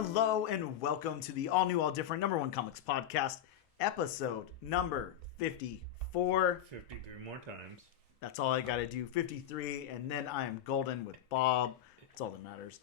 Hello and welcome to the all new, all different number one comics podcast, episode number 54. 53 more times. That's all I got to do, 53, and then I am golden with Bob. That's all that matters.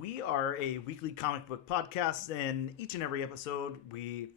We are a weekly comic book podcast, and each and every episode we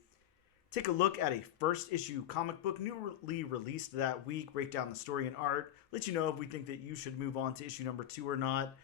take a look at a first issue comic book newly released that week, break down the story and art, let you know if we think that you should move on to issue number 2 or not.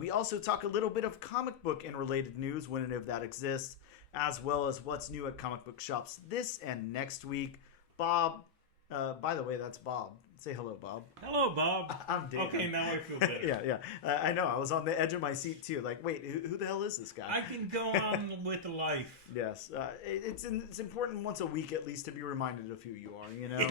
We also talk a little bit of comic book and related news when and if that exists, as well as what's new at comic book shops this and next week. Bob, by the way, that's Bob. Say hello, Bob. Hello, Bob. I'm Dave. Okay, now I feel better. Yeah. I know. I was on the edge of my seat, too. Like, wait, who the hell is this guy? I can go on with life. Yes. It's important once a week, at least, to be reminded of who you are, you know?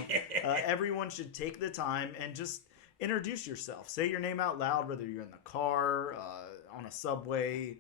Everyone should take the time and just introduce yourself. Say your name out loud, whether you're in the car, on a subway,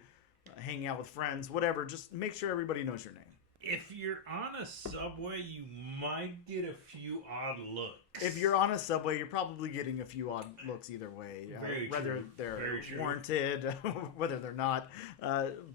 hanging out with friends, whatever. Just make sure everybody knows your name. If you're on a subway, you might get a few odd looks. If you're on a subway, you're probably getting a few odd looks either way. Whether they're warranted, whether they're not.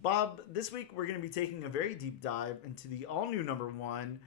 Bob, this week we're going to be taking a very deep dive into the all-new number one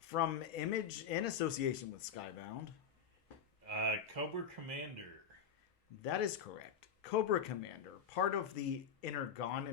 from Image in association with Skybound. Cobra Commander. That is correct. Cobra Commander, part of the Energon.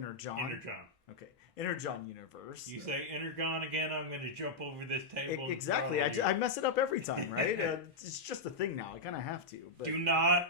Okay, Energon Universe. You say Energon again, I'm going to jump over this table. Exactly. I mess it up every time, right? It's just a thing now. I kind of have to. But... Do not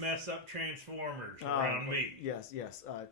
mess up Transformers around me. Yes.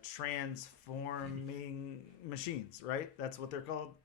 Transforming machines, right? That's what they're called.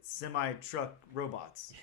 Semi-truck robots.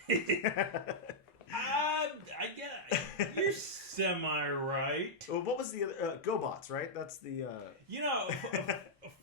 I get you're semi-right. Well, what was the other? GoBots, right? That's the...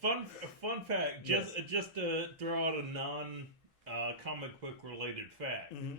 Fun fact, just to throw out a non-comic book related fact. Mm-hmm.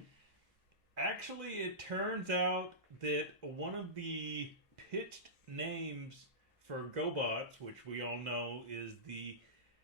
Actually, it turns out that one of the pitched names for GoBots, which we all know is the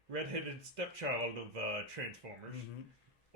redheaded stepchild of Transformers, mm-hmm.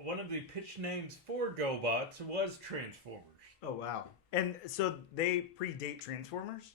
One of the pitch names for GoBots was Transformers. Oh, wow. And so they predate Transformers?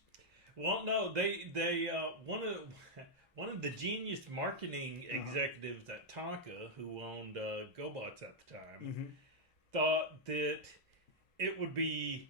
Well, no, they one of the genius marketing executives at Tonka, who owned GoBots at the time, mm-hmm. thought that it would be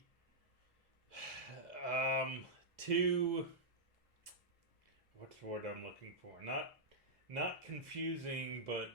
too... What's the word I'm looking for? Not confusing, but...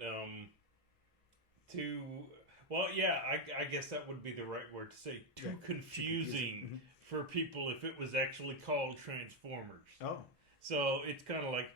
I guess that would be the right word to say. Too confusing mm-hmm. for people if it was actually called Transformers. Oh. So it's kind of like,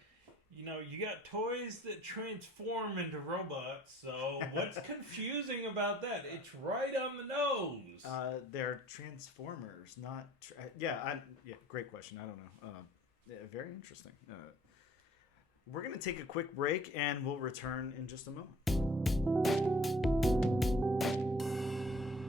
you got toys that transform into robots, so what's confusing about that? It's right on the nose. They're Transformers, not... great question. I don't know. Very interesting. We're going to take a quick break, and we'll return in just a moment.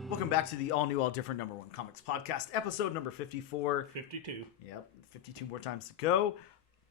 Welcome back to the all-new, all-different number one comics podcast, episode number 54. 52. Yep, 52 more times to go.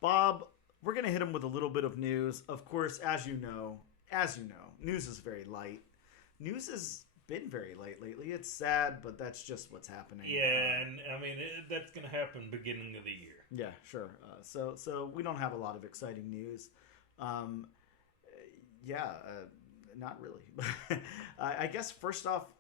Bob, we're going to hit him with a little bit of news. Of course, as you know, news is very light. News has been very light lately. It's sad, but that's just what's happening. Yeah, and I mean, that's going to happen beginning of the year. Yeah, sure. So we don't have a lot of exciting news. Not really. I guess first off,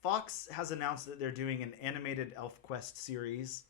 Fox has announced that they're doing an animated Elfquest series.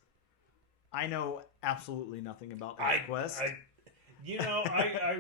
I know absolutely nothing about Elfquest. I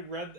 read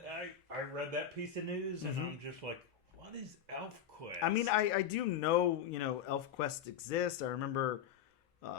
that piece of news, and mm-hmm. I'm just like, what is Elfquest? I mean, I do know, Elfquest exists. I remember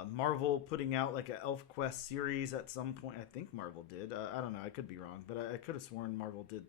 Marvel putting out like an Elfquest series at some point. I think Marvel did. I don't know. I could be wrong, but I could have sworn Marvel did.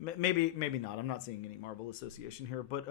Maybe not. I'm not seeing any Marvel association here, but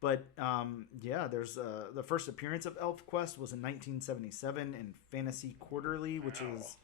there's the first appearance of Elfquest was in 1977 in Fantasy Quarterly, which is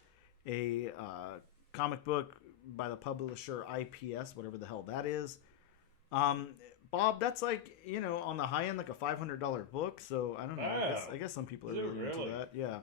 a comic book by the publisher IPS, whatever the hell that is. Bob, that's like, on the high end, like a $500 book. So I don't know. I guess some people are really into that. Yeah.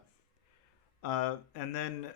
And then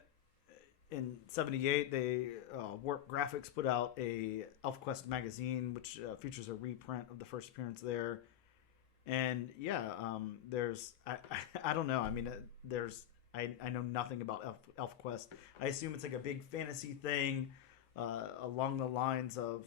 in 78, Warp Graphics put out a Elfquest magazine, which features a reprint of the first appearance there. And there's, I don't know. I mean, there's I know nothing about Elfquest. I assume it's like a big fantasy thing along the lines of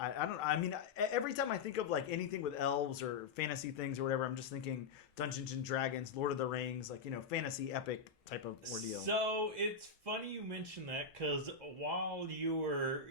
I don't. I mean, every time I think of like anything with elves or fantasy things or whatever, I'm just thinking Dungeons and Dragons, Lord of the Rings, like fantasy epic type of ordeal. So it's funny you mention that because while you were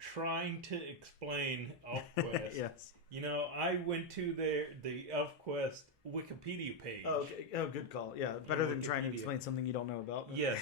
trying to explain Elfquest, yes, I went to the Elfquest Wikipedia page. Oh, okay. Oh, good call. Yeah, better than trying to explain something you don't know about. Yes.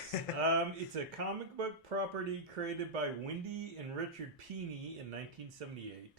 It's a comic book property created by Wendy and Richard Peeney in 1978.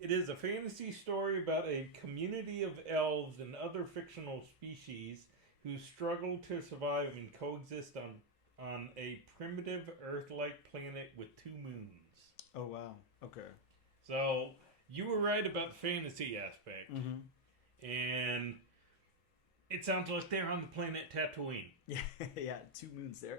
It is a fantasy story about a community of elves and other fictional species who struggle to survive and coexist on a primitive Earth-like planet with 2 moons. Oh, wow. Okay. So, you were right about the fantasy aspect. Mm-hmm. And it sounds like they're on the planet Tatooine. Yeah, 2 moons there.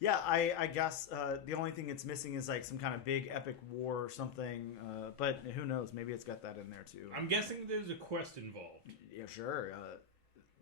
Yeah, I guess the only thing it's missing is like some kind of big epic war or something. But who knows? Maybe it's got that in there too. I'm guessing there's a quest involved. Yeah, sure.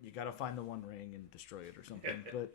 You got to find the One Ring and destroy it or something. But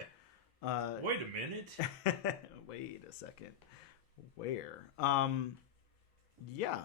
wait a minute. Wait a second. Where? Yeah.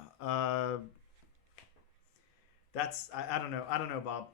That's I don't know. I don't know, Bob.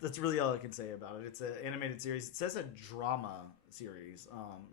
That's really all I can say about it. It's an animated series. It says a drama series,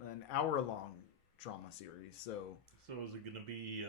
an hour-long drama series. So is it gonna be?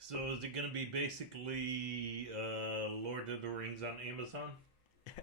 Is it gonna be basically Lord of the Rings on Amazon?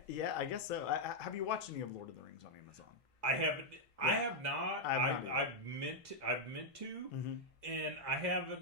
Yeah, I guess so. Have you watched any of Lord of the Rings on Amazon? I haven't. Yeah. I have not. I've meant to, mm-hmm. and I haven't.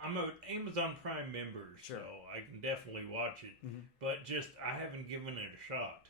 I'm an Amazon Prime member, sure. So I can definitely watch it. Mm-hmm. But just I haven't given it a shot.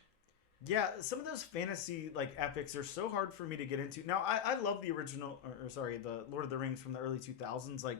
Yeah, some of those fantasy like epics are so hard for me to get into. Now I love the original, the Lord of the Rings from the early 2000s, like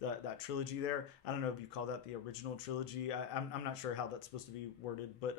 that trilogy there. I don't know if you call that the original trilogy. I'm not sure how that's supposed to be worded, but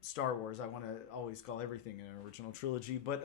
Star Wars, I want to always call everything an original trilogy. But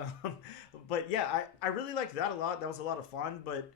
yeah, I really liked that a lot. That was a lot of fun, but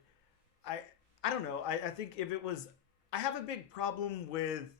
I don't know. I think if it was... I have a big problem with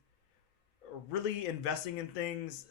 really investing in things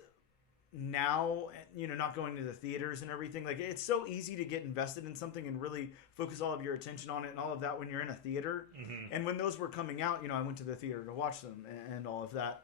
now, not going to the theaters and everything. Like, it's so easy to get invested in something and really focus all of your attention on it and all of that when you're in a theater. Mm-hmm. And when those were coming out, I went to the theater to watch them and all of that.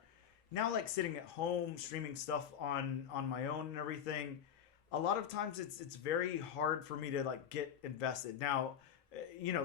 Now, like, sitting at home, streaming stuff on my own and everything, a lot of times it's very hard for me to, like, get invested. Now...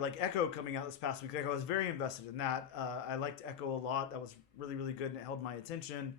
like Echo coming out this past week, like I was very invested in that. I liked Echo a lot. That was really, really good and it held my attention.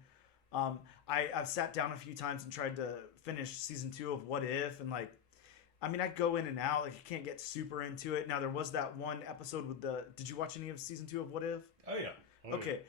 I've sat down a few times and tried to finish season 2 of What If, and I go in and out. Like, you can't get super into it. Now, there was that one episode with did you watch any of season 2 of What If? Oh, yeah. Okay.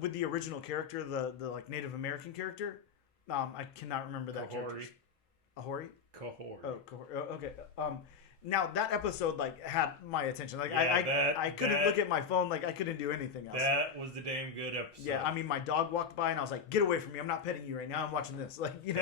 With the original character, the like Native American character. I cannot remember that character. Ahori? Kahori. Oh, Kahori. Oh, okay. Now that episode had my attention. I couldn't look at my phone. I couldn't do anything else. That was a damn good episode. Yeah, my dog walked by and I was like, "Get away from me! I'm not petting you right now. I'm watching this." That was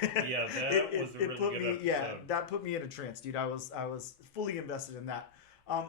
a really good episode. Yeah, that put me in a trance, dude. I was fully invested in that.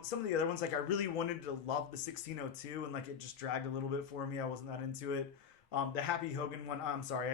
Some of the other ones, I really wanted to love the 1602, and it just dragged a little bit for me. I wasn't that into it. The Happy Hogan one, I'm sorry,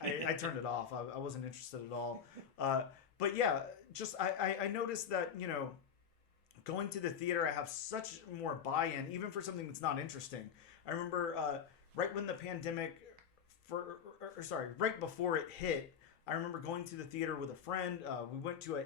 I turned it off. I wasn't interested at all. But yeah, just I noticed that, going to the theater, I have such more buy-in, even for something that's not interesting. I remember right when the pandemic, right before it hit, I remember going to the theater with a friend. We went to a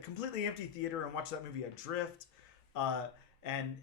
completely empty theater and watched that movie Adrift. And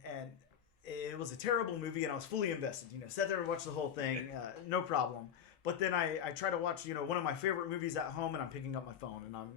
it was a terrible movie, and I was fully invested. Sat there and watched the whole thing, no problem. But then I try to watch, one of my favorite movies at home, and I'm picking up my phone, and I'm,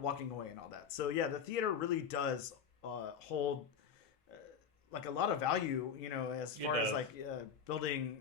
walking away and all that. So yeah, the theater really does hold a lot of value, as far as building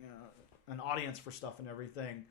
an audience for stuff and everything.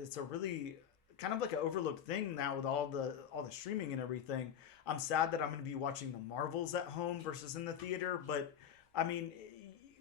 It's a really kind of an overlooked thing now with all the streaming and everything. I'm sad that I'm going to be watching the Marvels at home versus in the theater, but I mean,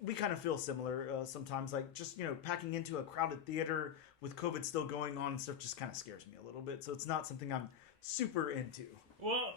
we kind of feel similar sometimes. Just, packing into a crowded theater with COVID still going on and stuff just kind of scares me a little bit. So it's not something I'm super into. Well,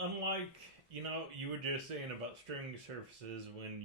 unlike, you were just saying about streaming services when,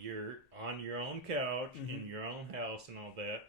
you're on your own couch, mm-hmm. in your own house and all that.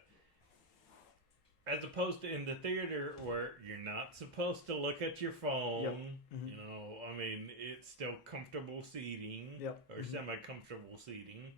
as opposed to in the theater where you're not supposed to look at your phone. Yep. Mm-hmm. You know, I mean, it's still comfortable seating. Yep. Or semi-comfortable seating.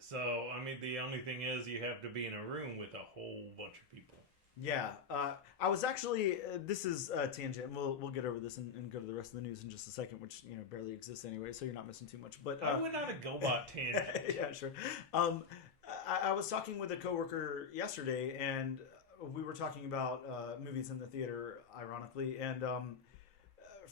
So, I mean, the only thing is you have to be in a room with a whole bunch of people. Yeah. I was actually, this is a tangent. We'll get over this and go to the rest of the news in just a second, which, you know, barely exists anyway, so you're not missing too much. But I went on a GoBot tangent. Yeah, sure. I was talking with a coworker yesterday, and we were talking about movies in the theater, ironically, and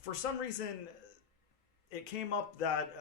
for some reason, it came up that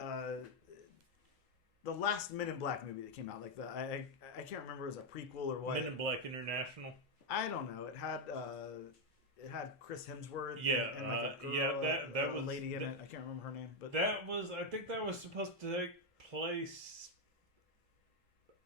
the last Men in Black movie that came out, like I can't remember if it was a prequel or what. Men in Black International. I don't know. It had Chris Hemsworth. Yeah, and like a girl, that was a lady in it. I can't remember her name, but I think that was supposed to take place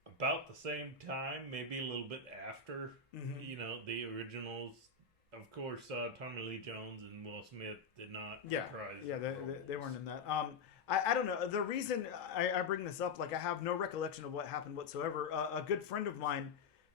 about the same time, maybe a little bit after. Mm-hmm. You know, the originals. Of course, Tommy Lee Jones and Will Smith did not. Yeah, they weren't in that. I don't know. The reason I bring this up, like I have no recollection of what happened whatsoever. A good friend of mine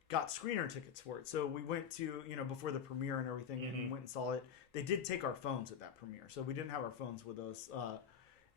got screener tickets for it, so we went to, you know, before the premiere and everything, and went and saw it. They did take our phones at that premiere, so we didn't have our phones with us.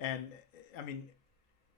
And I mean,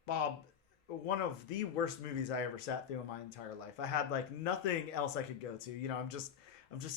Bob, one of the worst movies I ever sat through in my entire life. I had like nothing else I could go to. You know, I'm just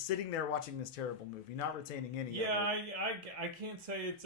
sitting there watching this terrible movie, not retaining any. Yeah, of it. I can't say it's.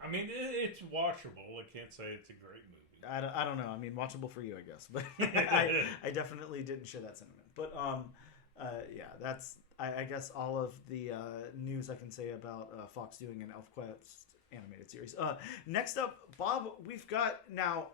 I mean, it's watchable. I can't say it's a great movie. I don't know. I mean, watchable for you, I guess, but I definitely didn't share that sentiment. But yeah, that's I guess all of the news I can say about Fox doing an Elfquest animated series. Next up, Bob, we've got now.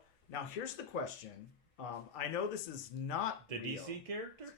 Here's the question. I know this is not the real. DC character.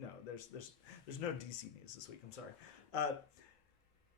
No, there's no DC news this week. I'm sorry.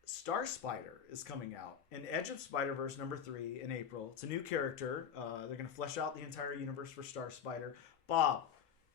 Star Spider is coming out in Edge of Spider-Verse #3 in April. It's a new character. They're going to flesh out the entire universe for Star Spider. Bob,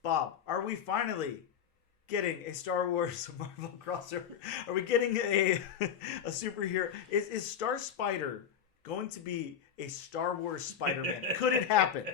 are we finally getting a Star Wars Marvel crossover? Are we getting a superhero? Is Star Spider going to be a Star Wars Spider-Man? Could it happen?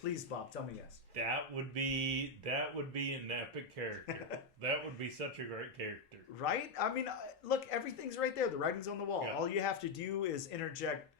Please, Bob, tell me yes. That would be an epic character. That would be such a great character. Right? I mean, look, everything's right there. The writing's on the wall. Yeah. All you have to do is interject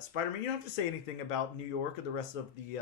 Spider-Man. You don't have to say anything about New York or the rest of the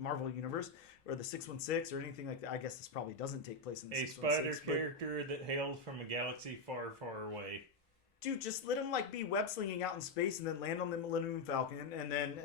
Marvel Universe or the 616 or anything like that. I guess this probably doesn't take place in the 616. Spider character that hails from a galaxy far, far away. Dude, just let him like be web slinging out in space and then land on the Millennium Falcon, and then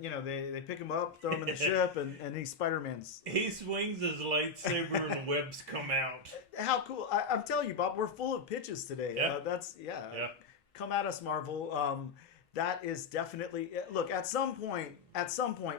they pick him up, throw him in the ship, and he's Spider-Man's. He swings his lightsaber and webs come out. How cool! I'm telling you, Bob, we're full of pitches today. Yeah. Come at us, Marvel. That is definitely look. At some point,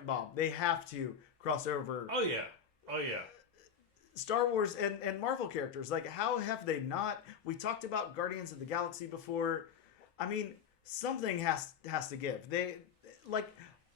Bob, they have to cross over. Oh yeah. Star Wars and Marvel characters. Like, how have they not? We talked about Guardians of the Galaxy before. I mean, something has to give.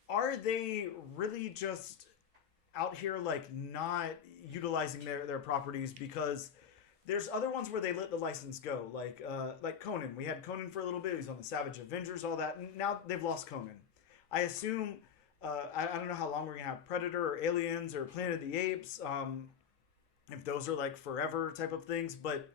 Are they really just out here like not utilizing their properties? Because there's other ones where they let the license go. Like Conan. We had Conan for a little bit. He's on the Savage Avengers, all that. And now they've lost Conan. I assume. I don't know how long we're gonna have Predator or Aliens or Planet of the Apes. If those are like forever type of things, but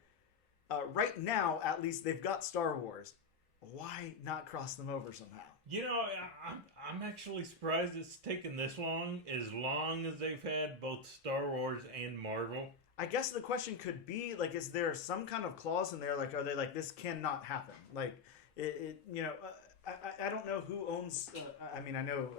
right now, at least they've got Star Wars. Why not cross them over somehow? You know, I'm actually surprised it's taken this long. As long as they've had both Star Wars and Marvel. I guess the question could be like, is there some kind of clause in there? Like, are they like, this cannot happen? Like, I don't know who owns. I mean, I know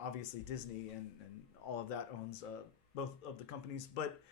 obviously Disney and all of that owns both of the companies, but.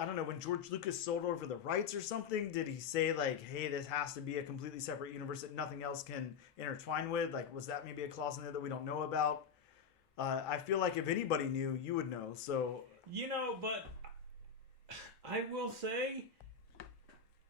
I don't know, when George Lucas sold over the rights or something, did he say like, hey, this has to be a completely separate universe that nothing else can intertwine with? Like, was that maybe a clause in there that we don't know about? I feel like if anybody knew, you would know. So but I will say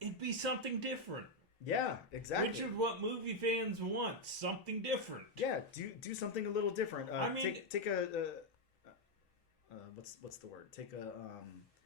it'd be something different. Yeah, exactly. Which is what movie fans want, something different. Yeah, do something a little different. I mean, take a what's the word? Take a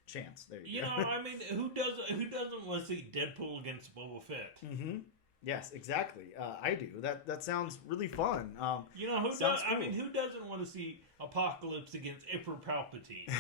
chance. There you go. I mean, who doesn't want to see Deadpool against Boba Fett? Mm-hmm. Yes, exactly. I do. That sounds really fun. Who does? Cool. I mean, who doesn't want to see Apocalypse against Emperor Palpatine?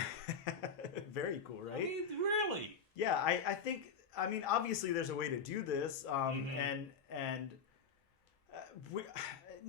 Very cool, right? I mean, really? Yeah, I think, I mean, obviously there's a way to do this, and we,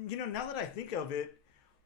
now that I think of it,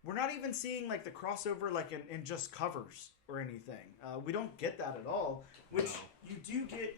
we're not even seeing like the crossover like in just covers or anything. We don't get that at all, which you do get.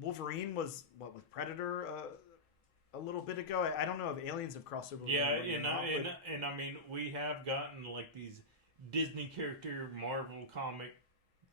Wolverine was with Predator a little bit ago. I don't know if aliens have crossed over. Yeah, and I mean, we have gotten like these Disney character Marvel comic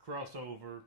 crossover,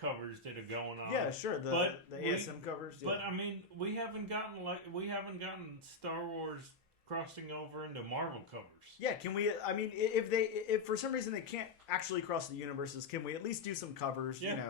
covers that are going on. Yeah, sure. The ASM covers. Yeah. But I mean, we haven't gotten Star Wars crossing over into Marvel covers. Yeah, can we? I mean, if for some reason they can't actually cross the universes, can we at least do some covers? Yeah.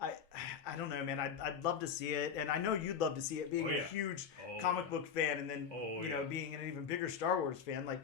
I don't know, man. I'd love to see it, and I know you'd love to see it. Being a huge comic book fan, and then being an even bigger Star Wars fan, like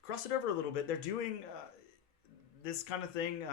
cross it over a little bit. They're doing this kind of thing.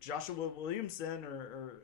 Joshua Williamson, or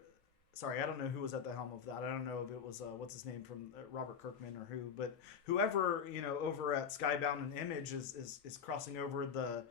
sorry, I don't know who was at the helm of that. I don't know if it was what's his name from Robert Kirkman or who, but whoever over at Skybound and Image is crossing over the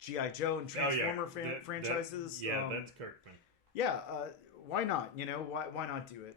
G.I. Joe and Transformer franchises. That's Kirkman. Yeah. Why not? Why not do it?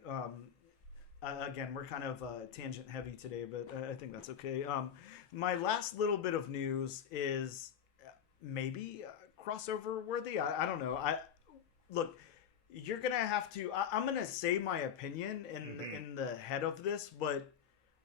Again, we're kind of tangent heavy today, but I think that's okay. My last little bit of news is maybe crossover worthy. I don't know. Look, you're gonna have to. I'm gonna say my opinion in the head of this, but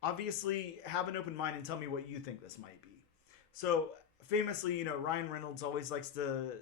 obviously have an open mind and tell me what you think this might be. So famously, Ryan Reynolds always likes to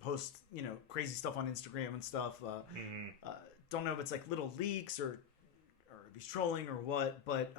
post crazy stuff on Instagram and stuff. Don't know if it's like little leaks or if he's trolling or what, but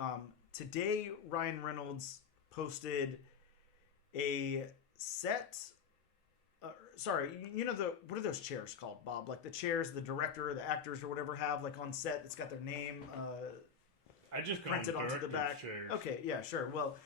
today Ryan Reynolds posted a set. Sorry, what are those chairs called, Bob? Like the chairs the director or the actors or whatever have like on set. It's got their name I just printed onto the back. Chairs. Okay, yeah, sure. Well,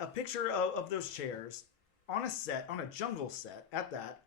a picture of those chairs on a set, on a jungle set at that.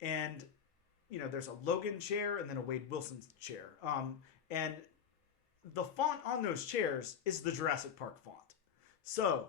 And, there's a Logan chair and then a Wade Wilson chair. And the font on those chairs is the Jurassic Park font. So,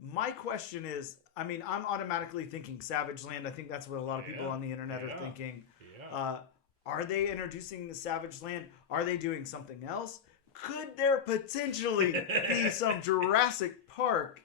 my question is, I mean, I'm automatically thinking Savage Land. I think that's what a lot of people on the internet are thinking. Yeah. Are they introducing the Savage Land? Are they doing something else? Could there potentially be some Jurassic Park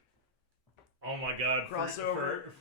Oh my God! crossover?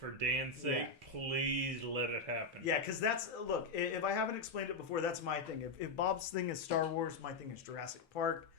For Dan's sake, please let it happen. Yeah, because look, if I haven't explained it before, that's my thing. If Bob's thing is Star Wars, my thing is Jurassic Park.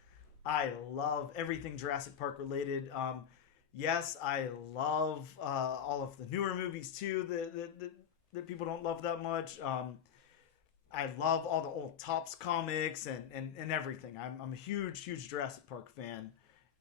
I love everything Jurassic Park related. Yes, I love all of the newer movies too that people don't love that much. I love all the old Topps comics and everything. I'm a huge Jurassic Park fan.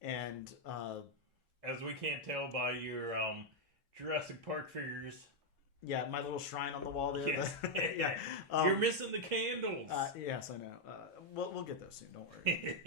And as we can't tell by your Jurassic Park figures. Yeah, my little shrine on the wall there. Yes. Yeah, you're missing the candles. Yes, I know. We'll get those soon. Don't worry.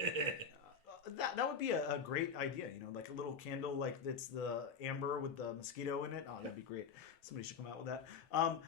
That would be a great idea. Like a little candle, like it's the amber with the mosquito in it. Oh, that'd be great. Somebody should come out with that.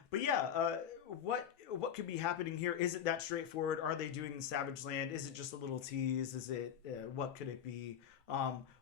But yeah, what could be happening here? Is it that straightforward? Are they doing Savage Land? Is it just a little tease? Is it what could it be?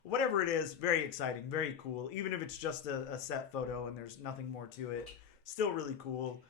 Whatever it is, very exciting, very cool. Even if it's just a set photo and there's nothing more to it, still really cool.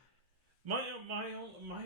My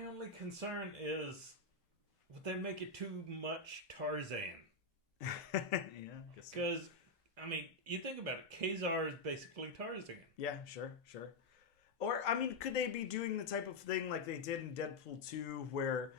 only concern is would they make it too much Tarzan? Yeah, I guess so. Because I mean, you think about it, Kazar is basically Tarzan. Yeah, sure. Or I mean, could they be doing the type of thing like they did in Deadpool 2, where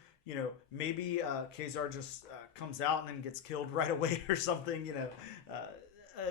maybe Kazar just comes out and then gets killed right away or something?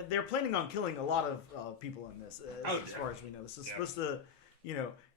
They're planning on killing a lot of people in this, as far as we know. This is supposed to,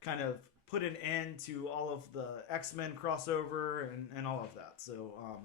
kind of put an end to all of the X-Men crossover and all of that. So,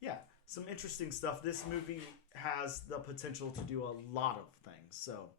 yeah, some interesting stuff. This movie has the potential to do a lot of things. So,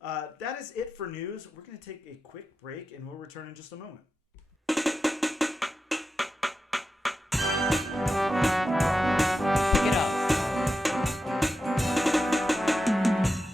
that is it for news. We're going to take a quick break, and we'll return in just a moment.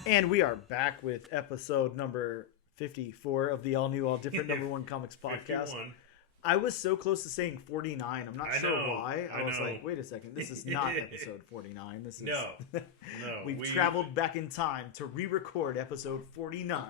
And we are back with episode number 54 of the all-new, all-different number one comics podcast. I was so close to saying 49. I'm not sure why. I was know. like, wait a second. This is not episode 49. This is no. We've traveled back in time to re-record episode 49.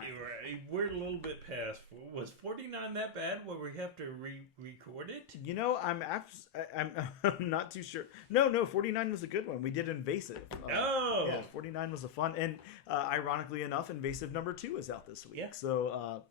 We're a little bit past. Was 49 that bad where we have to re-record it? You know, I'm not too sure. No, 49 was a good one. We did Invasive. Yeah, 49 was a fun. And ironically enough, Invasive number 2 is out this week. Yeah. So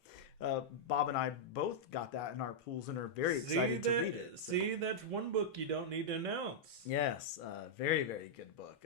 Bob and I both got that in our pools and are very excited to read it. So. See, that's one book you don't need to announce. Yes, very, very good book.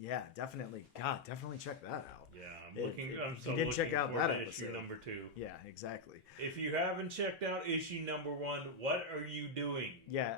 Yeah, definitely. God, definitely check that out. Yeah, I'm so looking check out that issue number 2. Yeah, exactly. If you haven't checked out issue number 1, what are you doing? Yeah.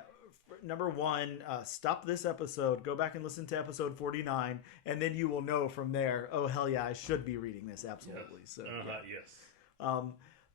Number 1, stop this episode, go back and listen to episode 49, and then you will know from there, oh, hell yeah, I should be reading this, absolutely. Yes. So, Yes.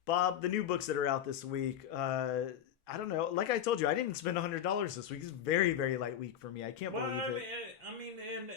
Bob, the new books that are out this week, I don't know. Like I told you, I didn't spend $100 this week. It's a very, very light week for me. I can't believe it. I mean, and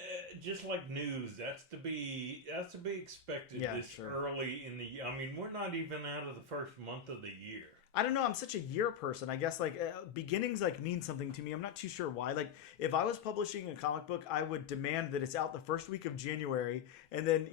just like news, that's to be expected early in the. I mean, we're not even out of the first month of the year. I don't know. I'm such a year person. I guess like beginnings like mean something to me. I'm not too sure why. Like if I was publishing a comic book, I would demand that it's out the first week of January, and then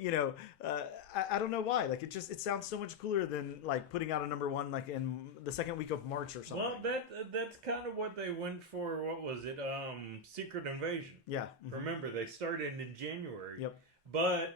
I don't know why. Like it sounds so much cooler than like putting out a number 1 like in the second week of March or something. Well, that's kind of what they went for. What was it? Secret Invasion. Yeah. Mm-hmm. Remember they started in January. Yep. But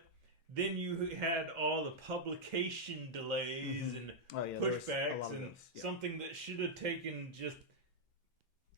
then you had all the publication delays and pushbacks, and something that should have taken just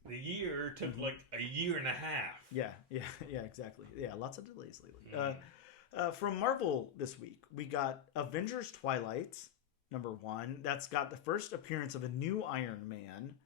the year took like a year and a half. Yeah, exactly. Yeah, lots of delays lately. From Marvel this week, we got Avengers Twilight, number 1. That's got the first appearance of a new Iron Man,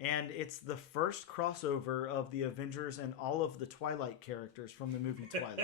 and it's the first crossover of the Avengers and all of the Twilight characters from the movie Twilight.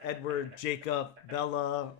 Edward, Jacob, Bella.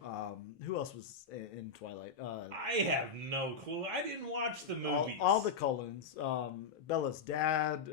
Who else was in Twilight? I have no clue. I didn't watch the movies. All the Cullens. Bella's dad.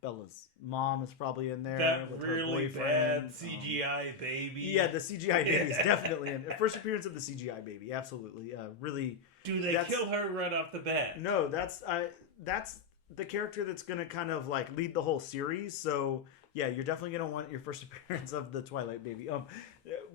Bella's mom is probably in there. That with really bad CGI baby. Yeah, the CGI baby is definitely in. First appearance of the CGI baby. Absolutely. Really. Do they kill her right off the bat? No, that's the character that's going to kind of like lead the whole series. So. Yeah, you're definitely gonna want your first appearance of the Twilight baby.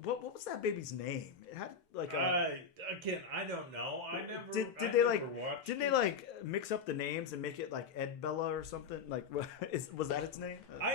What was that baby's name? It had like again, I don't know. I never didn't they like mix up the names and make it like Ed Bella or something? Like was that its name? I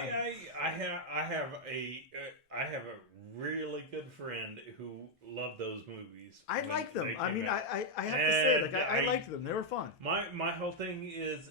have a really good friend who loved those movies. I like them. I mean, I have to say, like I liked them. They were fun. My whole thing is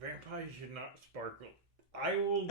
vampires should not sparkle. I will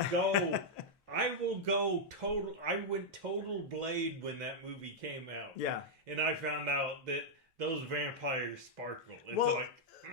go total. I went total Blade when that movie came out. Yeah. And I found out that those vampires sparkle. It's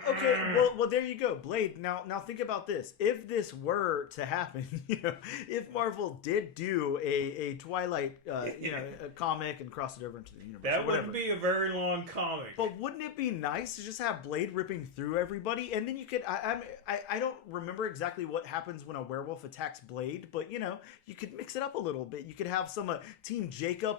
okay, well, there you go, Blade. Now think about this. If this were to happen, if Marvel did do a Twilight, a comic and cross it over into the universe, that wouldn't be a very long comic. But wouldn't it be nice to just have Blade ripping through everybody, and then you could. I don't remember exactly what happens when a werewolf attacks Blade, but you could mix it up a little bit. You could have some Team Jacob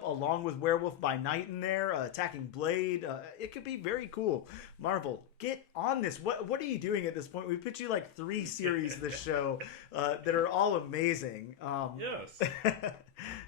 along with Werewolf by Night in there attacking Blade. It could be very cool. Marvel, get on this. What are you doing at this point? We pitched you like 3 series of this show that are all amazing. Yes.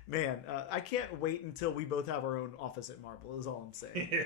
Man, I can't wait until we both have our own office at Marvel is all I'm saying.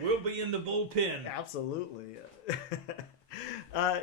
We'll be in the bullpen. Absolutely.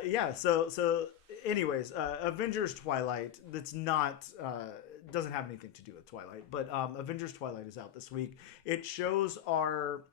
Yeah, so anyways, Avengers Twilight, that's not doesn't have anything to do with Twilight, but Avengers Twilight is out this week. It shows our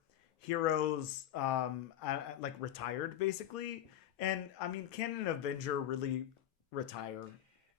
heroes like retired basically, and I mean, can an Avenger really retire?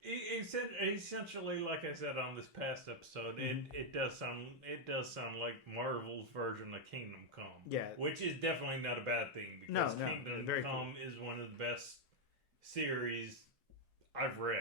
Essentially, like I said on this past episode, it does sound like Marvel's version of Kingdom Come. Yeah, which is definitely not a bad thing because Kingdom Come is one of the best series I've read.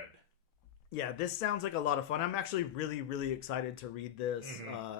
Yeah, this sounds like a lot of fun. I'm actually really, really excited to read this. Mm-hmm.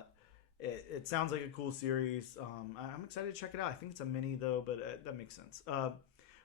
It sounds like a cool series. I'm excited to check it out. I think it's a mini though, but that makes sense.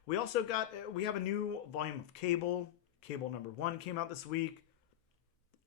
We also have a new volume of Cable. Cable number 1 came out this week.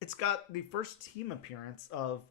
It's got the first team appearance of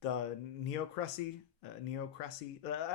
the neocracy.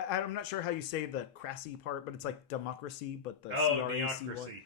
I'm not sure how you say the crassy part, but it's like democracy, but the neocracy.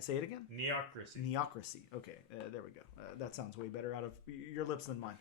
Say it again. Neocracy. Okay, there we go. That sounds way better out of your lips than mine.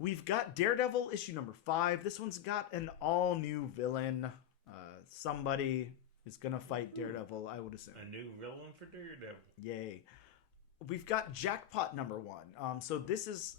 We've got Daredevil issue number 5. This one's got an all new villain. Somebody is gonna fight Daredevil, I would assume. A new villain for Daredevil. Yay. We've got Jackpot number 1. So this is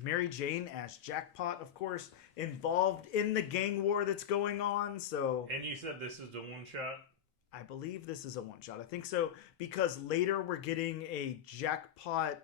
Mary Jane as Jackpot, of course, involved in the gang war that's going on. So, and you said this is the one shot? I believe this is a one shot. I think so, because later we're getting a Jackpot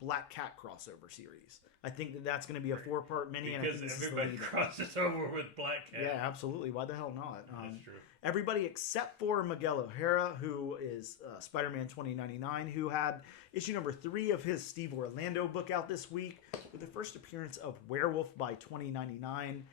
Black Cat crossover series. I think that's going to be a 4-part mini. Because and I think everybody crosses over with Black Cat. Yeah, absolutely. Why the hell not? That's true. Everybody except for Miguel O'Hara, who is Spider-Man 2099, who had issue number 3 of his Steve Orlando book out this week with the first appearance of Werewolf by 2099.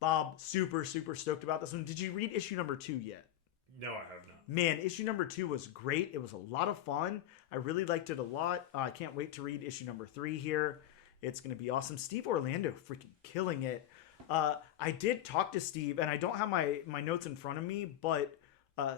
Bob, super stoked about this one. Did you read issue number 2 yet? No, I have not. Man, issue number 2 was great. It was a lot of fun. I really liked it a lot. I can't wait to read issue number 3 here. It's going to be awesome. Steve Orlando freaking killing it. I did talk to Steve, and I don't have my notes in front of me, but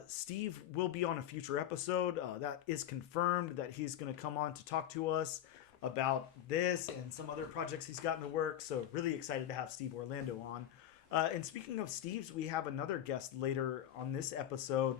Steve will be on a future episode. That is confirmed that he's going to come on to talk to us about this and some other projects he's got in the works. So really excited to have Steve Orlando on. And speaking of Steves, we have another guest later on this episode,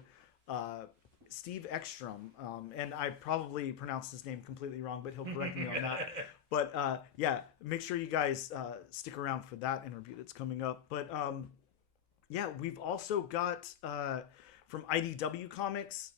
Steve Ekstrom. And I probably pronounced his name completely wrong, but he'll correct me on that. But yeah, make sure you guys stick around for that interview that's coming up. But yeah, we've also got from IDW Comics,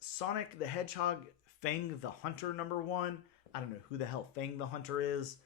Sonic the Hedgehog, Fang the Hunter number 1. I don't know who the hell Fang the Hunter is.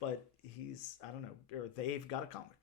But he's, I don't know, or they've got a comic.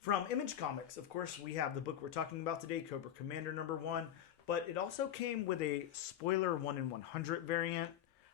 From Image Comics, of course, we have the book we're talking about today, Cobra Commander number 1, but it also came with a spoiler 1 in 100 variant.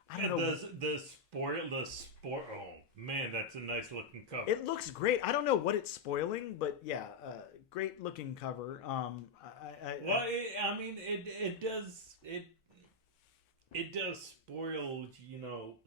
I don't know. The spoiler, oh man, that's a nice looking cover. It looks great. I don't know what it's spoiling, but yeah, great looking cover. It does spoil,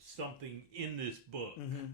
something in this book. Mm-hmm.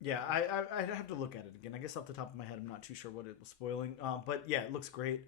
Yeah, I'd have to look at it again. I guess off the top of my head, I'm not too sure what it was spoiling. But yeah, it looks great.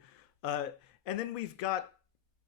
And then we've got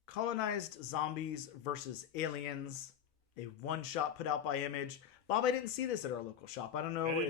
Colonized Zombies versus Aliens, a one-shot put out by Image. Bob, I didn't see this at our local shop. I don't know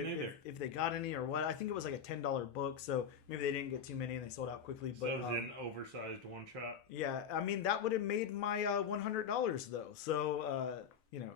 if they got any or what. I think it was like a $10 book, so maybe they didn't get too many and they sold out quickly. But so it was an oversized one-shot? Yeah, I mean, that would have made my $100, though. So,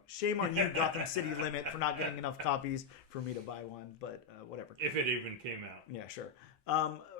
shame on you, Gotham City Limit, for not getting enough copies for me to buy one, but whatever. If it even came out. Yeah, sure.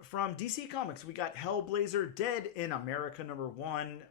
From DC Comics, we got Hellblazer Dead in America number 1.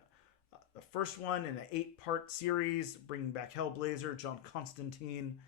The first one in an 8-part series, bringing back Hellblazer, John Constantine.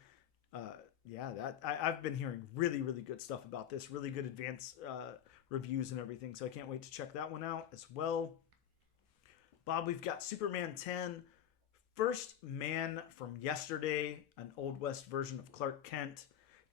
I've been hearing really, really good stuff about this. Really good advance reviews and everything, so I can't wait to check that one out as well. Bob, we've got Superman 10, First Man from Yesterday, an Old West version of Clark Kent.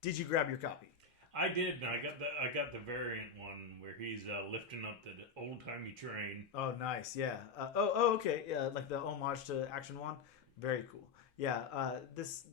Did you grab your copy? I did. I got the variant one where he's lifting up the old-timey train. Oh, nice. Yeah. Okay. Yeah, like the homage to Action 1. Very cool. Yeah. This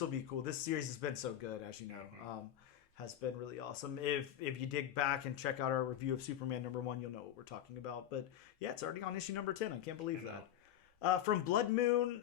will be cool. This series has been so good, as you know. Has been really awesome. If you dig back and check out our review of Superman number 1, you'll know what we're talking about. But yeah, it's already on issue number 10. I can't believe that. From Blood Moon,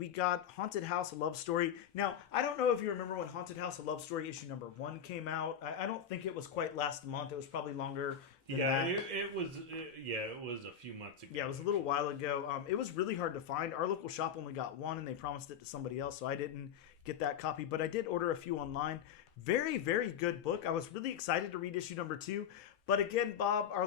we got Haunted House: A Love Story. Now, I don't know if you remember when Haunted House: A Love Story issue number 1 came out. I don't think it was quite last month. It was probably longer than that. It was a few months ago. Yeah, it was a little while ago. It was really hard to find. Our local shop only got one, and they promised it to somebody else, so I didn't get that copy. But I did order a few online. Very, very good book. I was really excited to read issue number 2. But again, Bob, our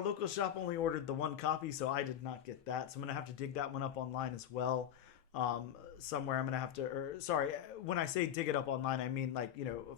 local shop only ordered the one copy, so I did not get that. So I'm going to have to dig that one up online as well. Somewhere I'm going to have to, when I say dig it up online, I mean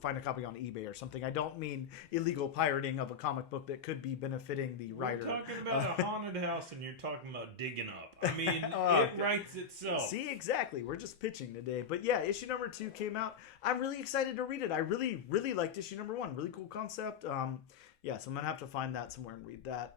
find a copy on eBay or something. I don't mean illegal pirating of a comic book that could be benefiting the writer. We're talking about a haunted house and you're talking about digging up. I mean, it writes itself. See, exactly. We're just pitching today. But yeah, issue number 2 came out. I'm really excited to read it. I really, really liked issue number 1. Really cool concept. So I'm going to have to find that somewhere and read that.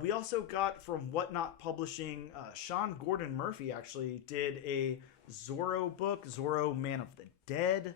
We also got from Whatnot Publishing, Sean Gordon Murphy actually did a Zorro book, Zorro Man of the Dead.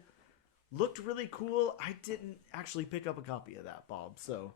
Looked really cool. I didn't actually pick up a copy of that, Bob. So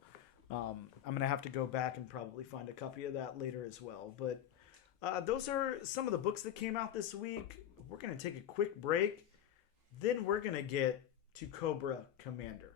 I'm going to have to go back and probably find a copy of that later as well. But those are some of the books that came out this week. We're going to take a quick break. Then we're going to get to Cobra Commander.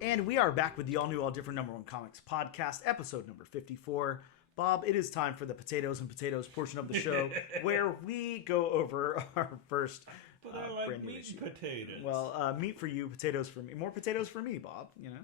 And we are back with the all-new, all-different #1 Comics podcast, episode number 54. Bob, it is time for the potatoes and potatoes portion of the show, where we go over our first But I like brand new meat issue. and potatoes. Well, meat for you, potatoes for me. More potatoes for me, Bob. You know,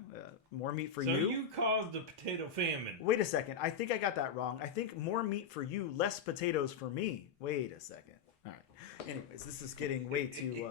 more meat for so you. So you caused the potato famine. Wait a second. I think I got that wrong. I think more meat for you, less potatoes for me. Wait a second. All right. Anyways, this is getting way too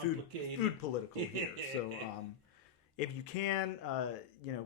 food political here. So, if you can,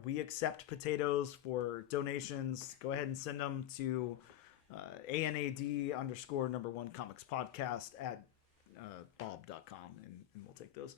we accept potatoes for donations. Go ahead and send them to ANAD_1 Comics Podcast at bob.com, and we'll take those.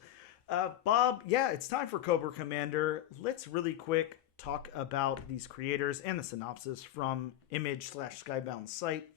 Bob, yeah, it's time for Cobra Commander. Let's really quick talk about these creators and the synopsis from Image/Skybound site.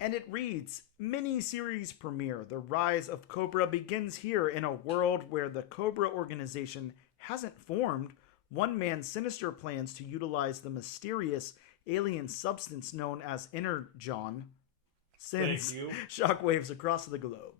And it reads, mini-series premiere. The rise of Cobra begins here in a world where the Cobra organization hasn't formed. One man's sinister plans to utilize the mysterious alien substance known as Energon sends shockwaves across the globe.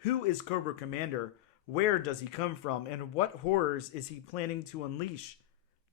Who is Cobra Commander? Where does he come from? And what horrors is he planning to unleash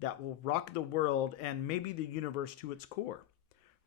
that will rock the world and maybe the universe to its core?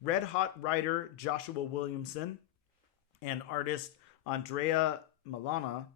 Red Hot writer Joshua Williamson and artist Andrea Milana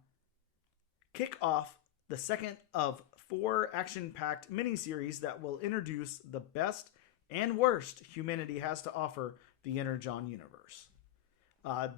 kick off the second of 4 action-packed miniseries that will introduce the best and worst humanity has to offer, the Energon Universe.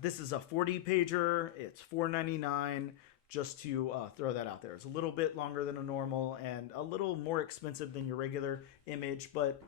This is a 40-pager. It's $4.99, just to throw that out there. It's a little bit longer than a normal and a little more expensive than your regular Image, but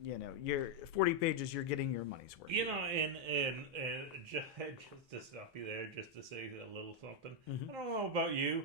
your 40 pages, you're getting your money's worth. And just to stop you there, just to say a little something. Mm-hmm. I don't know about you.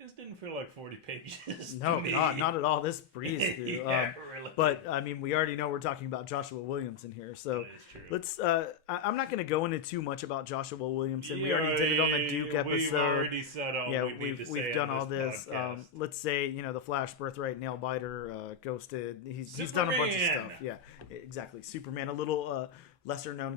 This didn't feel like 40 pages. No, not at all. This breezed through. Yeah, really. But I mean, we already know we're talking about Joshua Williamson here, so let's. I'm not going to go into too much about Joshua Williamson. We already did it on the Duke episode. We've already said all. Yeah, we've done all this. Let's say the Flash, Birthright, Nailbiter, Ghosted. He's done a bunch of stuff. Yeah, exactly. Superman, a little lesser known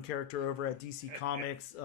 character over at DC Comics.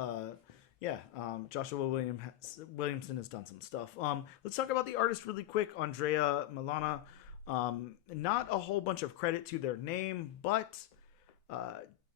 Joshua Williamson has done some stuff. Let's talk about the artist really quick. Andrea Milana. Not a whole bunch of credit to their name, but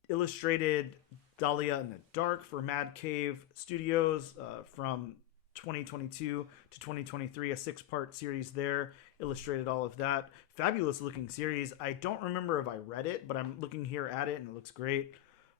illustrated Dahlia in the Dark for Mad Cave Studios from 2022 to 2023, a 6-part series there. Illustrated all of that. Fabulous looking series. I don't remember if I read it, but I'm looking here at it and it looks great.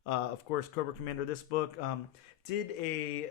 Of course, Cobra Commander, this book, did a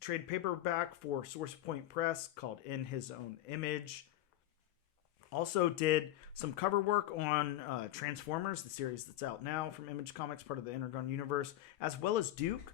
trade paperback for Source Point Press called In His Own Image. Also did some cover work on Transformers, the series that's out now from Image Comics, part of the Energon Universe, as well as Duke.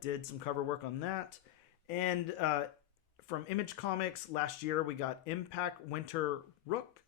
Did some cover work on that. And from Image Comics last year, we got Impact Winter Rook.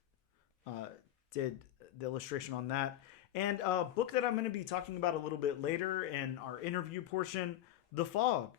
Did the illustration on that. And a book that I'm going to be talking about a little bit later in our interview portion, The Fog,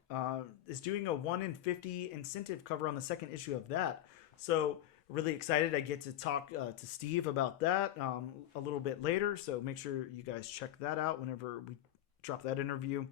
is doing a 1 in 50 incentive cover on the second issue of that. So really excited. I get to talk to Steve about that a little bit later. So make sure you guys check that out whenever we drop that interview.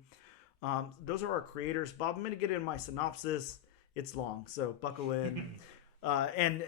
Those are our creators. Bob, I'm going to get in my synopsis. It's long, so buckle in. And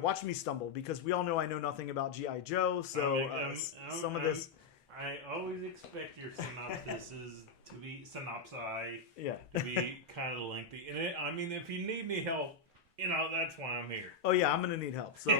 watch me stumble, because we all know I know nothing about G.I. Joe. So some of this, I always expect your synopsises to be synopsi. Yeah, to be kind of lengthy. And if you need any help, that's why I'm here. Oh yeah, I'm gonna need help. So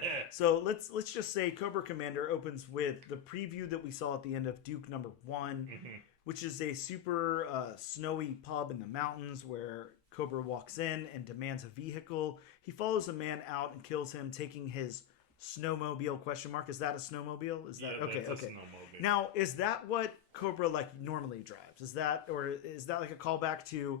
so let's just say Cobra Commander opens with the preview that we saw at the end of Duke number 1, mm-hmm. which is a super snowy pub in the mountains where Cobra walks in and demands a vehicle. He follows a man out and kills him, taking his snowmobile ? Is that a snowmobile? Is that okay? That's a snowmobile. Now, is that what Cobra normally drives? Is that like a callback to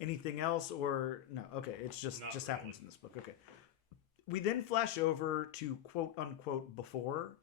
anything else, or no? Okay, it's just happens in this book. Okay. We then flash over to quote unquote before.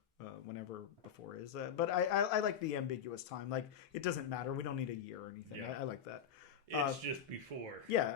whenever before is. But I like the ambiguous time. Like, it doesn't matter. We don't need a year or anything. Yeah. I like that. It's just before. Yeah,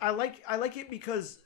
I like it because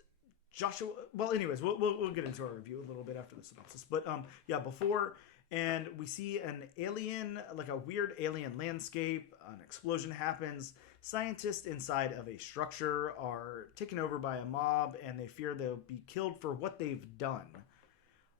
Joshua. Well, anyways, we'll get into our review a little bit after the synopsis. But yeah, before, and we see an alien, like a weird alien landscape. An explosion happens. Scientists inside of a structure are taken over by a mob, and they fear they'll be killed for what they've done.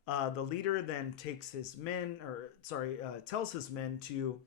The leader then tells his men to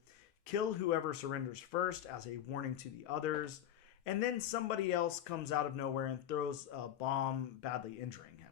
kill whoever surrenders first as a warning to the others. And then somebody else comes out of nowhere and throws a bomb, badly injuring him.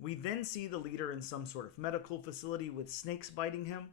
We then see the leader in some sort of medical facility with snakes biting him.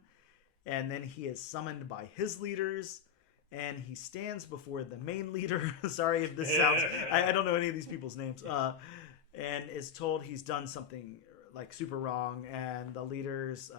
And then he is summoned by his leaders. And he stands before the main leader. Sorry if this sounds... I don't know any of these people's names. And is told he's done something like super wrong. And the leaders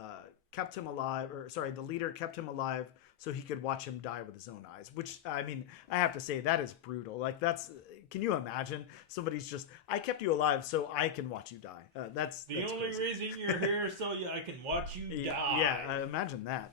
kept him alive. The leader kept him alive so he could watch him die with his own eyes. Which, I mean, I have to say, that is brutal. Like, that's... Can you imagine? Somebody's just... I kept you alive so I can watch you die. That's the only crazy. reason you're here so I can watch you die. Yeah, imagine that.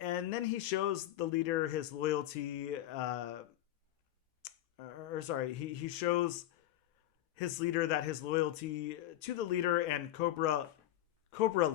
And then he shows the leader his loyalty. He shows his leader that his loyalty to the leader and Cobra LA?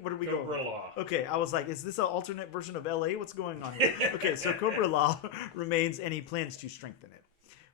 What are we going? Cobra Law. Okay, I was like, is this an alternate version of LA? What's going on here? Okay, so Cobra Law remains, and he plans to strengthen it.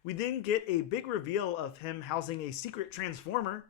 We then get a big reveal of him housing a secret transformer,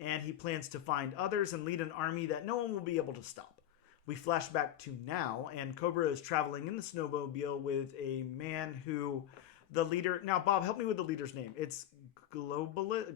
and he plans to find others and lead an army that no one will be able to stop. We flash back to now, and Cobra is traveling in the snowmobile with a man who the leader... Now, Bob, help me with the leader's name. It's Globulus.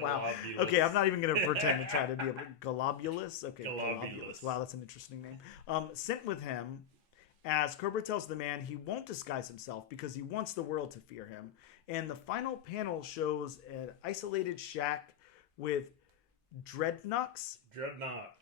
Wow. Okay, I'm not even going to pretend to try to be able to... Globulus? Okay, Globulus. Wow, that's an interesting name. Sent with him, as Cobra tells the man he won't disguise himself because he wants the world to fear him. And the final panel shows an isolated shack with Dreadnoks.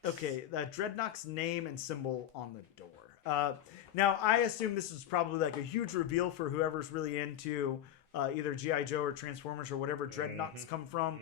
Okay, the Dreadnoks name and symbol on the door. Now, I assume this is probably like a huge reveal for whoever's really into either G.I. Joe or Transformers or whatever Dreadnoks come from.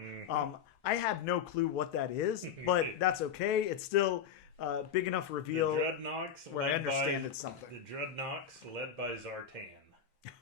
I had no clue what that is, but that's okay. It's still a big enough reveal the Dreadnoks where I understand it's something. The Dreadnoks led by Zartan.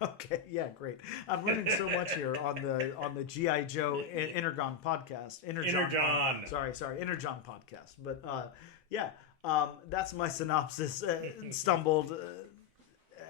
Okay, yeah, great. I'm learning so much here on the G.I. Joe Energon podcast. Energon podcast. But yeah, that's my synopsis. Stumbled,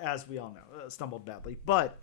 as we all know, stumbled badly. But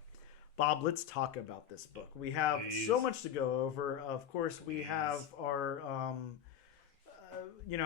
Bob, let's talk about this book. We have so much to go over. Of course, we have our,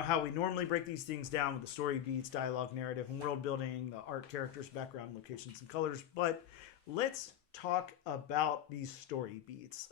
how we normally break these things down with the story beats, dialogue, narrative, and world building, the art, characters, background, locations, and colors. But let's talk about these story beats.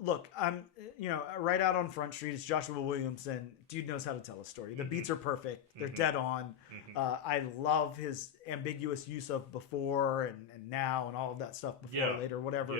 Look, I'm, right out on Front Street. It's Joshua Williamson. Dude knows how to tell a story. The beats are perfect. They're dead on. I love his ambiguous use of before and now and all of that stuff before, later, whatever.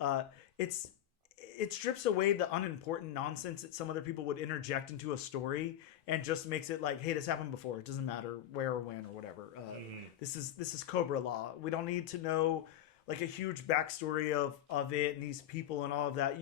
Yeah. It strips away the unimportant nonsense that some other people would interject into a story and just makes it like, hey, this happened before. It doesn't matter where or when or whatever. This is Cobra Law. We don't need to know like a huge backstory of it and these people and all of that.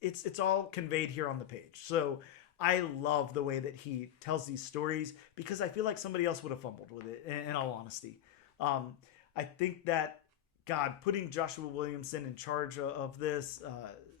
It's all conveyed here on the page. So I love the way that he tells these stories because I feel like somebody else would have fumbled with it, in all honesty. I think that, God, putting Joshua Williamson in charge of this,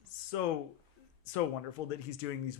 so wonderful that he's doing these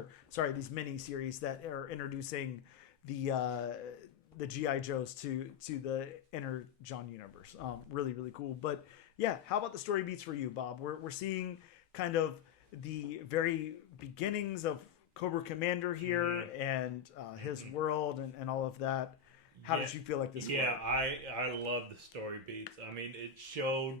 these mini series that are introducing the G.I. Joes to the Energon Universe. Really, really cool. But yeah, how about the story beats for you, Bob? We're seeing kind of the very beginnings of Cobra Commander here and his world and all of that. How did you feel like this? Yeah, I love the story beats. I mean, it showed,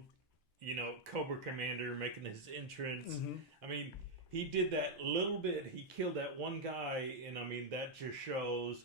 Cobra Commander making his entrance. I mean, he did that little bit. He killed that one guy, and I mean, that just shows,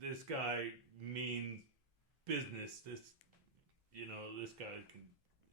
this guy means business. This guy can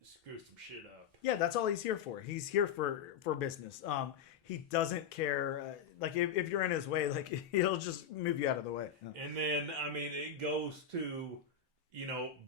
screw some shit up. Yeah, that's all he's here for. He's here for business. He doesn't care. Like, if you're in his way, like, he'll just move you out of the way. Yeah. And then, I mean, it goes to,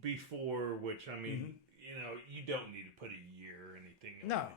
before, which, I mean, you don't need to put a year or anything on No.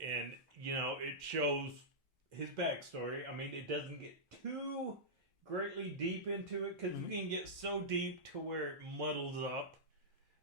it. And, it shows his backstory. I mean, it doesn't get too greatly deep into it because we can get so deep to where it muddles up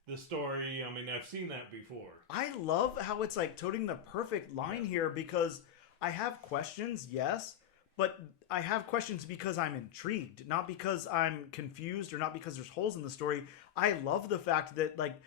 the story. I mean, I've seen that before. I love how it's like toting the perfect line here because I have questions, yes, but I have questions because I'm intrigued, not because I'm confused or not because there's holes in the story. I love the fact that like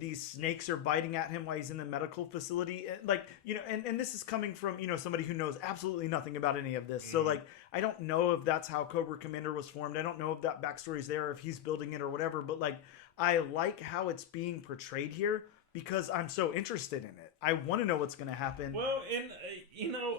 these snakes are biting at him while he's in the medical facility. Like, and this is coming from, somebody who knows absolutely nothing about any of this. So like, I don't know if that's how Cobra Commander was formed. I don't know if that backstory is there, if he's building it or whatever, but like, I like how it's being portrayed here because I'm so interested in it. I want to know what's going to happen. Well, and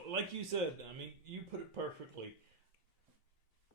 like you said, I mean, you put it perfectly.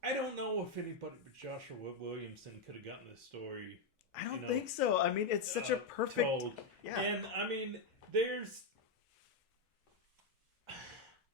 I don't know if anybody but Joshua Williamson could have gotten this story. I don't think so. I mean, it's such a perfect... told. Yeah. And, I mean,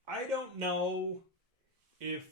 I don't know if...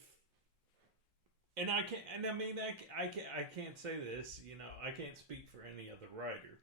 And I can't say this, I can't speak for any other writer.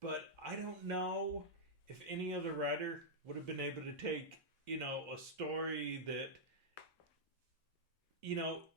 But I don't know if any other writer would have been able to take, a story that,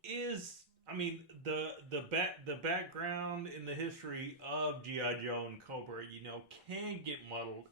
is... I mean, the background in the history of G.I. Joe and Cobra, can get muddled.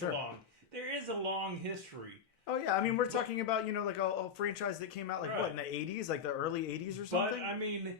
Long. There is a long history. Oh, yeah. I mean, we're talking about, like a franchise that came out, what, in the 80s? Like the early 80s or something? But, I mean,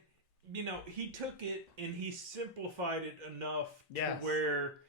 he took it and he simplified it enough to where,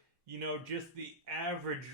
just the average,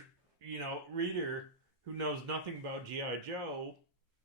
reader who knows nothing about G.I. Joe...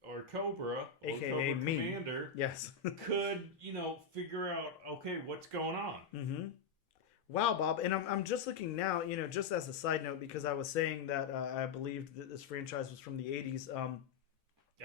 or Cobra, or AKA Cobra me. Commander, yes, could, figure out, okay, what's going on. Mm-hmm. Wow, Bob. And I'm just looking now, just as a side note, because I was saying that I believed that this franchise was from the 80s.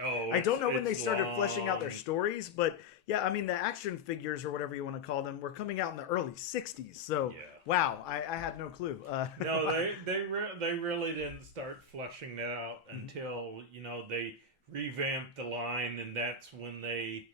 I don't know when they started fleshing out their stories, but yeah, I mean, the action figures or whatever you want to call them were coming out in the early 60s. So, wow, I had no clue. No, they really didn't start fleshing that out until, they revamped the line, and that's when they,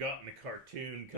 got in the cartoon.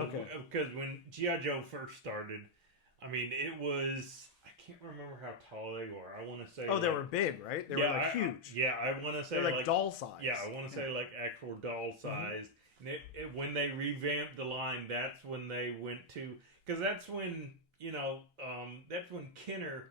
Because when G.I. Joe first started, I mean, it was... I can't remember how tall they were. I want to say... they were big, right? They were, like, huge. I want to say... They're like doll size. Yeah, I want to say, like, actual doll size. And when they revamped the line, that's when they went to... Because that's when, that's when Kenner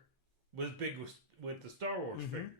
was big with the Star Wars figures.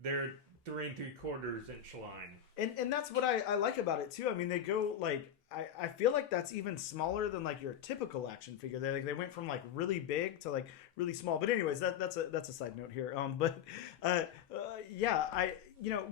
They're 3 3/4 inch line. And that's what I like about it too. I mean, they go like I feel like that's even smaller than like your typical action figure. They went from like really big to like really small. But anyways, that's a side note here.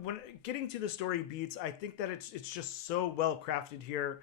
When getting to the story beats, I think that it's just so well crafted here.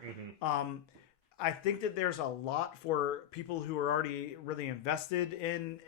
I think that there's a lot for people who are already really invested in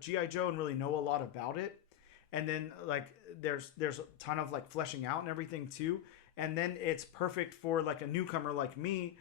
G.I. Joe and really know a lot about it. And then like there's a ton of like fleshing out and everything too. And then it's perfect for like a newcomer like me.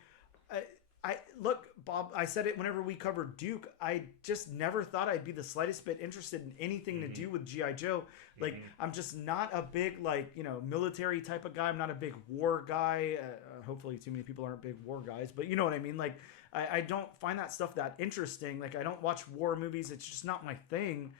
I look, Bob, I said it whenever we covered Duke. I just never thought I'd be the slightest bit interested in anything to do with G.I. Joe. Like I'm just not a big like, military type of guy. I'm not a big war guy. Hopefully too many people aren't big war guys, but you know what I mean? Like I don't find that stuff that interesting. Like I don't watch war movies. It's just not my thing.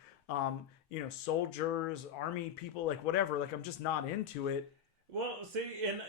Soldiers, army people, like whatever, like I'm just not into it. Well, see, and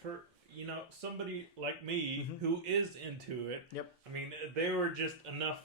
for somebody like me who is into it. Yep. I mean, there were just enough,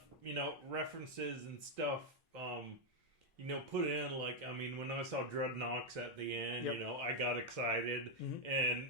references and stuff, put in. Like, I mean, when I saw Dreadnoks at the end, I got excited, and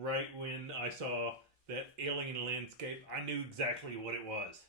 right when I saw that alien landscape, I knew exactly what it was.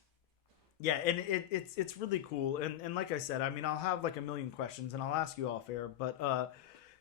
Yeah, and it's really cool, and like I said, I mean, I'll have like a million questions, and I'll ask you off air, but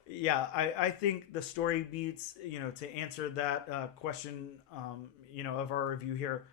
I think the story beats, to answer that question, of our review here,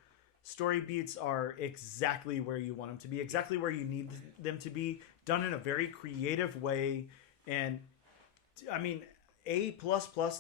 story beats are exactly where you want them to be, exactly where you need them to be, done in a very creative way, and I mean, A++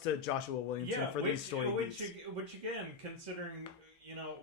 to Joshua Williamson for these story beats. Which again, considering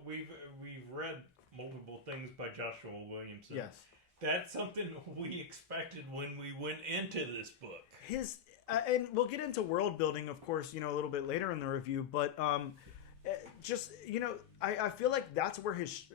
we've read multiple things by Joshua Williamson. Yes. That's something we expected when we went into this book. And we'll get into world building, of course, a little bit later in the review, but I feel like that's where his,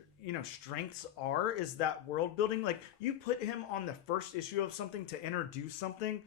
strengths are, is that world building. Like, you put him on the first issue of something to introduce something,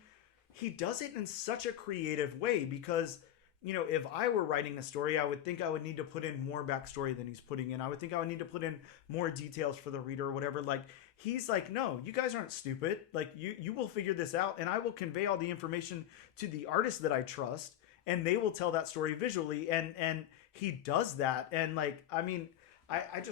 he does it in such a creative way because, you know, if I were writing a story, I would think I would need to put in more backstory than he's putting in. I would think I would need to put in more details for the reader or whatever. Like, he's like, no, you guys aren't stupid. Like, you will figure this out, and I will convey all the information to the artist that I trust, and they will tell that story visually. And he does that. And, like, I mean, I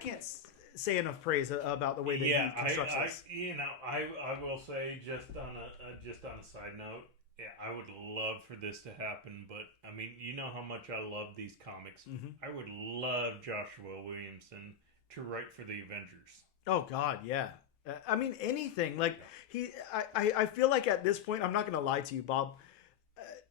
can't say enough praise about the way that he constructs this. I will say just on a side note, I would love for this to happen, but I mean, you know how much I love these comics. Mm-hmm. I would love Joshua Williamson to write for the Avengers. Oh God, yeah. I mean, anything. Like I feel like at this point, I'm not going to lie to you, Bob.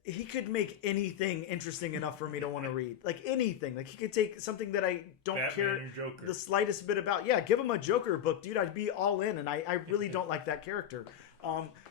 He could make anything interesting enough for me to want to read. Like anything. Like he could take something that I don't care the slightest bit about. Yeah, give him a Joker book, dude. I'd be all in, and I really don't like that character.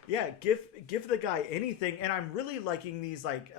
Yeah, give the guy anything, and I'm really liking these like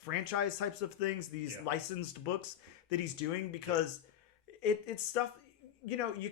franchise types of things, these licensed books that he's doing because it's stuff. You know, you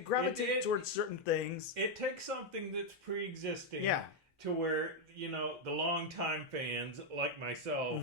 gravitate towards certain things. It takes something that's pre-existing. Yeah. To where, you know, the longtime fans like myself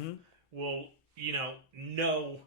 will, you know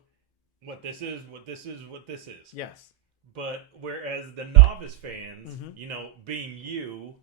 what this is, what this is, what this is. Yes. But whereas the novice fans, you know, being you,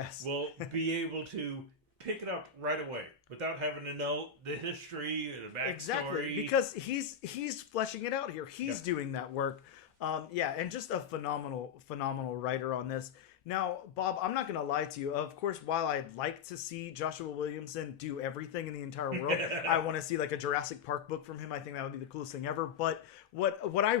will be able to pick it up right away without having to know the history or the backstory. Exactly, because he's fleshing it out here. He's doing that work. And just a phenomenal writer on this. Now, Bob, I'm not going to lie to you. Of course, while I'd like to see Joshua Williamson do everything in the entire world, I want to see like a Jurassic Park book from him. I think that would be the coolest thing ever. But what I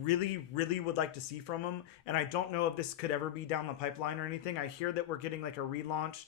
really, really would like to see from him, and I don't know if this could ever be down the pipeline or anything. I hear that we're getting like a relaunch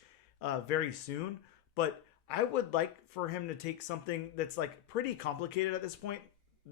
very soon. But I would like for him to take something that's like pretty complicated at this point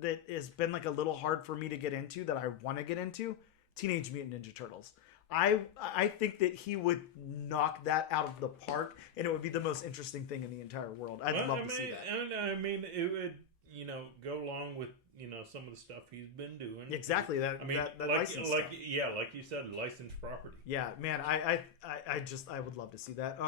that has been like a little hard for me to get into that I want to get into. Teenage Mutant Ninja Turtles. I think that he would knock that out of the park, and it would be the most interesting thing in the entire world. I'd love to see that. I mean, it would, you know, go along with, you know, some of the stuff he's been doing. Exactly. That licensed stuff. Like you said, licensed property. Yeah, man. I would love to see that.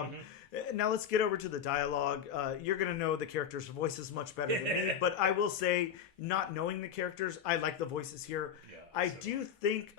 Now let's get over to the dialogue. You're gonna know the characters' voices much better than me, but I will say, not knowing the characters, I like the voices here. Yeah, I do think.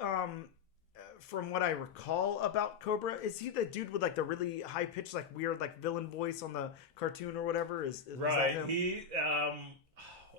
From what I recall about Cobra, is he the dude with like the really high pitched, like weird, like villain voice on the cartoon or whatever? Is right? That him? He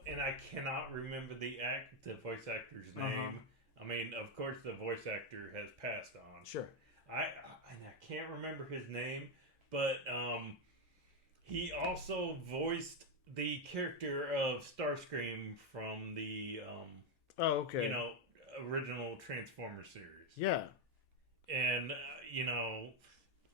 and I cannot remember the voice actor's name. I mean, of course, the voice actor has passed on. Sure. I can't remember his name, but he also voiced the character of Starscream from the you know, original Transformers series. Yeah. And, you know,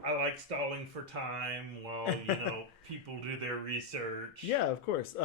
I like stalling for time while, you know, people do their research. Yeah, of course.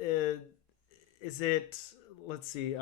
Is it, let's see,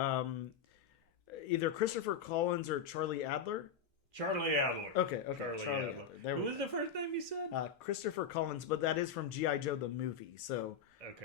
either Christopher Collins or Charlie Adler? Charlie Adler. Okay. Charlie Adler. Who was the first name you said? Christopher Collins, but that is from G.I. Joe the movie, so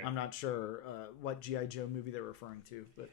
I'm not sure what G.I. Joe movie they're referring to. But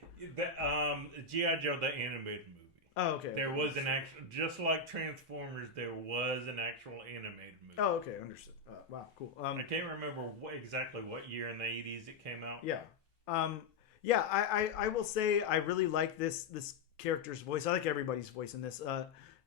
G.I. Joe the animated movie. Oh, okay. There was an actual, just like Transformers, there was an actual animated movie. Oh, okay, understood. Wow, cool. I can't remember exactly what year in the 80s it came out. Yeah. I will say I really like this character's voice. I like everybody's voice in this.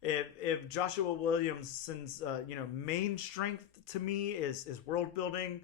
If Joshua Williamson's main strength to me is world building,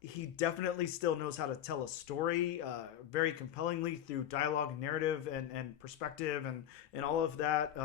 he definitely still knows how to tell a story very compellingly through dialogue, narrative, and perspective, and all of that.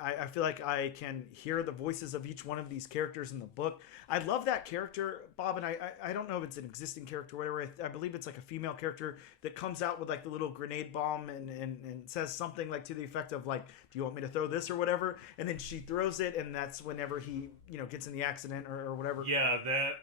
I feel like I can hear the voices of each one of these characters in the book. I love that character, Bob, and I don't know if it's an existing character or whatever. I believe it's like a female character that comes out with like the little grenade bomb and says something like to the effect of like, do you want me to throw this or whatever? And then she throws it, and that's whenever he, you know, gets in the accident or whatever. Yeah, that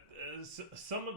some of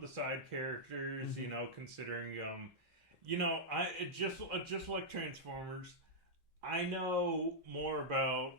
the side characters, you know, considering just like Transformers, I know more about,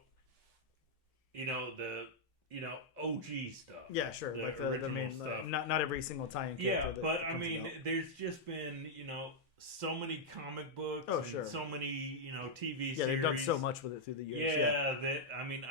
you know, the, you know, OG stuff. Yeah, sure. Like the main stuff. Not every single tie-in character. Yeah, but I mean, there's just been, you know, so many comic books. Oh, sure. And so many, you know, TV series. Yeah, they've done so much with it through the years. Yeah, that I mean,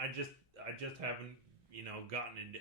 just haven't gotten into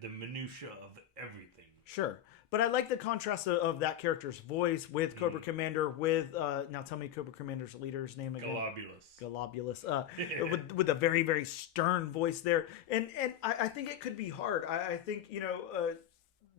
the minutia of everything. Sure. But I like the contrast of that character's voice with Cobra Commander, with, now tell me Cobra Commander's leader's name again. Globulus. With a very, very stern voice there. And I think it could be hard. I think,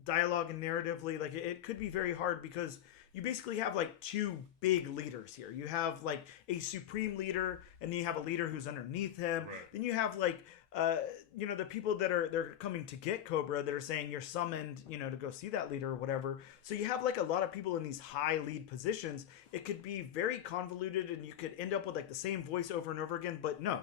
dialogue and narratively, like, it could be very hard because you basically have, like, two big leaders here. You have, like, a supreme leader, and then you have a leader who's underneath him. Right. Then you have, like, the people that they're coming to get Cobra that are saying you're summoned, to go see that leader or whatever. So you have like a lot of people in these high lead positions. It could be very convoluted and you could end up with like the same voice over and over again. But no,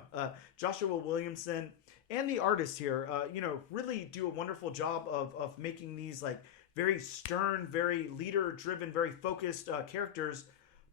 Joshua Williamson and the artist here, really do a wonderful job of making these like very stern, very leader driven, very focused characters,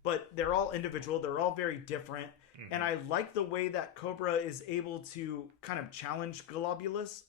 but they're all individual. They're all very different. And I like the way that Cobra is able to kind of challenge Globulus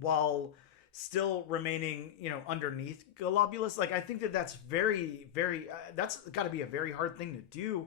while still remaining, underneath Globulus. Like, I think that's very, very... that's got to be a very hard thing to do.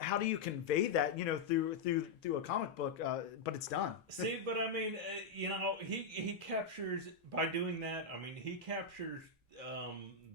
How do you convey that, through a comic book? But it's done. See, but I mean, he captures... By doing that, I mean, he captures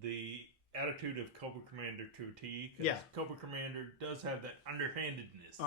the... attitude of Cobra Commander to a T, because Cobra Commander does have that underhandedness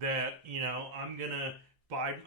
that I'm gonna bide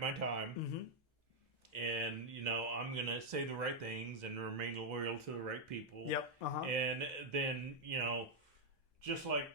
my time, and I'm gonna say the right things and remain loyal to the right people. And then just like,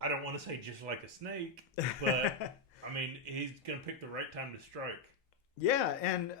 I don't want to say just like a snake, but I mean, he's gonna pick the right time to strike. Yeah, and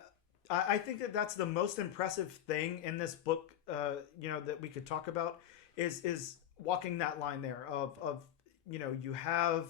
I think that's the most impressive thing in this book, that we could talk about is walking that line there of you have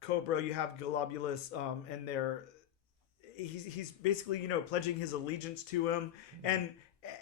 Cobra, you have Globulus, and he's basically pledging his allegiance to him, and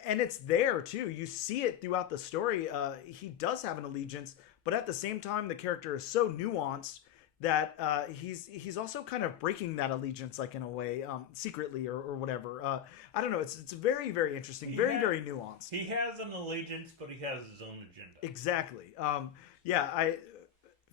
it's there too. You see it throughout the story. He does have an allegiance, but at the same time, the character is so nuanced that he's also kind of breaking that allegiance, like in a way, secretly or whatever. I don't know. It's very, very interesting, very nuanced. He has an allegiance, but he has his own agenda. Exactly.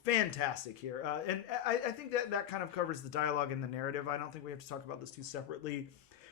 Fantastic here, and I think that kind of covers the dialogue and the narrative. I don't think we have to talk about this too separately.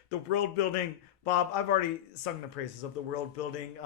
The world building, Bob. I've already sung the praises of the world building.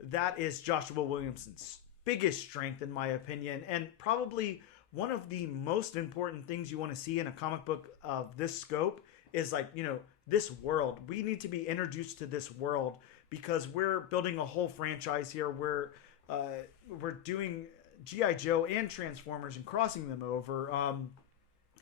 That is Joshua Williamson's biggest strength, in my opinion, and probably one of the most important things you want to see in a comic book of this scope is like, this world. We need to be introduced to this world because we're building a whole franchise here. We're doing G.I. Joe and Transformers and crossing them over.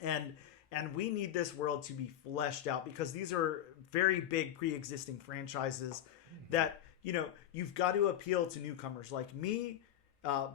And we need this world to be fleshed out because these are very big pre-existing franchises that, you've got to appeal to newcomers like me.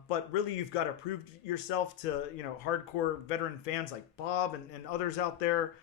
But really, you've got to prove yourself to, hardcore veteran fans like Bob and others out there.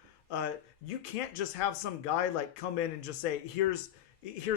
You can't just have some guy like come in and just say, here's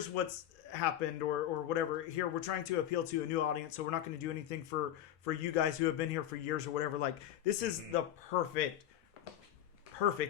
what's happened or whatever. Here, we're trying to appeal to a new audience, so we're not going to do anything for you guys who have been here for years or whatever. Like, this is the perfect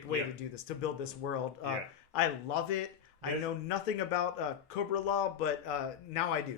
way to do this, to build this world. I love it. I know nothing about Cobra Law, but now I do,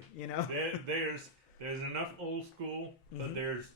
There's enough old school, but there's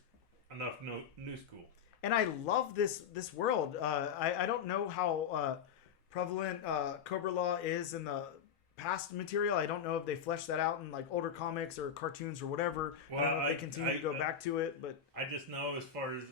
enough new school. And I love this world. I don't know how prevalent Cobra Law is in the past material. I don't know if they fleshed that out in like older comics or cartoons or whatever. Well, I don't know if they continue to go back to it, but I just know as far as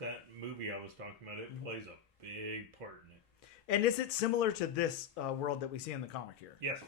that movie I was talking about, it plays a big part in it. And is it similar to this world that we see in the comic here? Yes.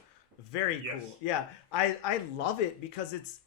Very cool. Yeah, I love it because it's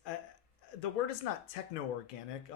the word is not techno-organic,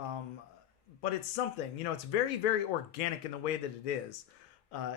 but it's something. It's very, very organic in the way that it is.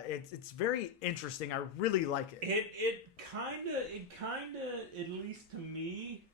It's very interesting. I really like it. It kind of, at least to me,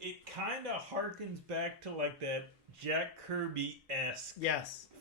it kind of harkens back to like that Jack Kirby-esque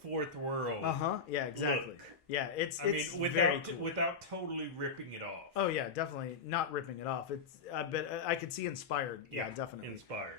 Fourth World. Yeah, exactly. Look. Yeah, it's without cool. without totally ripping it off. Oh yeah, definitely not ripping it off. But I could see inspired. Yeah, definitely inspired.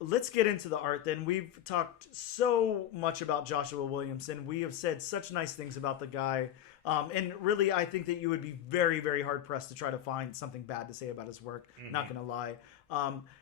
Let's get into the art then. We've talked so much about Joshua Williamson. We have said such nice things about the guy. And really, I think that you would be very, very hard pressed to try to find something bad to say about his work. Not going to lie.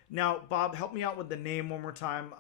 Now, Bob, help me out with the name one more time.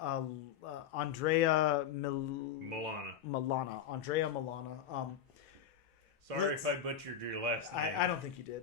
Andrea Milana. Andrea Milana. Sorry if I butchered your last name. I don't think you did.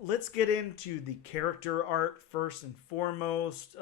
Let's get into the character art first and foremost.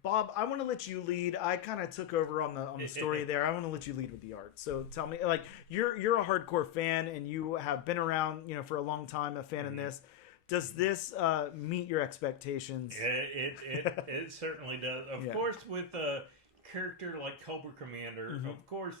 Bob, I want to let you lead. I kind of took over on the story there. I want to let you lead with the art. So tell me, like, you're a hardcore fan and you have been around, for a long time, a fan in this. Does this meet your expectations? It certainly does. Of course, with a character like Cobra Commander, of course,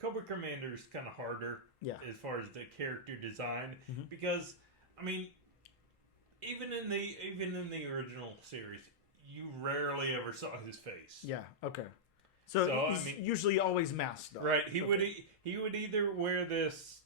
Cobra Commander is kind of harder as far as the character design because, I mean, even in the original series, you rarely ever saw his face. Yeah. Okay. So he's usually always masked, though. Right. He would either wear this,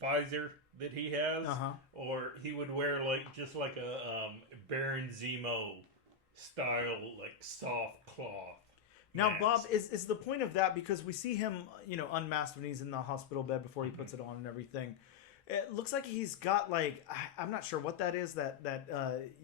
visor that he has, or he would wear just like a Baron Zemo style, like soft cloth. Now, Bob, is the point of that because we see him, unmasked when he's in the hospital bed before he puts it on and everything. It looks like he's got I'm not sure what that is, that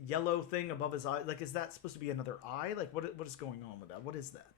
yellow thing above his eye. Like, is that supposed to be another eye? Like, what is going on with that? What is that?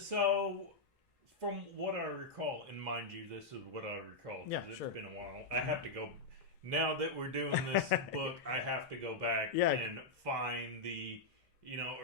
So from what I recall, and mind you, this is what I recall. Yeah, sure. It's been a while. I have to go. Now that we're doing this book, I have to go back and find the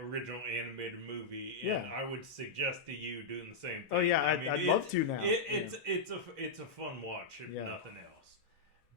original animated movie, and I would suggest to you doing the same thing. Oh yeah, I'd love to now. It's a fun watch, if nothing else.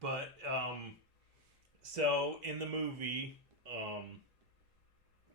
But so in the movie,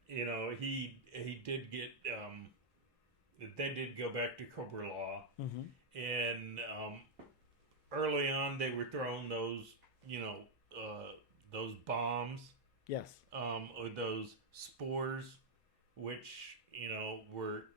he did get they did go back to Cobra Law, and early on they were throwing those bombs. Yes. Or those spores, which, were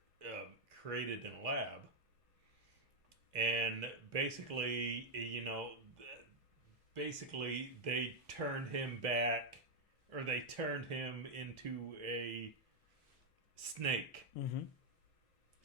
created in a lab. And basically, they turned him back, or they turned him into a snake,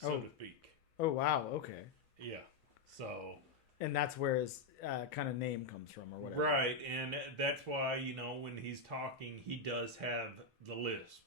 so to speak. Oh, wow. Okay. Yeah. So... And that's where his kind of name comes from, or whatever. Right, and that's why, when he's talking, he does have the lisp.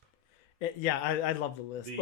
I love the lisp.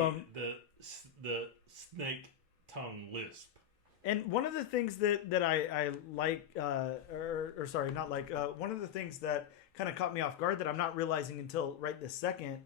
The snake tongue lisp. And one of the things that I like, one of the things that kind of caught me off guard that I'm not realizing until right this second,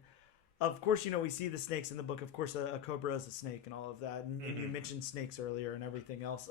of course, we see the snakes in the book. Of course, a cobra is a snake and all of that. And you mentioned snakes earlier and everything else.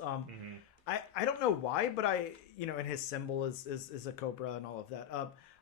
I don't know why, but and his symbol is a cobra and all of that.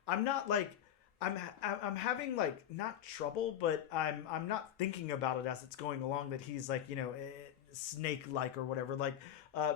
I'm not I'm having not trouble, but I'm not thinking about it as it's going along that he's snake-like or whatever.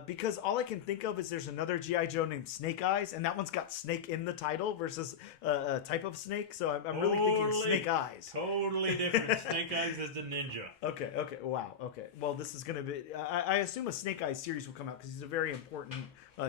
Because all I can think of is there's another G.I. Joe named Snake Eyes, and that one's got snake in the title versus a type of snake. So I'm really thinking Snake Eyes. Totally different. Snake Eyes is the ninja. Okay. Wow. Okay. Well, this is going to be... I assume a Snake Eyes series will come out because he's a very important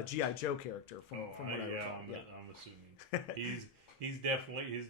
G.I. Joe character from what I recall. I'm assuming. He's definitely,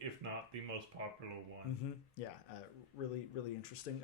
if not the most popular one. Yeah. Really, really interesting.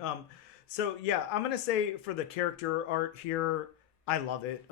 So, yeah, I'm going to say for the character art here, I love it.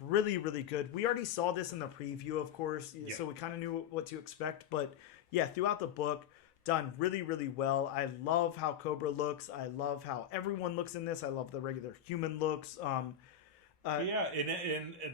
Really, really good. We already saw this in the preview, of course, so we kind of knew what to expect. But, yeah, throughout the book, done really, really well. I love how Cobra looks. I love how everyone looks in this. I love the regular human looks. And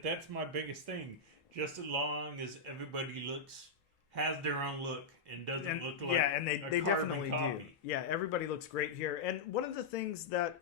that's my biggest thing. Just as long as everybody has their own look and doesn't look like and they definitely do. Yeah, everybody looks great here. And one of the things that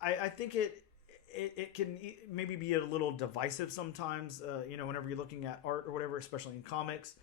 I think it can maybe be a little divisive sometimes. Whenever you're looking at art or whatever, especially in comics,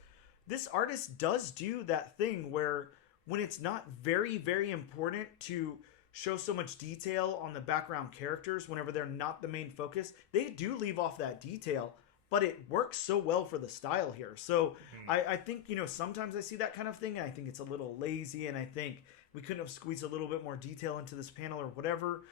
this artist does do that thing where when it's not very, very important to show so much detail on the background characters, whenever they're not the main focus, they do leave off that detail. But it works so well for the style here. So I think, sometimes I see that kind of thing, and I think it's a little lazy, and I think we couldn't have squeezed a little bit more detail into this panel or whatever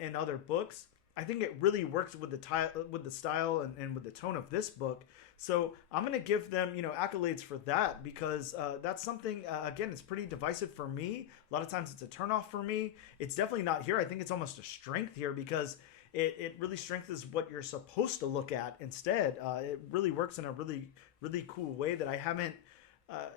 in other books. I think it really works with the style and with the tone of this book. So I'm going to give them, accolades for that because that's something, again, it's pretty divisive for me. A lot of times it's a turnoff for me. It's definitely not here. I think it's almost a strength here because it really strengthens what you're supposed to look at instead. It really works in a really, really cool way that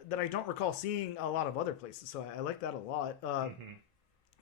that I don't recall seeing a lot of other places. So I like that a lot.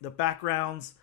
The backgrounds,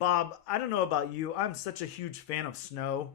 Bob, I don't know about you. I'm such a huge fan of snow.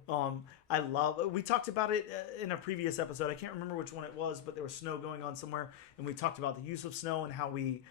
We talked about it in a previous episode. I can't remember which one it was, but there was snow going on somewhere, and we talked about the use of snow and how we,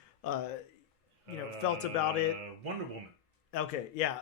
felt about it. Wonder Woman. Okay, yeah.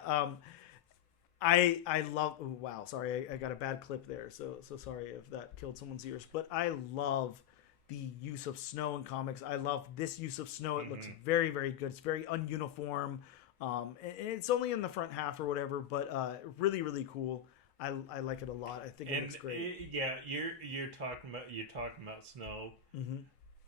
I love. Oh, wow, sorry, I got a bad clip there. So sorry if that killed someone's ears. But I love the use of snow in comics. I love this use of snow. It looks very, very good. It's very ununiform. And it's only in the front half or whatever, but really, really cool. I like it a lot. I think it looks great. You're talking about snow.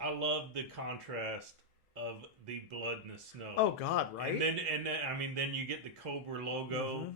I love the contrast of the blood and the snow. Oh God, right? And then then you get the Cobra logo,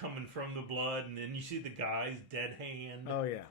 coming from the blood, and then you see the guy's dead hand. Oh yeah.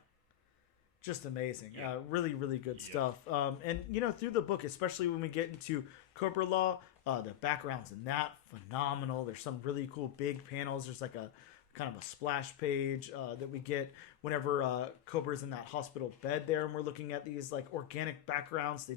Just amazing. Really, really good stuff. And, through the book, especially when we get into Cobra Law, the backgrounds in that, phenomenal. There's some really cool big panels. There's like a kind of a splash page that we get whenever Cobra's in that hospital bed there, and we're looking at these like organic backgrounds.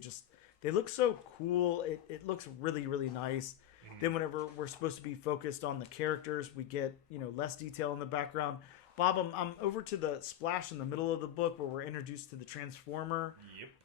They look so cool. It looks really, really nice. Then whenever we're supposed to be focused on the characters, we get, less detail in the background. Bob, I'm over to the splash in the middle of the book where we're introduced to the Transformer.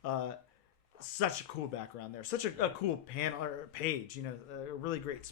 Yep. Such a cool background there. Such a cool panel or page. A really great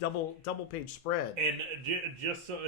double page spread. And just so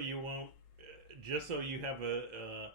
you have a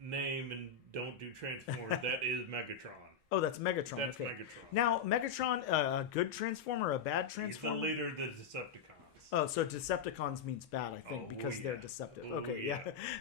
name and don't do Transformers, that is Megatron. Oh, that's Megatron. That's okay. Megatron. Now, Megatron, a good Transformer, a bad Transformer? He's the leader of the Decepticons. Oh, so Decepticons means bad, I think, because they're deceptive. Oh, okay, yeah.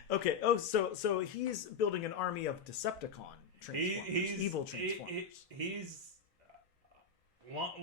Okay. Oh, so he's building an army of Decepticon Transformers, evil Transformers. He's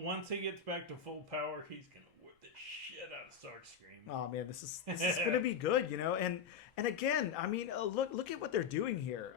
once he gets back to full power, he's gonna whip the shit out of Starscream. Oh man, this is gonna be good, And again, I mean, look at what they're doing here.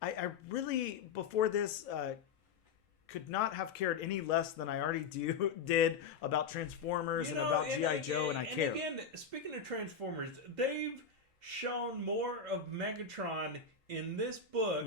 I really before this. Could not have cared any less than I already did about Transformers and about G.I. Joe, and I care. And again, speaking of Transformers, they've shown more of Megatron in this book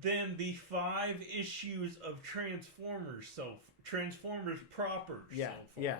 than the 5 issues of Transformers Transformers proper so far. Yeah,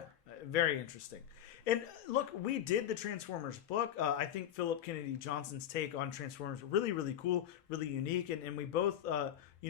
very interesting. And look, we did the Transformers book. I think Philip Kennedy Johnson's take on Transformers really, really cool, really unique, and we both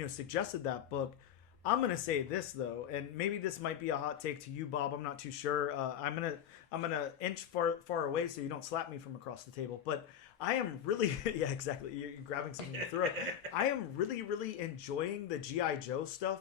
suggested that book. I'm gonna say this though, and maybe this might be a hot take to you, Bob. I'm not too sure. I'm gonna inch far away so you don't slap me from across the table. But I am really, yeah, exactly. You're grabbing something in your throat. I am really, really enjoying the G.I. Joe stuff,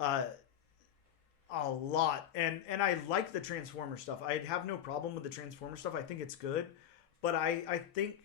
a lot, and I like the Transformer stuff. I have no problem with the Transformer stuff. I think it's good, but I think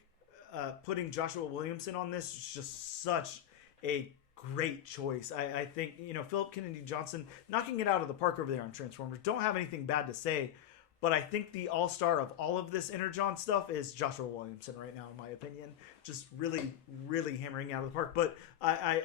putting Joshua Williamson on this is just such a great choice. I think, Philip Kennedy Johnson knocking it out of the park over there on Transformers. Don't have anything bad to say, but I think the all-star of all of this Energon stuff is Joshua Williamson right now, in my opinion. Just really, really hammering out of the park. But I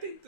think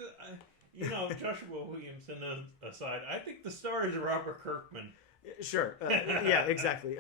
Joshua Williamson aside, I think the star is Robert Kirkman. Sure. Yeah, exactly.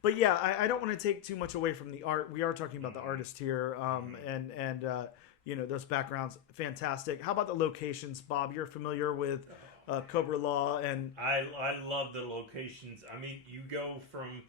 But yeah, I don't want to take too much away from the art. We are talking about the artist here, and those backgrounds, fantastic. How about the locations, Bob? You're familiar with Cobra Law, and I love the locations. I mean, you go from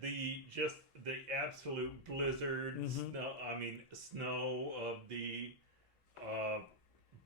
the absolute blizzard, snow of the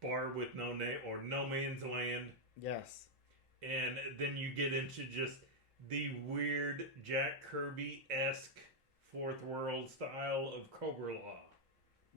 bar with no name or no man's land. Yes. And then you get into just the weird Jack Kirby-esque Fourth World style of Cobra Law.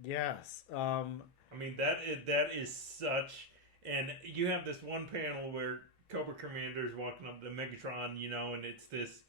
Yes. That is such, and you have this one panel where Cobra Commander is walking up to Megatron, and it's this,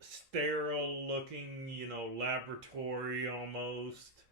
sterile looking, laboratory almost.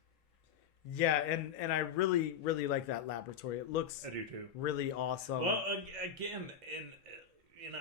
Yeah, and I really, really like that laboratory. It looks I do too. Really awesome. Well, again, and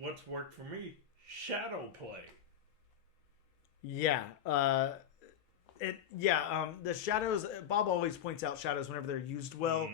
what's worked for me, shadow play. Yeah, The shadows. Bob always points out shadows whenever they're used well.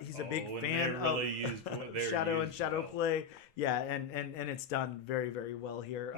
He's a big fan of shadow and shadow play. Yeah, and it's done very, very well here.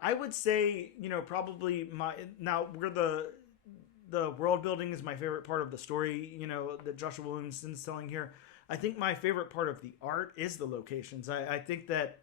I would say, probably where the world building is my favorite part of the story, that Joshua Williamson's telling here. I think my favorite part of the art is the locations. I think that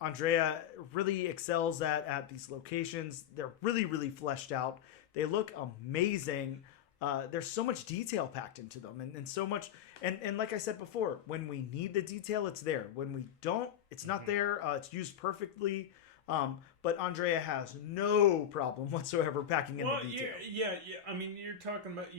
Andrea really excels at these locations. They're really, really fleshed out. They look amazing. There's so much detail packed into them, and so much. And like I said before, when we need the detail, it's there. When we don't, it's not there. It's used perfectly. But Andrea has no problem whatsoever packing in the detail. Yeah. I mean, you're talking about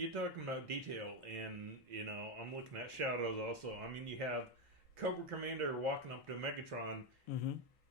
detail, and I'm looking at shadows also. I mean, you have Cobra Commander walking up to Megatron.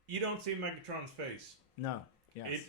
You don't see Megatron's face. No. Yes.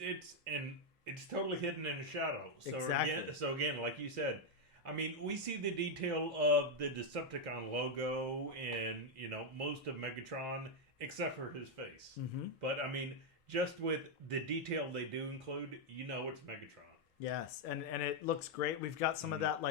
It's totally hidden in the shadow. So exactly. Again, like you said, I mean, we see the detail of the Decepticon logo and most of Megatron except for his face. But I mean, just with the detail they do include, it's Megatron. Yes, and it looks great. We've got some of that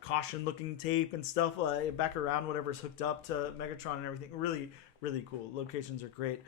caution-looking tape and stuff back around whatever's hooked up to Megatron and everything. Really, really cool. Locations are great.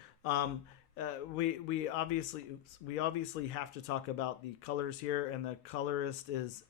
We obviously have to talk about the colors here, and the colorist is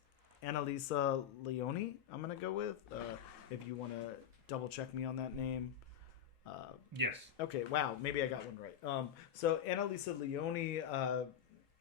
Annalisa Leone. I'm gonna go with if you want to double check me on that name. Yes. Okay. Wow. Maybe I got one right. So Annalisa Leone,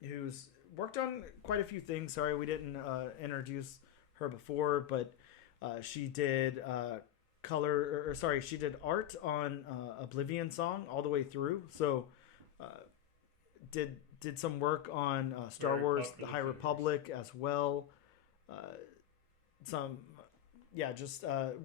who's worked on quite a few things. Sorry, we didn't introduce her before, but she did she did art on Oblivion Song all the way through. So did some work on Star Wars: The High Republic as well.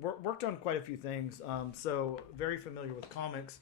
Worked on quite a few things. So very familiar with comics.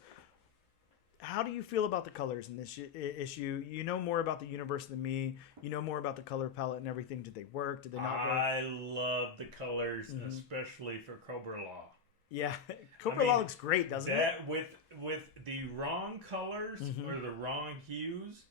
How do you feel about the colors in this issue? You know more about the universe than me. You know more about the color palette and everything. Did they work? Did they not work? I love the colors, especially for Cobra Law. Yeah, Cobra Law looks great, doesn't it? With the wrong colors or the wrong hues,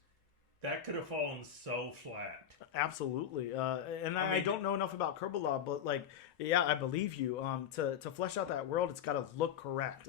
that could have fallen so flat. Absolutely. I don't know enough about Cobra Law, but I believe you. To flesh out that world, it's got to look correct.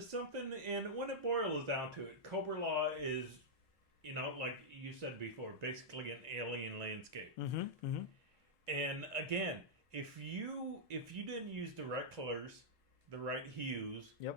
Something, and when it boils down to it, Cobra Law is, like you said before, basically an alien landscape. And again, if you didn't use the right colors, the right hues, yep.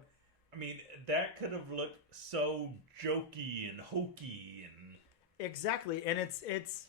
I mean, that could have looked so jokey and hokey and exactly, and it's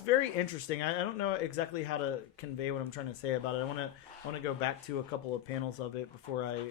very interesting. I don't know exactly how to convey what I'm trying to say about it. I want to go back to a couple of panels of it before I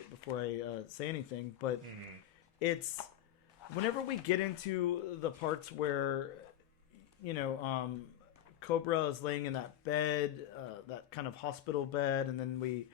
say anything. But it's whenever we get into the parts where Cobra is laying in that bed, that kind of hospital bed, and then we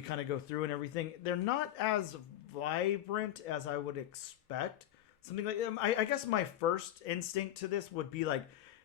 kind of go through and everything. They're not as vibrant as I would expect. Something like I guess my first instinct to this would be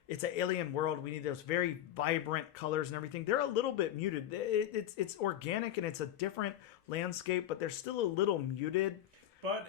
it's an alien world. We need those very vibrant colors and everything. They're a little bit muted. It's organic and it's a different landscape, but they're still a little muted. But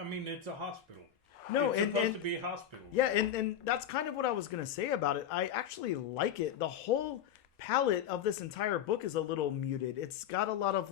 I mean, it's a hospital. No, it's supposed to be a hospital. Yeah, and that's kind of what I was gonna say about it. I actually like it. The whole palette of this entire book is a little muted. It's got a lot of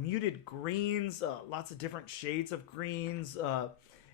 muted greens, lots of different shades of greens,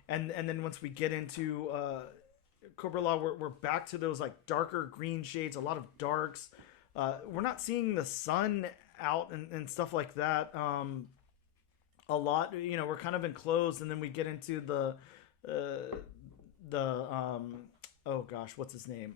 and then once we get into Cobra Law, we're back to those darker green shades, a lot of darks. We're not seeing the sun out and stuff like that a lot. We're kind of enclosed, and then we get into the oh gosh, what's his name?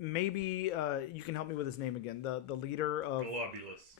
Maybe you can help me with his name again. The leader of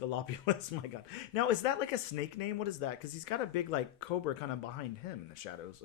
Globulus. My God. Now, is that a snake name? What is that? Because he's got a big cobra kind of behind him in the shadows,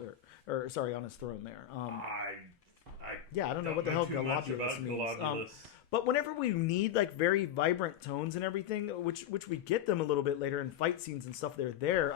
or sorry, on his throne there. I don't know what the hell Globulus means. But whenever we need very vibrant tones and everything, which we get them a little bit later in fight scenes and stuff, they're there.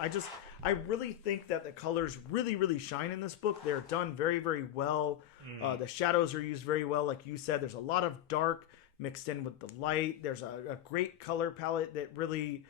I really think that the colors really, really shine in this book. They're done very, very well. The shadows are used very well. Like you said, there's a lot of dark mixed in with the light. There's a great color palette that really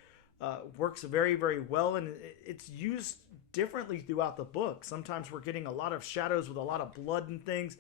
works very, very well, and it's used differently throughout the book. Sometimes we're getting a lot of shadows with a lot of blood and things.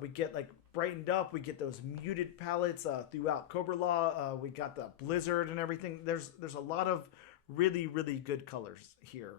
We get like brightened up. We get those muted palettes throughout Cobra Law. We got the blizzard and everything. There's a lot of really, really good colors here.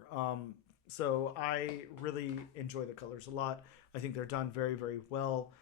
So I really enjoy the colors a lot. I think they're done very, very well.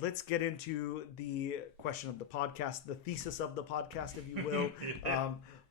Let's get into the question of the podcast, the thesis of the podcast, if you will.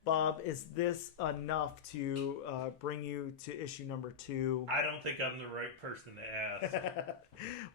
Bob, is this enough to bring you to issue number 2? I don't think I'm the right person to ask.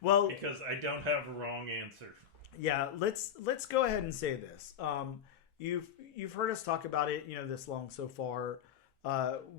Well, because I don't have a wrong answer. Yeah, let's go ahead and say this. You've heard us talk about it, this long so far.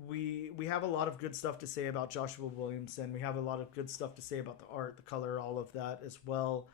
We have a lot of good stuff to say about Joshua Williamson. We have a lot of good stuff to say about the art, the color, all of that as well.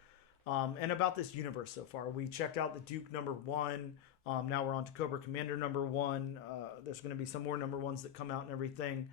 And about this universe so far. We checked out the Duke number 1. Now we're on to Cobra Commander number 1. There's going to be some more number 1s that come out and everything.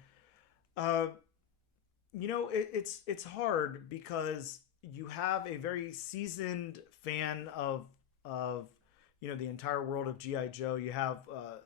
It's hard because you have a very seasoned fan of the entire world of G.I. Joe. You have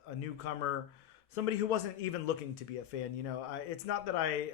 a newcomer, somebody who wasn't even looking to be a fan. It's not that I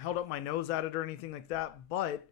held up my nose at it or anything like that, but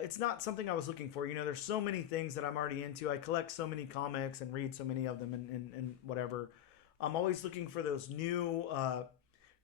it's not something I was looking for. There's so many things that I'm already into. I collect so many comics and read so many of them and whatever. I'm always looking for those new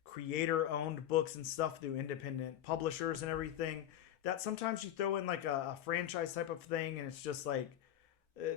creator-owned books and stuff through independent publishers and everything. That sometimes you throw in like a franchise type of thing, and it's just like,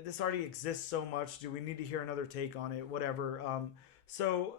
this already exists so much. Do we need to hear another take on it? Whatever. So,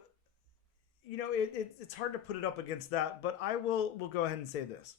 it's hard to put it up against that, but we'll go ahead and say this.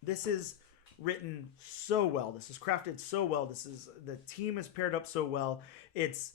This is written so well. This is crafted so well. The team is paired up so well. It's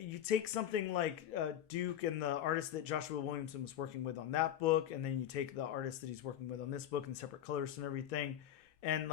you take something like Duke and the artist that Joshua Williamson was working with on that book, and then you take the artist that he's working with on this book in separate colors and everything, and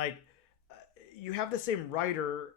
you have the same writer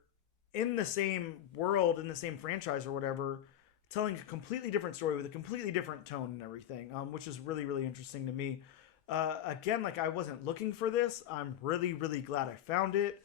in the same world, in the same franchise or whatever, telling a completely different story with a completely different tone and everything, which is really, really interesting to me. Again, I wasn't looking for this. I'm really, really glad I found it.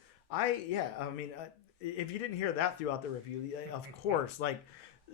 If you didn't hear that throughout the review, of course,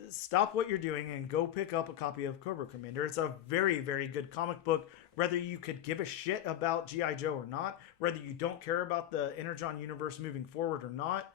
stop what you're doing and go pick up a copy of Cobra Commander. It's a very, very good comic book, whether you could give a shit about G.I. Joe or not, whether you don't care about the Energon Universe moving forward or not.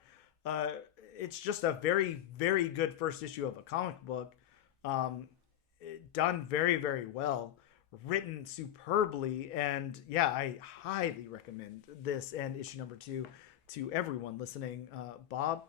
It's just a very, very good first issue of a comic book, done very, very well. Written superbly, and I highly recommend this and issue number 2 to everyone listening. Bob,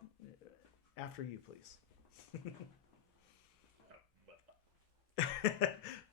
after you, please.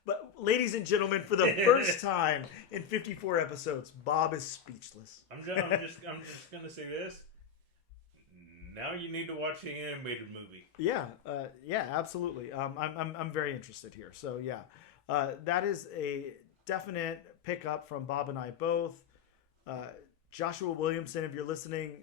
But ladies and gentlemen, for the first time in 54 episodes, Bob is speechless. I'm just gonna say this. Now you need to watch the animated movie. Yeah, absolutely. I'm very interested here. So yeah. That is a definite pickup from Bob and I both. Joshua Williamson, if you're listening,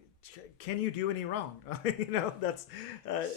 can you do any wrong? That's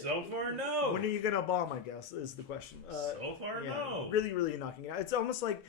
so far no. When are you gonna bomb? I guess is the question. So far no. Really, really knocking out. It's almost like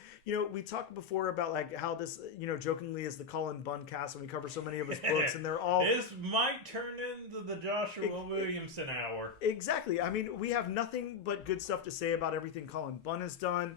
we talked before about how this jokingly is the Colin Bunn cast, and we cover so many of his books, and they're all. This might turn into the Joshua Williamson hour. Exactly. I mean, we have nothing but good stuff to say about everything Colin Bunn has done.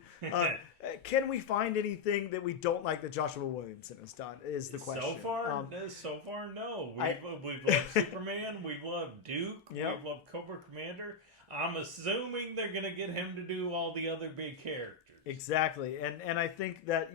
Can we find anything that we don't like that Joshua Williamson has done? Is the question. So far, no. We've loved Superman. We've loved Duke. Yep. We've loved Cobra Commander. I'm assuming they're going to get him to do all the other big characters. Exactly. And I think that,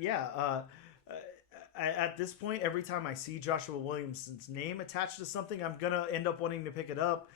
at this point, every time I see Joshua Williamson's name attached to something, I'm going to end up wanting to pick it up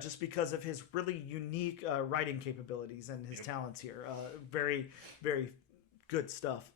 just because of his really unique writing capabilities and his talents here. Very, very good stuff.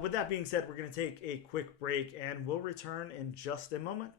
With that being said, we're going to take a quick break, and we'll return in just a moment.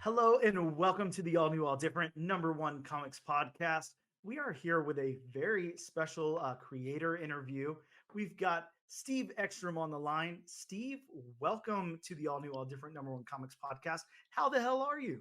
Hello and welcome to the All New, All Different #1 Comics Podcast. We are here with a very special creator interview. We've got Steve Ekstrom on the line. Steve, welcome to the All New, All Different #1 Comics Podcast. How the hell are you?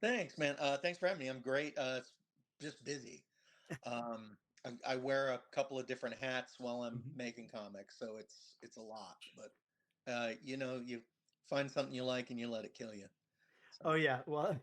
Thanks, man. Thanks for having me. I'm great. It's just busy. I wear a couple of different hats while I'm making comics, so it's a lot. But you find something you like and you let it kill you. So. Oh yeah, well,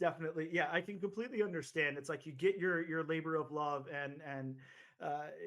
definitely. Yeah, I can completely understand. It's like you get your labor of love and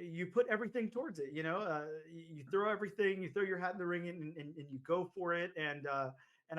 you put everything towards it. You throw everything, you throw your hat in the ring, and you go for it. And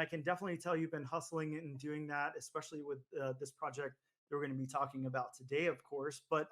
I can definitely tell you've been hustling and doing that, especially with this project that we're going to be talking about today, of course. But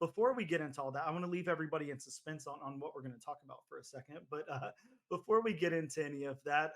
before we get into all that, I want to leave everybody in suspense on what we're going to talk about for a second. But before we get into any of that,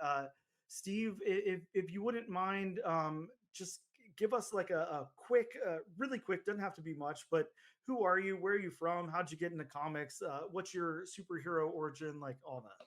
Steve, if you wouldn't mind, just give us like a quick, really quick, doesn't have to be much, but who are you? Where are you from? How'd you get into comics? What's your superhero origin? Like all that.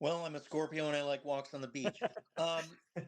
Well, I'm a Scorpio and I like walks on the beach.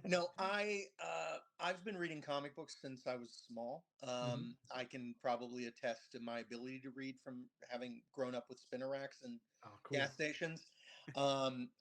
No, I've been reading comic books since I was small. Mm-hmm. I can probably attest to my ability to read from having grown up with spinner racks and Oh, gas cool. stations.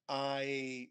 I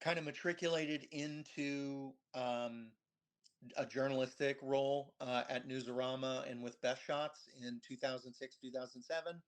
kind of matriculated into a journalistic role at Newsarama and with Best Shots in 2006, 2007.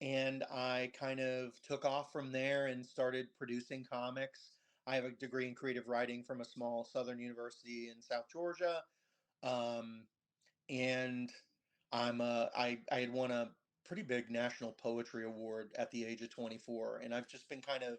And I kind of took off from there and started producing comics. I have a degree in creative writing from a small Southern university in South Georgia, um, and I had won a pretty big national poetry award at the age of 24, and I've just been kind of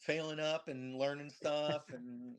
failing up and learning stuff, and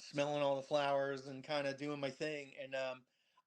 smelling all the flowers and kind of doing my thing. And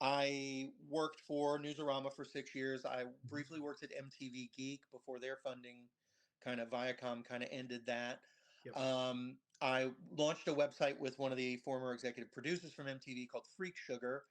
I worked for Newsarama for 6 years. I briefly worked at MTV Geek before their funding kind of Viacom kind of ended that. Yep. I launched a website with one of the former executive producers from MTV called Freak Sugar.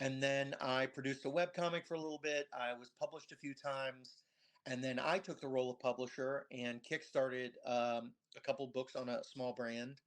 And then I produced a webcomic for a little bit. I was published a few times. And then I took the role of publisher and kickstarted a couple books on a small brand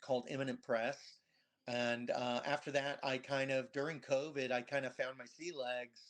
called Imminent Press. And after that, during COVID, I kind of found my sea legs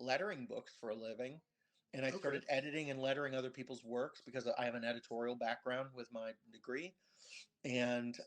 lettering books for a living. And I Okay. started editing and lettering other people's works because I have an editorial background with my degree. And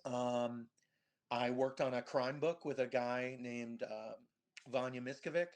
I worked on a crime book with a guy named Vanya Miskovic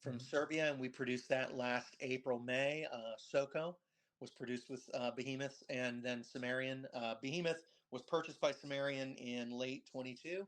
from Mm-hmm. Serbia, and we produced that last April, May. Soko was produced with Behemoth and then Sumerian. Behemoth was purchased by Sumerian in late 22,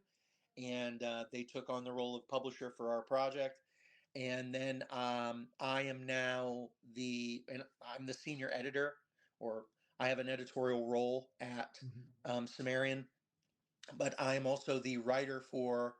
and they took on the role of publisher for our project. And then I'm the senior editor, or I have an editorial role at Mm-hmm. Sumerian, but I am also the writer for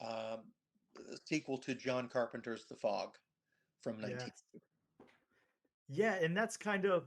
um, the sequel to John Carpenter's The Fog from 19. Yes. Yeah, and that's kind of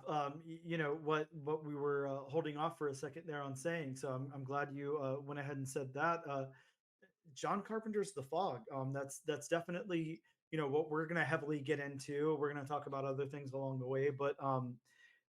what we were holding off for a second there on saying. So I'm glad you went ahead and said that. John Carpenter's The Fog. That's definitely what we're gonna heavily get into. We're gonna talk about other things along the way, but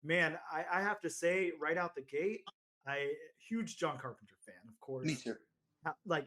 man, I have to say right out the gate, I huge John Carpenter fan, of Me course. too.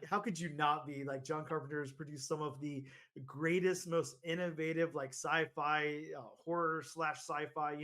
How could you not be? Like, John Carpenter has produced some of the greatest, most innovative, like sci-fi, horror slash sci-fi,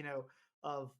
of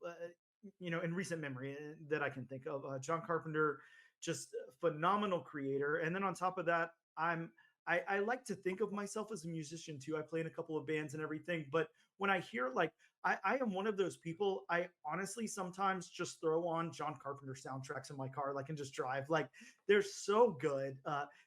in recent memory that I can think of. John Carpenter, just phenomenal creator. And then on top of that, I like to think of myself as a musician too. I play in a couple of bands and everything, but when I hear like I am one of those people. I honestly sometimes just throw on John Carpenter soundtracks in my car, like, and just drive. Like, they're so good.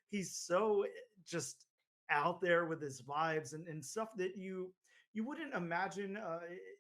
He's so just out there with his vibes and stuff that you wouldn't imagine.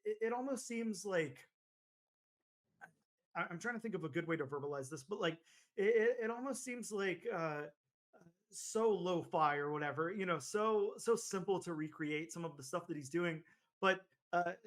It almost seems like I'm trying to think of a good way to verbalize this, but like it almost seems like so lo-fi or whatever, so simple to recreate some of the stuff that he's doing. But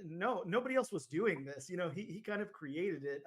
no, nobody else was doing this. He kind of created it.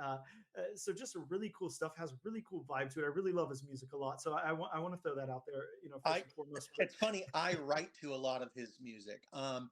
So just really cool stuff, has really cool vibe to it. I really love his music a lot. So I want to throw that out there, first I and foremost. But It's funny. I write to a lot of his music.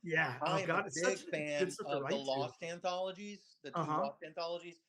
yeah, oh I am a God, it's big such good fan stuff to of the write to. Lost anthologies, the two Uh-huh. Lost anthologies.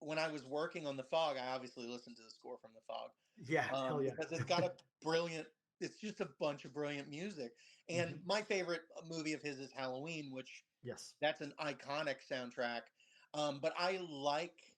When I was working on The Fog, I obviously listened to the score from The Fog Yeah, hell yeah. because it's got a brilliant. It's just a bunch of brilliant music. And Hmm. my favorite movie of his is Halloween, which Yes. that's an iconic soundtrack. But I like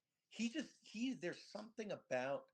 there's something about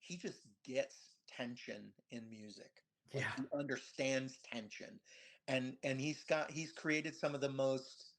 he just gets tension in music. Like Yeah. he understands tension. And he's created some of the most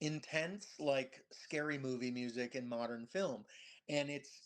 intense, like scary movie music in modern film. and it's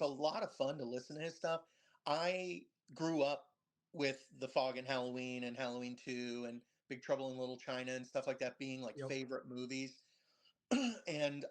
a lot of fun to listen to his stuff. I grew up with The Fog and Halloween 2 and Big Trouble in Little China and stuff like that being like Yep. favorite movies. And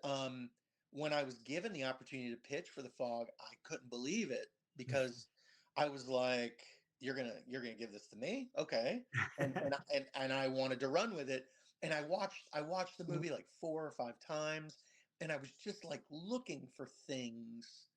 when I was given the opportunity to pitch for The Fog, I couldn't believe it because I was like, you're gonna give this to me, okay? And I wanted to run with it. And I watched the movie like 4 or 5 times, and I was just like looking for things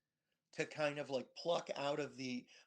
to kind of like pluck out of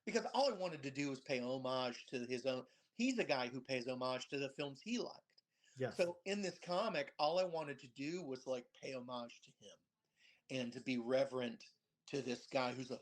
because all I wanted to do was pay homage to his own. He's a guy who pays homage to the films he liked. Yes. So in this comic, all I wanted to do was like pay homage to him and to be reverent to this guy who's a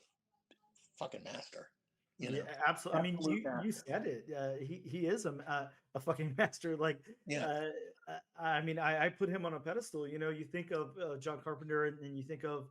fucking master. You know? Yeah, absolutely. I mean, you said it. He is a fucking master. Like, Yeah. I mean, I put him on a pedestal. You know, you think of John Carpenter, and you think of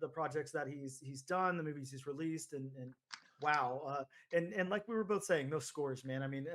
the projects that he's done, the movies he's released, and wow. And like we were both saying, those scores, man. I mean,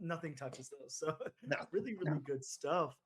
nothing touches those. So No. really good stuff.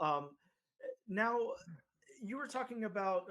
Now, you were talking about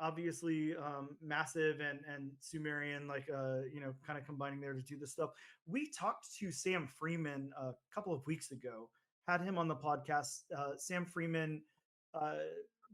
obviously Massive and Sumerian, like you know, kind of combining there to do this stuff. We talked to Sam Freeman a couple of weeks ago, had him on the podcast. Sam Freeman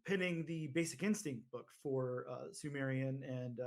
penning the Basic Instinct book for Sumerian, and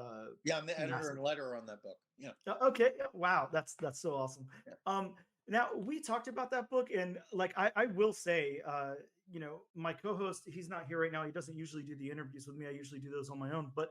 yeah, I'm the editor Massive. and letterer on that book. Yeah. Okay, wow, that's so awesome. Yeah. Now we talked about that book, and like I will say, you know, my co-host, he's not here right now. He doesn't usually do the interviews with me. I usually do those on my own. But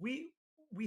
we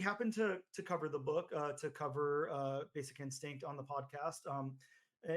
happened to cover the book, to cover Basic Instinct on the podcast.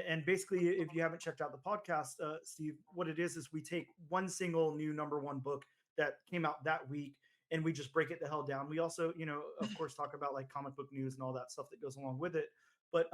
And basically, if you haven't checked out the podcast, Steve, what it is we take one single new #1 book that came out that week, and we just break it the hell down. We also, you know, of course, talk about like comic book news and all that stuff that goes along with it. But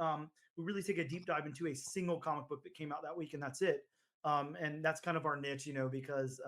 we really take a deep dive into a single comic book that came out that week, and that's it. And that's kind of our niche, you know, because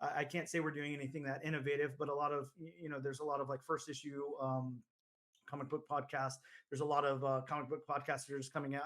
I can't say we're doing anything that innovative, but a lot of, you know, there's a lot of like first issue comic book podcasts. There's a lot of comic book podcasts that are just coming out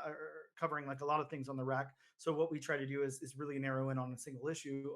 covering like a lot of things on the rack. So what we try to do is really narrow in on a single issue.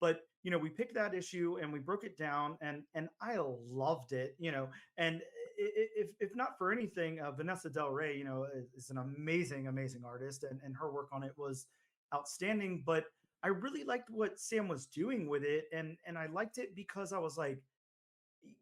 But you know, we picked that issue and we broke it down, and I loved it, you know. And if not for anything, Vanessa Del Rey, you know, is an amazing artist, and her work on it was outstanding. But I really liked what Sam was doing with it, and I liked it because I was like,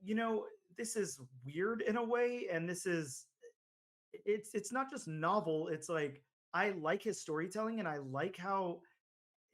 you know, this is weird in a way, and it's not just novel. It's like I like his storytelling, and I like how,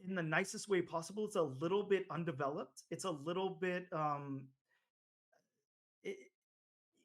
in the nicest way possible, it's a little bit undeveloped. It's a little bit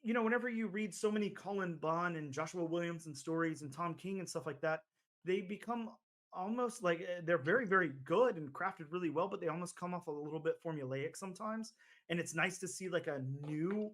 you know, whenever you read so many Colin Bunn and Joshua Williamson stories and Tom King and stuff like that, they become almost like they're very good and crafted really well, but they almost come off a little bit formulaic sometimes. And it's nice to see like a new,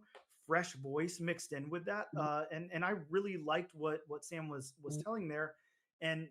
fresh voice mixed in with that. And I really liked what Sam was telling there. And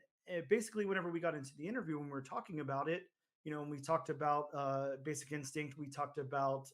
basically, whenever we got into the interview, when we were talking about it, you know, when we talked about Basic Instinct, we talked about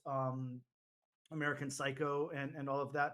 American Psycho and all of that.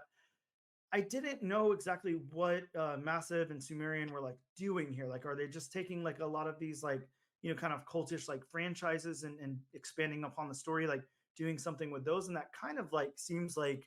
I didn't know exactly what Massive and Sumerian were like doing here. Like, are they just taking like a lot of these like, you know, kind of cultish like franchises and expanding upon the story, like doing something with those? And that kind of like seems like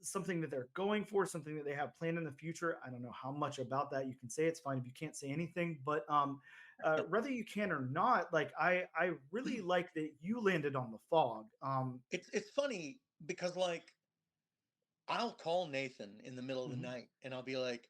something that they're going for, something that they have planned in the future. I don't know how much about that you can say. It's fine if you can't say anything, but whether you can or not, like I really like that you landed on the Fog. It's funny because like I'll call Nathan in the middle of the night and I'll be like,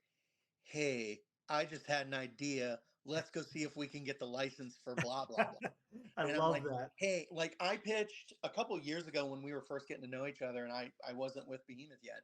hey, I just had an idea. Let's go see if we can get the license for blah, blah, blah. I And love I'm like, that. hey, like I pitched a couple years ago when we were first getting to know each other and I wasn't with Behemoth yet.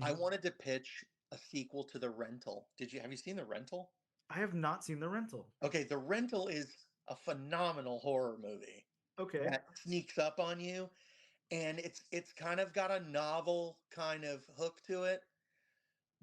I wanted to pitch a sequel to The Rental. Have you seen The Rental? I have not seen The Rental. Okay, The Rental is a phenomenal horror movie. Okay. That sneaks up on you. And it's kind of got a novel kind of hook to it.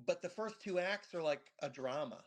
But the first 2 acts are like a drama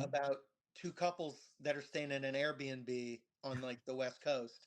about 2 couples that are staying in an Airbnb on like the West Coast.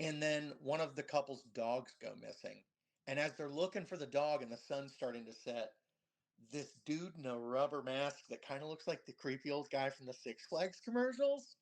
And then one of the couple's dogs go missing. And as they're looking for the dog and the sun's starting to set, this dude in a rubber mask that kind of looks like the creepy old guy from the Six Flags commercials,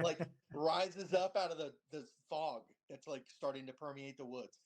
like rises up out of the fog that's like starting to permeate the woods.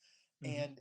And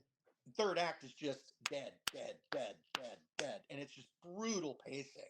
third act is just dead, dead, dead, dead, dead. And it's just brutal pacing.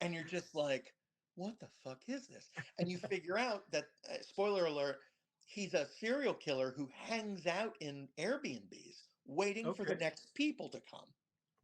And you're just like, what the fuck is this? And you figure out that, spoiler alert, he's a serial killer who hangs out in Airbnbs waiting for the next people to come.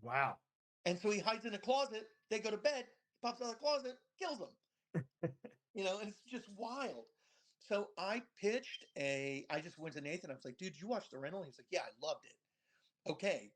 Wow. And so he hides in a closet. They go to bed, pops out of the closet, kills them. And it's just wild. So I just went to Nathan. I was like, dude, did you watch the rental? He's like, yeah, I loved it. Okay,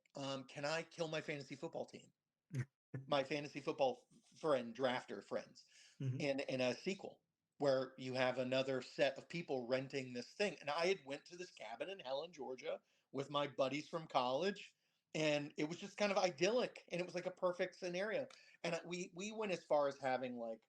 can I kill my fantasy football team? My fantasy football drafter friends, in a sequel where you have another set of people renting this thing. And I had went to this cabin in Helen, Georgia with my buddies from college, and it was just kind of idyllic, and it was like a perfect scenario. And we went as far as having like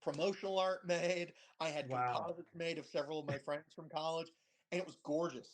promotional art made. I had composites made of several of my friends from college, and it was gorgeous.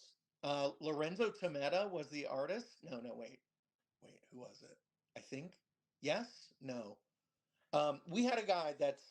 Lorenzo Tometa was the artist. No, wait, who was it? I think yes, no. We had a guy that's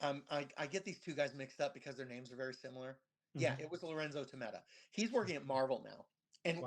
I get these two guys mixed up because their names are very similar. Yeah, it was Lorenzo Tometa. He's working at Marvel now, and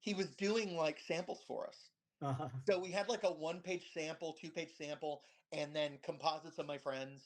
he was doing like samples for us. So we had like a 1-page sample, 2-page sample, and then composites of my friends,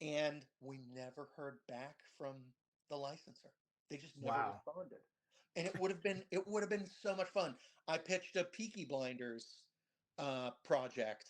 and we never heard back from the licenser. They just never responded. And it would have been so much fun. I pitched a Peaky Blinders project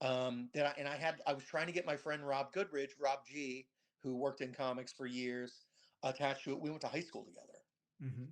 I was trying to get my friend Rob Goodridge, Rob G, who worked in comics for years, attached to it. We went to high school together.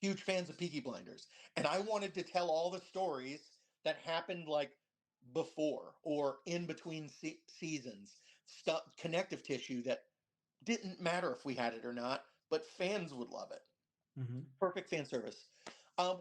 Huge fans of Peaky Blinders. And I wanted to tell all the stories that happened like before or in between seasons, stuff, connective tissue that didn't matter if we had it or not, but fans would love it. Perfect fan service.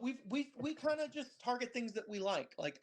We kind of just target things that we like. Like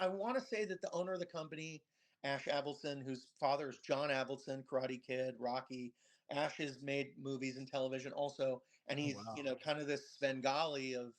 I want to say that the owner of the company, Ash Avildsen, whose father is John Avildsen, Karate Kid, Rocky. Ash has made movies and television also, and he's kind of this Svengali of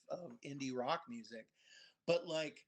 indie rock music. But like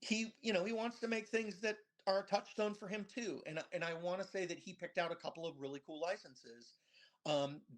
he wants to make things that are a touchstone for him too. And I want to say that he picked out a couple of really cool licenses.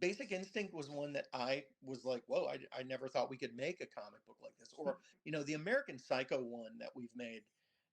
Basic Instinct was one that I was like, whoa, I never thought we could make a comic book like this. Or, the American Psycho one that we've made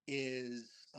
is,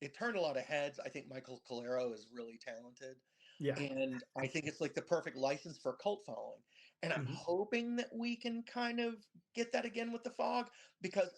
it turned a lot of heads. I think Michael Calero is really talented. Yeah. And I think it's like the perfect license for a cult following. And I'm hoping that we can kind of get that again with The Fog, because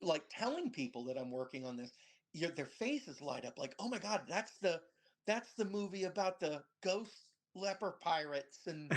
like telling people that I'm working on this, their faces light up like, oh my God, that's the movie about the ghost leper pirates and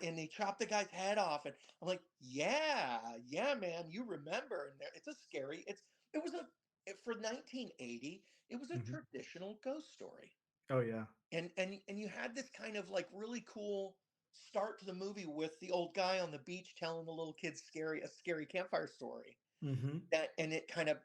they chop the guy's head off, and I'm like, yeah, man, you remember. And it's a scary. For 1980, it was a traditional ghost story. Oh yeah. And you had this kind of like really cool start to the movie with the old guy on the beach telling the little kids a scary campfire story. And it kind of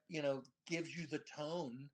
gives you the tone,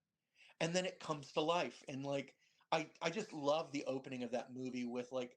and then it comes to life. And like I just love the opening of that movie with like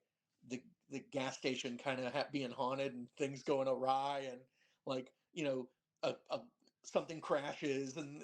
the gas station kind of being haunted and things going awry, and like something crashes, and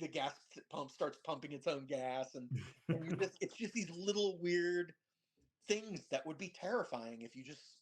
the gas pump starts pumping its own gas, and it's just these little weird things that would be terrifying if you just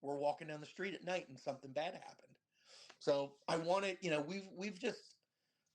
were walking down the street at night and something bad happened. So I wanted,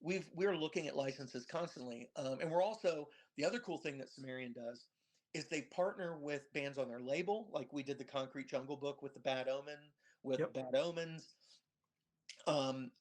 we're looking at licenses constantly. And we're also, the other cool thing that Sumerian does is they partner with bands on their label. Like we did the Concrete Jungle book with Bad Omens.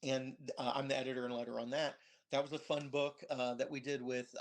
And I'm the editor and letter on that. That was a fun book that we did with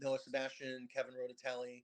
Noah Sebastian, Kevin Rodatelli,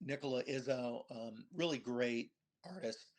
Nicola Izzo, really great artist.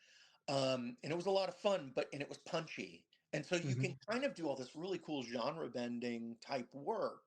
And it was a lot of fun, and it was punchy. And so you can kind of do all this really cool genre bending type work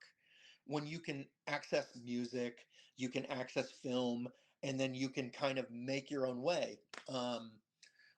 when you can access music, you can access film, and then you can kind of make your own way.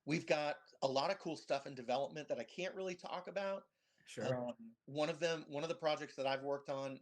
We've got a lot of cool stuff in development that I can't really talk about. Sure. One of the projects that I've worked on,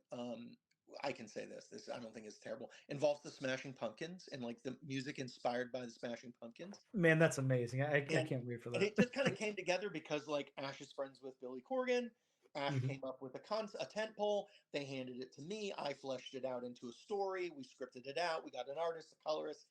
I can say this I don't think is terrible, involves the Smashing Pumpkins and like the music inspired by the Smashing Pumpkins. Man, that's amazing. I can't wait for that. And it just kind of came together because like Ash is friends with Billy Corgan. Ash came up with a tent pole. They handed it to me. I fleshed it out into a story. We scripted it out. We got an artist, a colorist,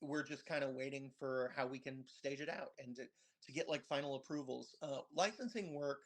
We're just kind of waiting for how we can stage it out and to get like final approvals. Licensing work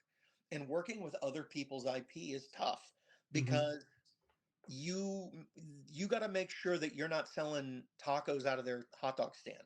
and working with other people's IP is tough because you got to make sure that you're not selling tacos out of their hot dog stand.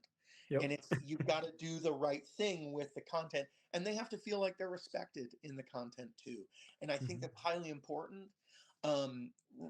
Yep. And you've got to do the right thing with the content, and they have to feel like they're respected in the content too. And I think that's highly important.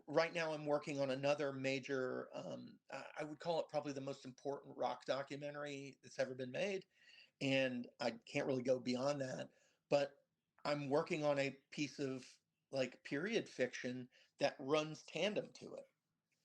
Right now I'm working on another major, I would call it probably the most important rock documentary that's ever been made. And I can't really go beyond that, but I'm working on a piece of like period fiction that runs tandem to it.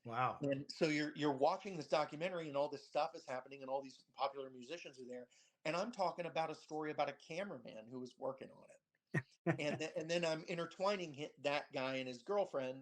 Wow. And so you're watching this documentary and all this stuff is happening and all these popular musicians are there. And I'm talking about a story about a cameraman who was working on it. And then I'm intertwining that guy and his girlfriend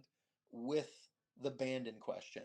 with the band in question.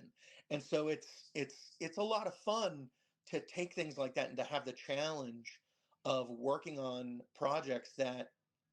And so it's a lot of fun to take things like that and to have the challenge of working on projects that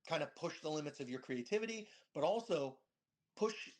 kind of push the limits of your creativity, but also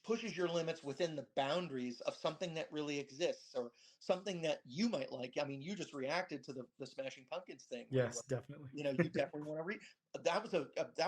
pushes your limits within the boundaries of something that really exists or something that you might like. I mean, you just reacted to the Smashing Pumpkins thing. Yes, definitely. You definitely want to read. That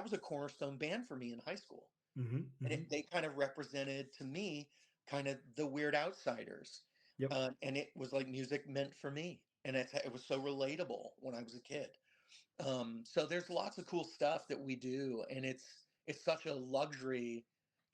was a cornerstone band for me in high school, and they kind of represented to me kind of the weird outsiders. Yep. And it was like music meant for me, and it was so relatable when I was a kid. So there's lots of cool stuff that we do, and it's such a luxury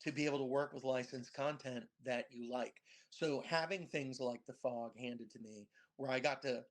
to be able to work with licensed content that you like. So having things like The Fog handed to me, where I got to,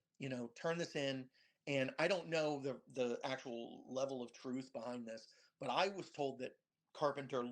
turn this in, and I don't know the actual level of truth behind this, but I was told that Carpenter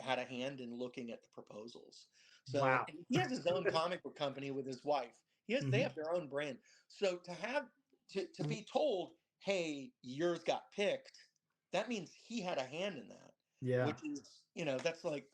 had a hand in looking at the proposals. So wow. he has his own comic book company with his wife. They have their own brand. So to be told, hey, yours got picked, that means he had a hand in that. Yeah. Which is, that's like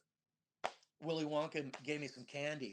Willy Wonka gave me some candy.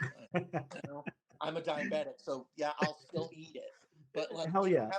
I'm a diabetic, so yeah, I'll still eat it. But like, hell yeah,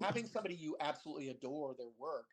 having somebody you absolutely adore their work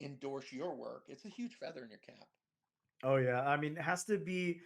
endorse your work, it's a huge feather in your cap. Oh yeah, I mean, it has to be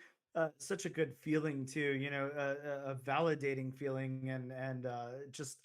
such a good feeling too. A validating feeling and just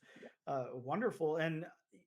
wonderful. And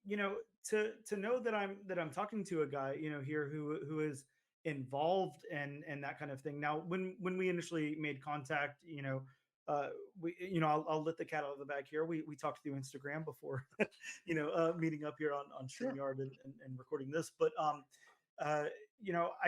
to know that I'm talking to a guy here who is involved in that kind of thing. Now, when we initially made contact, we I'll let the cat out of the bag here. We talked through Instagram before meeting up here on StreamYard and recording this, but I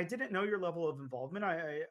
didn't know your level of involvement. I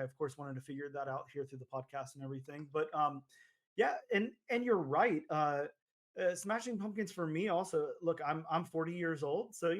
of course wanted to figure that out here through the podcast and everything. But yeah, and you're right. Smashing Pumpkins for me also. Look, I'm 40 years old, so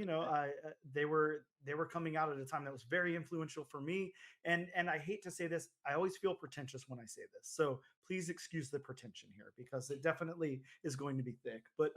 they were coming out at a time that was very influential for me. And I hate to say this, I always feel pretentious when I say this, so please excuse the pretension here because it definitely is going to be thick. But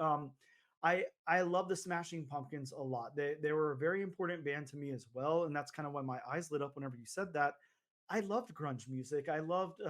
I love the Smashing Pumpkins a lot. They were a very important band to me as well, and that's kind of why my eyes lit up whenever you said that. I loved grunge music. I loved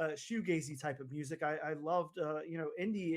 shoegazy type of music. I loved indie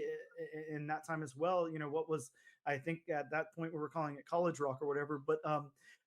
in that time as well. What was, I think at that point we were calling it college rock or whatever. But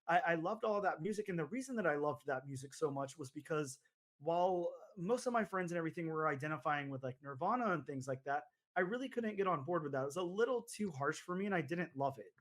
I loved all of that music, and the reason that I loved that music so much was because while most of my friends and everything were identifying with like Nirvana and things like that, I really couldn't get on board with that. It was a little too harsh for me, and I didn't love it.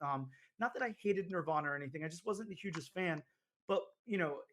Not that I hated Nirvana or anything. I just wasn't the hugest fan. But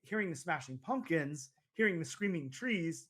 hearing the Smashing Pumpkins, hearing the Screaming Trees,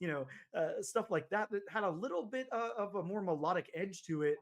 stuff like that had a little bit of a more melodic edge to it,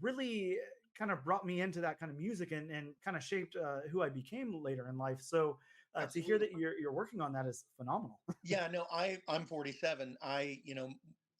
really kind of brought me into that kind of music and kind of shaped who I became later in life. So to hear that you're working on that is phenomenal. Yeah, no, I'm 47.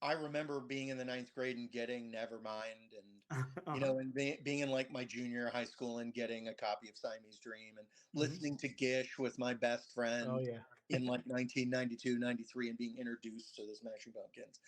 I remember being in the 9th grade and getting Nevermind and, and being in like my junior high school and getting a copy of Siamese Dream and listening to Gish with my best friend in like 1992, 93 and being introduced to the Smashing Pumpkins.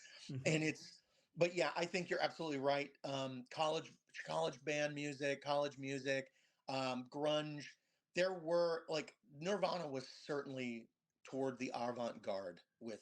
And but yeah, I think you're absolutely right. College band music, college music, grunge. There were like Nirvana was certainly toward the avant-garde with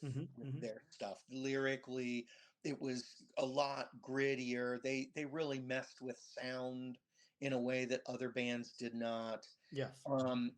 their stuff. Lyrically, it was a lot grittier. They really messed with sound in a way that other bands did not. Yes.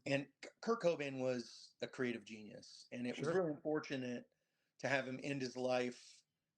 And Kurt Cobain was a creative genius, and it was really unfortunate to have him end his life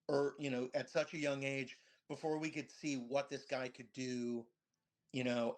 or, at such a young age, before we could see what this guy could do,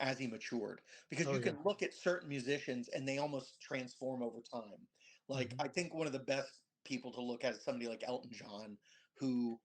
as he matured. Because Oh you yeah. can look at certain musicians and they almost transform over time. Like, Mhm. I think one of the best people to look at is somebody like Elton John, who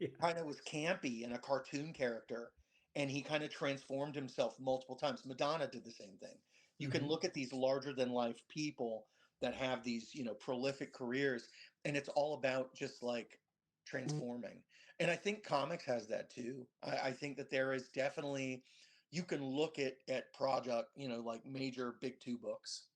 Yeah. kind of was campy and a cartoon character, and he kind of transformed himself multiple times. Madonna did the same thing. You can Mhm. look at these larger than life people that have these, prolific careers, and it's all about just like transforming. And I think comics has that too. I think that there is definitely, you can look at project, like major big two books,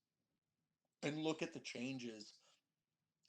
and look at the changes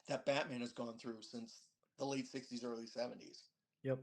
that Batman has gone through since the late 60s, early 70s, Yep.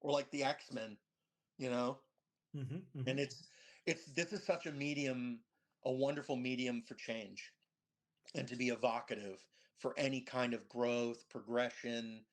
or like the X-Men, you know. Mhm. And Mhm. it's this is such a medium, a wonderful medium for change, and to be evocative for any kind of growth, progression,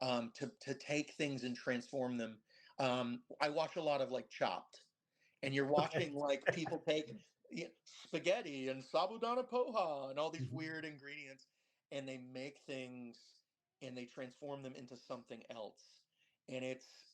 to take things and transform them. I watch a lot of like Chopped, and you're Okay. watching like people take spaghetti and sabudana poha and all these Mhm. weird ingredients, and they make things and they transform them into something else. And it's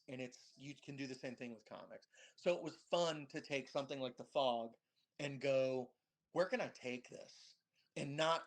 you can do the same thing with comics. So it was fun to take something like The Fog and go, where can I take this? And not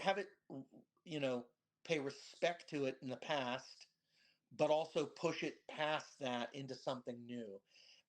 have it, you know, pay respect to it in the past, but also push it past that into something new.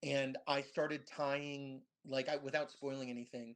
And I started tying, like, without spoiling anything,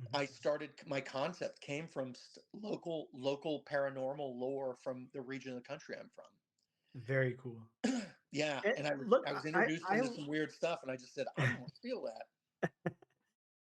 Mhm. I started, my concept came from local paranormal lore from the region of the country I'm from. Very cool. Yeah, and Look, I was introduced I into some weird stuff, and I just said, I'm gonna steal that.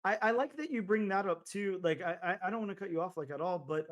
I like that you bring that up too. Like, I don't want to cut you off like at all, but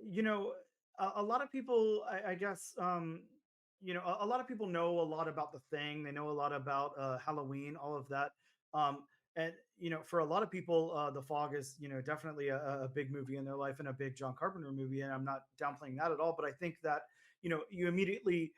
you know, a lot of people, I guess, a lot of people know a lot about the Thing. They know a lot about Halloween, all of that. And for a lot of people, The Fog is definitely a big movie in their life and a big John Carpenter movie. And I'm not downplaying that at all. But I think that you immediately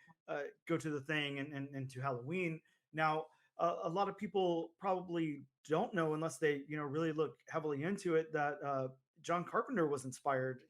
go to the Thing and to Halloween. Now, a lot of people probably don't know unless they really look heavily into it that John Carpenter was inspired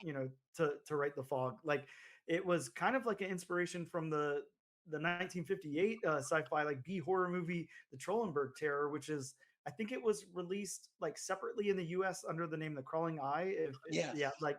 to write The Fog. Like, it was kind of like an inspiration from the 1958 sci-fi like B horror movie The Trollenberg Terror, which is, I think it was released like separately in the US under the name The Crawling Eye. Yes. Yeah, like,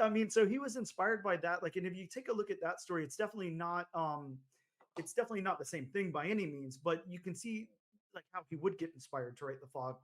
I mean, so he was inspired by that. Like, and if you take a look at that story, it's definitely not the same thing by any means, but you can see like how he would get inspired to write The Fog,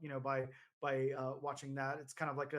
by watching that. It's kind of like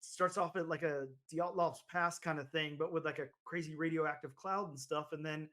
starts off at like a The Outlaw's Past kind of thing, but with like a crazy radioactive cloud and stuff. And then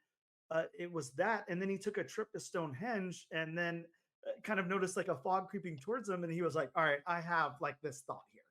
it was that, and then he took a trip to Stonehenge, and then kind of noticed like a fog creeping towards him, and he was like, "All right, I have like this thought here."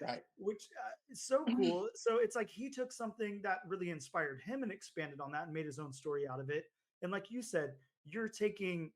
Right. Which is so cool. So it's like he took something that really inspired him and expanded on that and made his own story out of it. And like you said, you're taking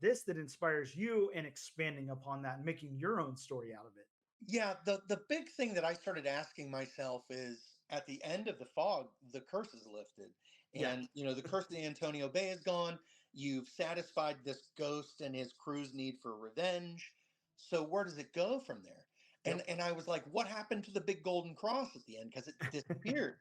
this that inspires you and expanding upon that and making your own story out of it. Yeah, the big thing that I started asking myself is, at the end of The Fog, the curse is lifted. Yeah. And, the curse of the Antonio Bay is gone. You've satisfied this ghost and his crew's need for revenge. So where does it go from there? And Yep. and I was like, what happened to the big golden cross at the end? Because it disappeared.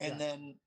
Yeah. And then,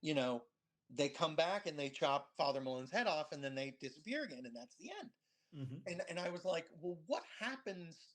they come back and they chop Father Malone's head off, and then they disappear again, and that's the end. Hmm. And I was like, well, what happens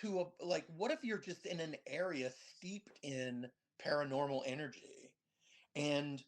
to like, what if you're just in an area steeped in paranormal energy, and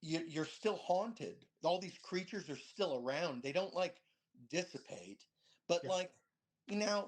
you're still haunted, all these creatures are still around, they don't like dissipate, but Yeah. like,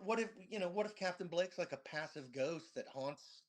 what if Captain Blake's like a passive ghost that haunts,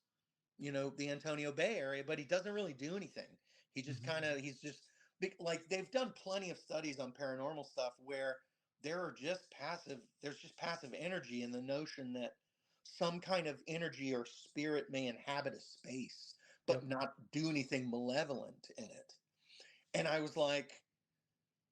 the Antonio Bay area, but he doesn't really do anything. He just Hmm. kind of, he's just like, they've done plenty of studies on paranormal stuff where there's just passive energy, and the notion that some kind of energy or spirit may inhabit a space Yep. but not do anything malevolent in it. And I was like,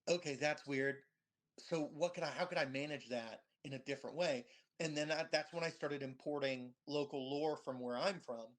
okay, that's weird. So how could I manage that in a different way? And then that's when I started importing local lore from where I'm from,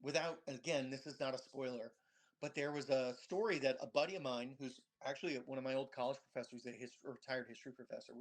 without, again, this is not a spoiler, but there was a story that a buddy of mine, who's actually one of my old college professors, a retired history professor,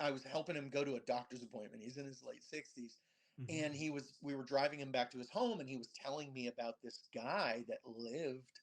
I was helping him go to a doctor's appointment. He's in his late 60s. Hmm. And we were driving him back to his home, and he was telling me about this guy that lived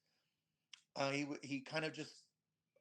He kind of just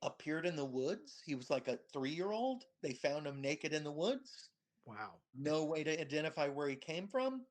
appeared in the woods. He was like a 3-year-old. They found him naked in the woods. Wow. No way to identify where he came from,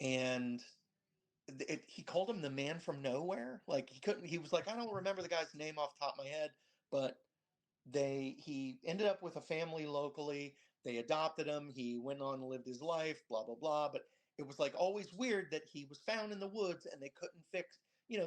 and he called him the man from nowhere. Like he couldn't. He was like, I don't remember the guy's name off the top of my head, but he ended up with a family locally. They adopted him. He went on and lived his life. Blah blah blah. But it was like always weird that he was found in the woods and they couldn't fix.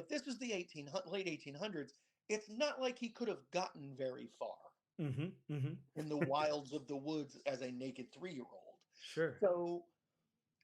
This was the late 1800s. It's not like he could have gotten very far in the wilds of the woods as a naked 3-year-old. Sure. So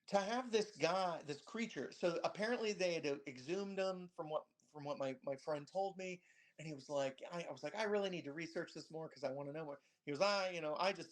to have this guy, this creature, so apparently they had exhumed him from what my friend told me, and he was like, I was like, I really need to research this more because I want to know more. He was,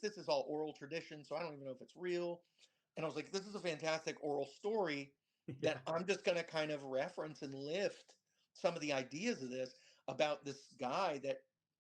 this is all oral tradition, so I don't even know if it's real. And I was like, this is a fantastic oral story that I'm just going to kind of reference and lift some of the ideas of this about this guy that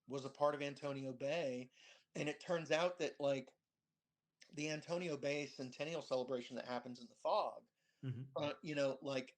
was a part of Antonio Bay. And it turns out that like the Antonio Bay centennial celebration that happens in the fog, like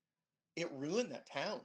it ruined that town.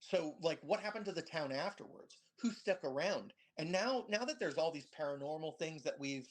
So like what happened to the town afterwards? Who stuck around? And now that there's all these paranormal things that we've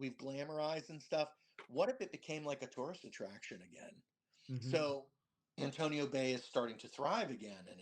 glamorized and stuff, what if it became like a tourist attraction again? So Antonio Bay is starting to thrive again, and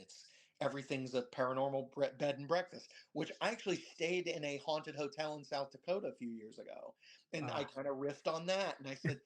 everything's a paranormal bed and breakfast, which I actually stayed in a haunted hotel in South Dakota a few years ago. And I kind of riffed on that. And I said,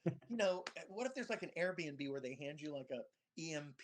what if there's like an Airbnb where they hand you like a EMP,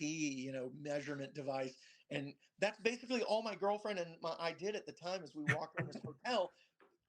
measurement device? And that's basically all my girlfriend and I did at the time as we walked around this hotel,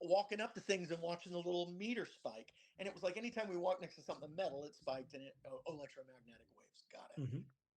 walking up to things and watching the little meter spike. And it was like anytime we walked next to something metal, it spiked, and electromagnetic waves. Got it.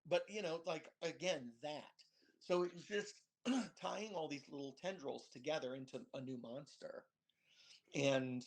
But, like, again, that. So it was just tying all these little tendrils together into a new monster and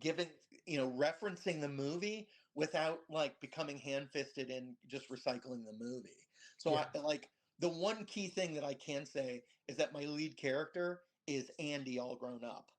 giving, referencing the movie without like becoming hand-fisted and just recycling the movie. So I like the one key thing that I can say is that my lead character is Andy all grown up.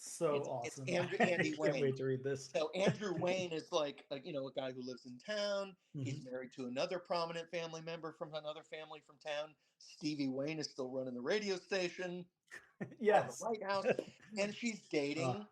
So awesome. It's Andy Wayne. Can't wait to read this. So Andrew Wayne is like, a guy who lives in town. He's married to another prominent family member from another family from town. Stevie Wayne is still running the radio station. Yes. The White House. And she's dating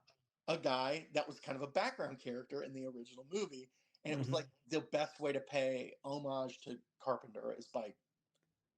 a guy that was kind of a background character in the original movie. And it was like the best way to pay homage to Carpenter is by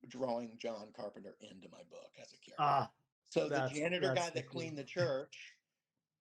drawing John Carpenter into my book as a character. So the janitor guy that cleaned the church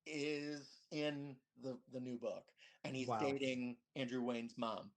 is in the new book, and he's dating Andrew Wayne's mom.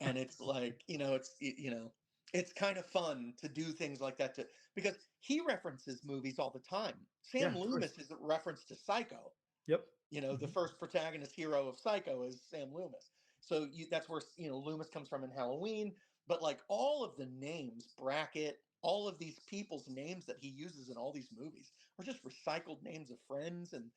And it's like, it's kind of fun to do things like that because he references movies all the time. Sam Loomis is a reference to Psycho. Yep. The first protagonist hero of Psycho is Sam Loomis. So that's where, Loomis comes from in Halloween. But like all of the names, Brackett, all of these people's names that he uses in all these movies are just recycled names of friends and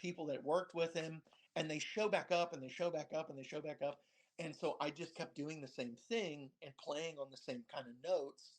people that worked with him. And they show back up and they show back up and they show back up. And so I just kept doing the same thing and playing on the same kind of notes,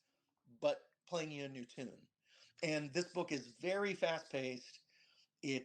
but playing you a new tune. And this book is very fast paced. I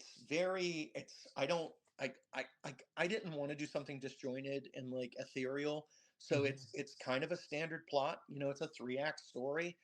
didn't want to do something disjointed and like ethereal. So it's kind of a standard plot. It's a 3-act story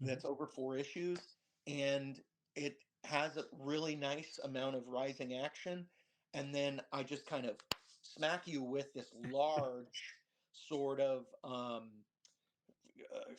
that's over 4 issues, and it has a really nice amount of rising action. And then I just kind of smack you with this large sort of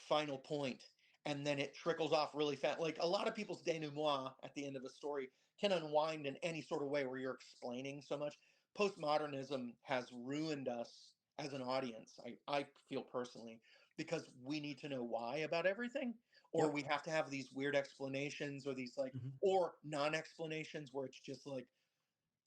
final point, and then it trickles off really fast. Like a lot of people's denouement at the end of a story can unwind in any sort of way where you're explaining so much. Postmodernism has ruined us as an audience, I feel personally, because we need to know why about everything, or we have to have these weird explanations or these like, or non-explanations where it's just like,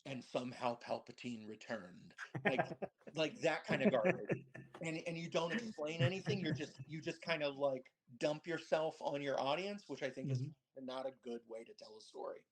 and somehow Palpatine returned, like that kind of garbage. And you don't explain anything. You just kind of like dump yourself on your audience, which I think is not a good way to tell a story.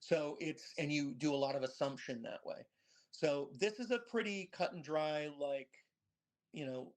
So and you do a lot of assumption that way. So this is a pretty cut and dry, like,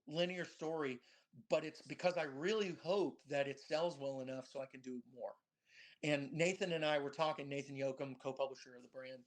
linear story, but it's because I really hope that it sells well enough so I can do more. And Nathan and I were talking, Nathan Yoakum, co-publisher of the brand.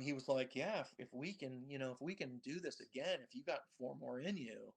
He was like, yeah, if we can do this again, if you got 4 more in you,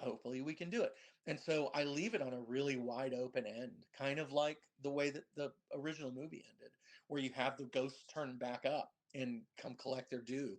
hopefully we can do it. And so I leave it on a really wide open end, kind of like the way that the original movie ended, where you have the ghosts turn back up and come collect their due.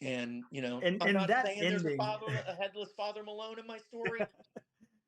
And I'm and not that saying there's ending, a headless Father Malone in my story,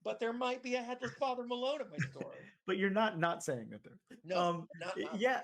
but there might be a headless Father Malone in my story. but you're not saying that there. No, not. Yeah,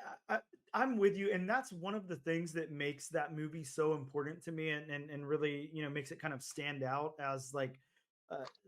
I'm with you, and that's one of the things that makes that movie so important to me, and really makes it kind of stand out as like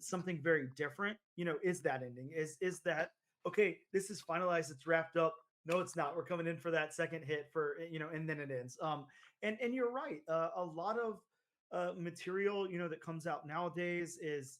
something very different. Is that ending? Is that okay? This is finalized. It's wrapped up. No, it's not. We're coming in for that second hit for and then it ends. And you're right. A lot of material that comes out nowadays is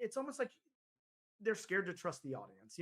it's almost like they're scared to trust the audience.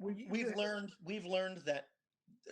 We've learned that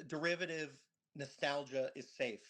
derivative nostalgia is safe.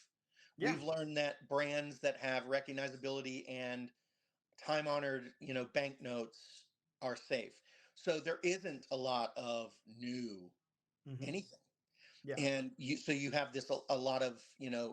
Yeah. We've learned that brands that have recognizability and time honored, banknotes are safe. So there isn't a lot of new anything. Yeah. And you have this a lot of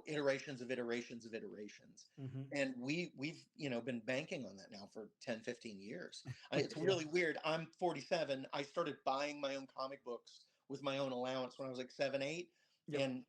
iterations of iterations of iterations, and we've been banking on that now for 10-15 years. It's really weird. I'm 47. I started buying my own comic books with my own allowance when I was like 7-8, and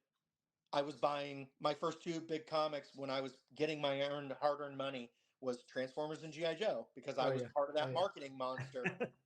I was buying my first two big comics when I was getting my hard-earned money was Transformers and GI Joe, because I was part of that marketing monster.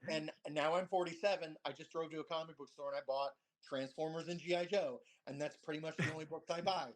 And now I'm 47. I just drove to a comic book store and I bought Transformers and GI Joe, and that's pretty much the only books I buy.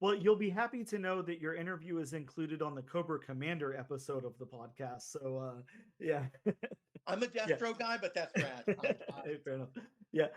Well, you'll be happy to know that your interview is included on the Cobra Commander episode of the podcast. So, yeah. I'm a Destro guy, but that's rad. Fair enough. Yeah.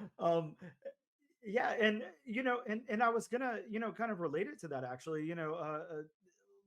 Yeah, and and I was gonna kind of relate it to that actually.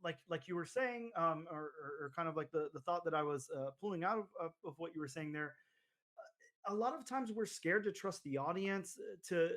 Like you were saying, or kind of like the thought that I was pulling out of what you were saying there. A lot of times we're scared to trust the audience to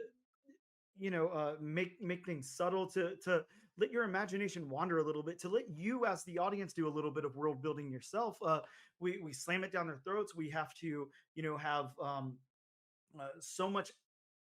make things subtle, to let your imagination wander a little bit, to let you as the audience do a little bit of world building yourself. We slam it down their throats. We have to have so much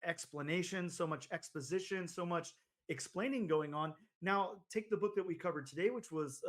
explanation, so much exposition, so much explaining going on. Now, take the book that we covered today, which was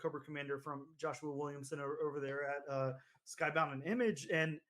Cobra Commander from Joshua Williamson over there at Skybound and Image. And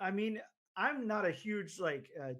I mean, I'm not a huge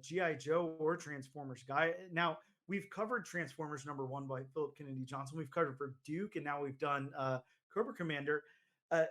GI Joe or Transformers guy. Now, we've covered Transformers #1 by Philip Kennedy Johnson. We've covered for Duke, and now we've done Cobra Commander.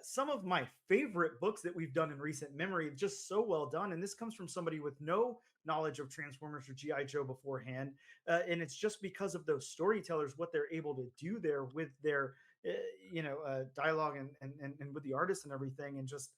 Some of my favorite books that we've done in recent memory, just so well done. And this comes from somebody with no knowledge of Transformers or GI Joe beforehand, and it's just because of those storytellers, what they're able to do there with their dialogue and with the artists and everything, and just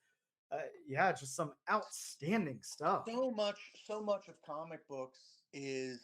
just some outstanding stuff. So much of comic books is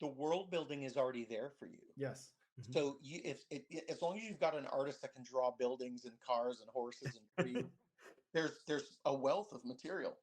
the world building is already there for you. Yes. So as long as you've got an artist that can draw buildings and cars and horses and trees, there's a wealth of material.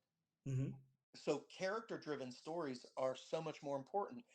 So character-driven stories are so much more important.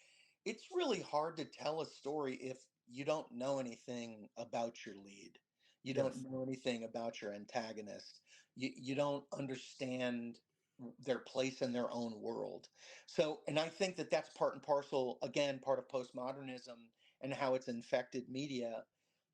It's really hard to tell a story if you don't know anything about your lead. You don't know anything about your antagonist. You don't understand their place in their own world. So, and I think that that's part and parcel, again, part of postmodernism and how it's infected media,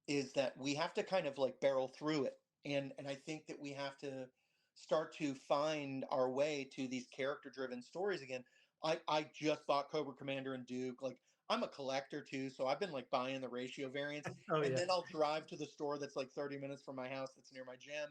is that we have to kind of like barrel through it. And I think that we have to start to find our way to these character-driven stories again. I just bought Cobra Commander and Duke. Like, I'm a collector too, so I've been like buying the ratio variants. Then I'll drive to the store that's like 30 minutes from my house that's near my gym,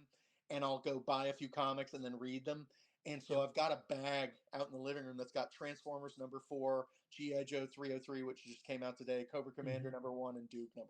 and I'll go buy a few comics and then read them. And so I've got a bag out in the living room that's got Transformers #4, G.I. Joe 303, which just came out today, Cobra Commander #1, and Duke #1.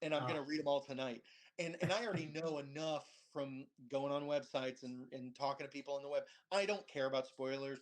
And I'm going to read them all tonight. And I already know enough from going on websites and talking to people on the web. I don't care about spoilers.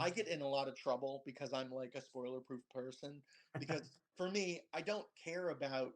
I get in a lot of trouble because I'm like a spoiler-proof person. Because for me, I don't care about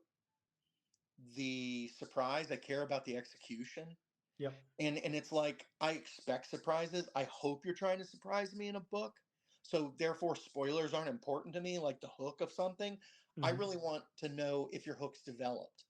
the surprise. I care about the execution. Yep. And it's like, I expect surprises. I hope you're trying to surprise me in a book. So therefore, spoilers aren't important to me, like the hook of something. I really want to know if your hook's developed.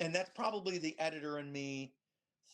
And that's probably the editor in me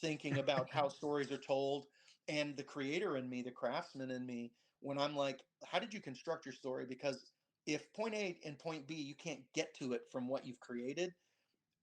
thinking about how stories are told, and the creator in me, the craftsman in me, when I'm like, how did you construct your story? Because if point A and point B, you can't get to it from what you've created,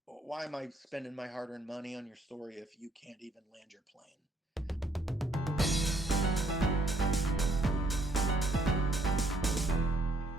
why am I spending my hard-earned money on your story if you can't even land your plane?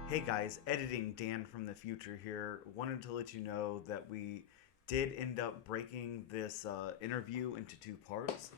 Hey guys, editing Dan from the future here. Wanted to let you know that we did end up breaking this interview into 2 parts.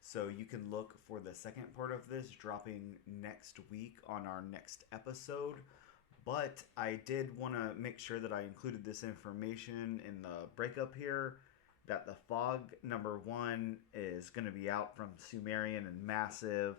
So you can look for the second part of this dropping next week on our next episode. But I did want to make sure that I included this information in the breakup here, that the Fog #1 is going to be out from Sumerian and Massive.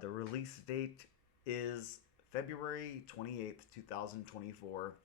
The release date is February 28th, 2024.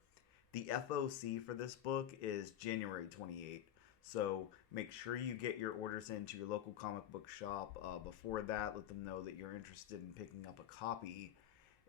The FOC for this book is January 28th. So make sure you get your orders into your local comic book shop before that. Let them know that you're interested in picking up a copy.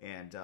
And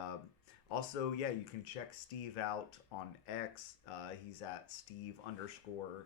also, yeah, you can check Steve out on X. He's at Steve_Ekstrom.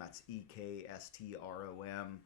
That's EKSTROM.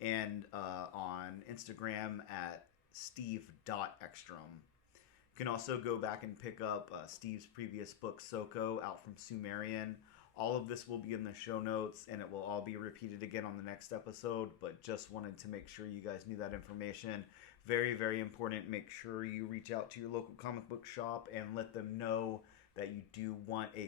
And on Instagram at Steve.Ekstrom. You can also go back and pick up Steve's previous book, Soko, out from Sumerian. All of this will be in the show notes, and it will all be repeated again on the next episode, but just wanted to make sure you guys knew that information. Very, very important. Make sure you reach out to your local comic book shop and let them know that you do want a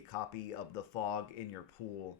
copy of The Fog in your pool.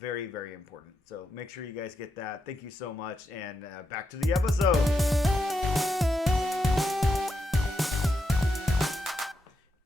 Very, very important. So make sure you guys get that. Thank you so much, and back to the episode.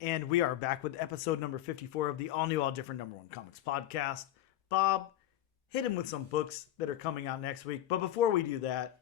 And we are back with episode number 54 of the all-new, all-different #1 Comics podcast. Bob, hit him with some books that are coming out next week. But before we do that,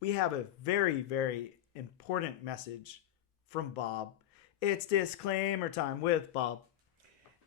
we have a very, very important message from Bob. It's disclaimer time with Bob.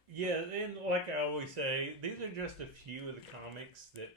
Yeah, and like I always say, these are just a few of the comics that,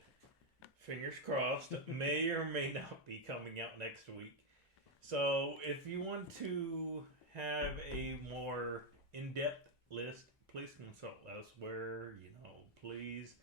fingers crossed, may or may not be coming out next week. So if you want to have a more in-depth list, please consult us where, please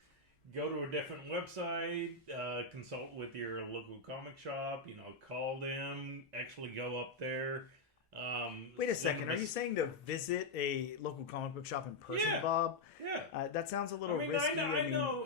go to a different website, consult with your local comic shop, call them, actually go up there. Wait a second, are you saying to visit a local comic book shop in person, Yeah. Bob? Yeah. That sounds a little risky. I know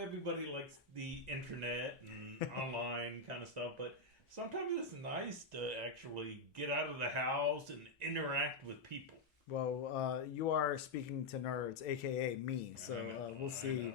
everybody likes the internet and online kind of stuff, but sometimes it's nice to actually get out of the house and interact with people. Well, you are speaking to nerds, a.k.a. me, so we'll see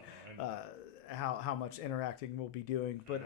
how much interacting we'll be doing. But,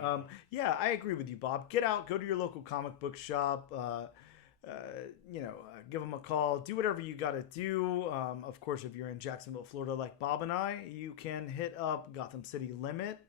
yeah, I agree with you, Bob. Get out, go to your local comic book shop, give them a call, do whatever you got to do. Of course, if you're in Jacksonville, Florida, like Bob and I, you can hit up Gotham City Limit.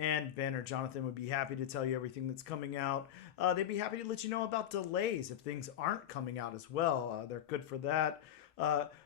And Ben or Jonathan would be happy to tell you everything that's coming out. They'd be happy to let you know about delays if things aren't coming out as well. They're good for that.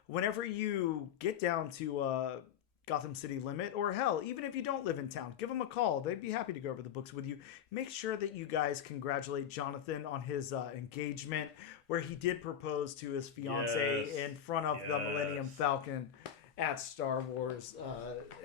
Whenever you get down to Gotham City Limit, or hell, even if you don't live in town, give them a call. They'd be happy to go over the books with you. Make sure that you guys congratulate Jonathan on his engagement, where he did propose to his fiancée in front of the Millennium Falcon at Star Wars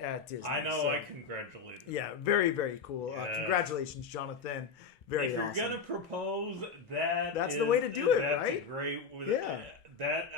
at Disney. I know, so, I congratulate him. Yeah, very, very cool. Congratulations, Jonathan. Very awesome. If you're going to propose, that's the way to do it, that's right? Great. Yeah. That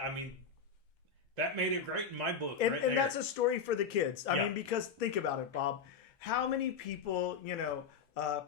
made it great in my book. And that's a story for the kids. I mean, because think about it, Bob. How many people,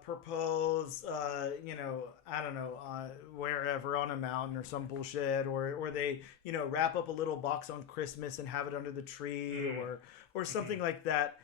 propose, I don't know, wherever on a mountain or some bullshit, or they, wrap up a little box on Christmas and have it under the tree or something like that.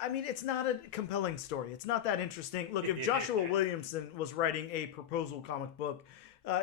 I mean, it's not a compelling story. It's not that interesting. Look, if Joshua Williamson was writing a proposal comic book,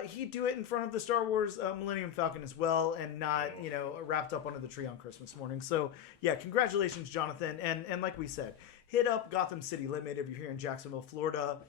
he'd do it in front of the Star Wars Millennium Falcon as well, and not, wrapped up under the tree on Christmas morning. So, yeah, congratulations, Jonathan. And like we said, hit up Gotham City Limit if you're here in Jacksonville, Florida.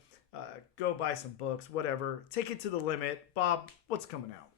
Go buy some books, whatever. Take it to the limit. Bob, what's coming out?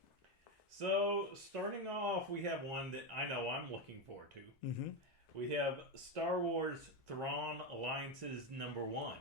So, starting off, we have one that I know I'm looking forward to. Mm-hmm. We have Star Wars Thrawn Alliances #1.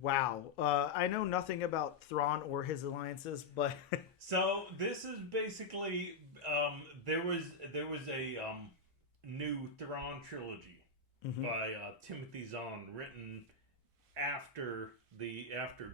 Wow. I know nothing about Thrawn or his alliances, but... So, this is basically... there was a new Thrawn trilogy by Timothy Zahn, written after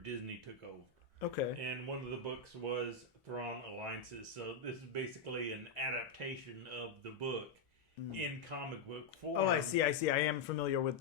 Disney took over. Okay. And one of the books was Thrawn Alliances. So, this is basically an adaptation of the book. in comic book form. Oh, I see. I am familiar with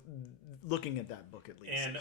looking at that book at least. And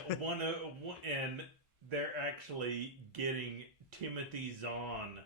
and they're actually getting Timothy Zahn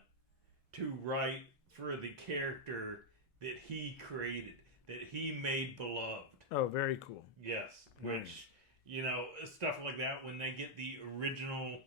to write for the character that he created, that he made beloved. Oh, very cool. Yes, which, you know, stuff like that, when they get the original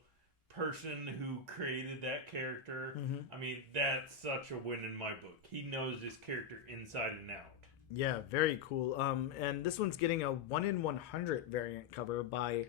person who created that character, I mean, that's such a win in my book. He knows this character inside and out. Yeah, very cool. And this one's getting a 1 in 100 variant cover by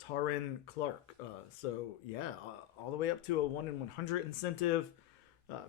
Taryn Clark. So yeah, all the way up to a 1 in 100 incentive.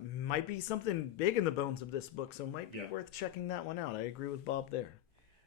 Might be something big in the bones of this book, so might be worth checking that one out. I agree with Bob there.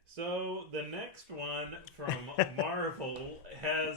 So the next one from Marvel has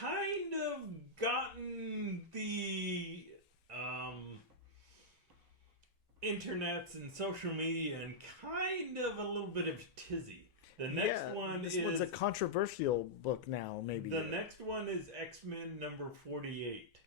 kind of gotten the internets and social media and kind of a little bit of tizzy. The next one this one's a controversial book now, maybe. The next one is X-Men number 48.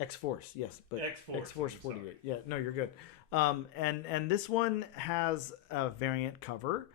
X-Force, yes, but X-Force 48. Sorry. Yeah, no, you're good. And this one has a variant cover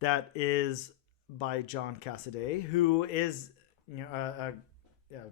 that is by John Cassaday, who is a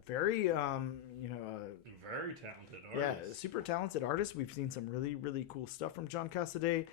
very very talented artist. Yeah, super talented artist. We've seen some really, really cool stuff from John Cassaday.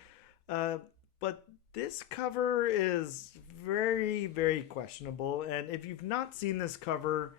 But this cover is very, very questionable. And if you've not seen this cover,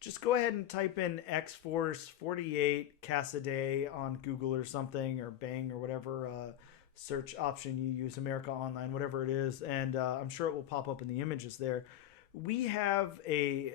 just go ahead and type in X-Force 48 Cassaday on Google or something, or Bing, or whatever search option you use, America Online, whatever it is. And I'm sure it will pop up in the images there. We have a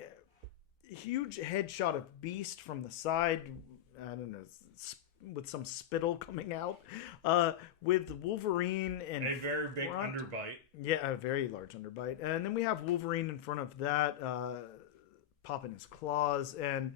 huge headshot of Beast from the side, I don't know, with some spittle coming out, with Wolverine in a very big front. underbite. Yeah, a very large underbite. And then we have Wolverine in front of that, popping his claws. And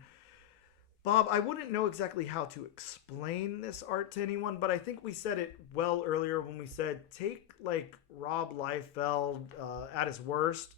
Bob, I wouldn't know exactly how to explain this art to anyone, but I think we said it well earlier when we said take like Rob Liefeld at his worst,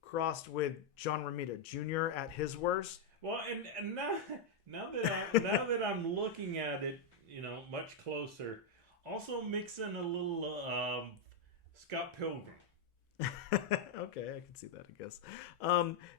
crossed with John Romita Jr. at his worst. Well, and now that I'm looking at it, much closer, also mix in a little Scott Pilgrim. Okay, I can see that, I guess.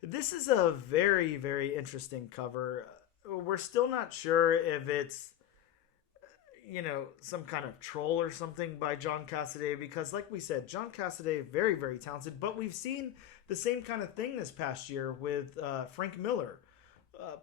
This is a very, very interesting cover. We're still not sure if it's some kind of troll or something by John Cassaday, because like we said, John Cassaday, very, very talented, but we've seen the same kind of thing this past year with Frank Miller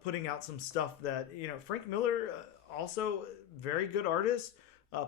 putting out some stuff that, Frank Miller, also very good artist,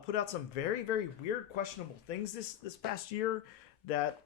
put out some very, very weird, questionable things this past year that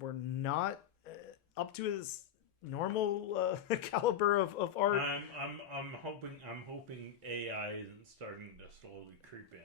were not up to his normal caliber of art. I'm hoping AI isn't starting to slowly creep in.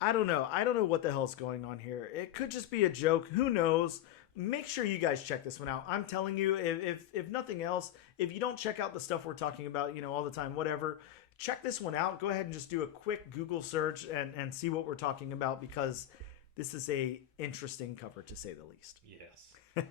I don't know what the hell's going on here. It could just be a joke. Who knows? Make sure you guys check this one out. I'm telling you, if nothing else, if you don't check out the stuff we're talking about, all the time, whatever, check this one out. Go ahead and just do a quick Google search and see what we're talking about, because this is a interesting cover, to say the least. Yes.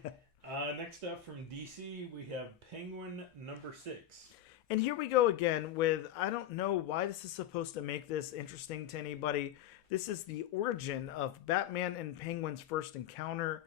Next up from DC, we have Penguin number 6. And here we go again with, I don't know why this is supposed to make this interesting to anybody. This is the origin of Batman and Penguin's first encounter.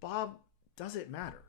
Bob, does it matter?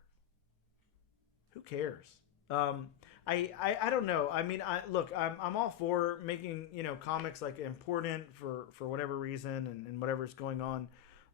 Who cares? I don't know. I mean, I'm all for making, comics like important for whatever reason and whatever's going on.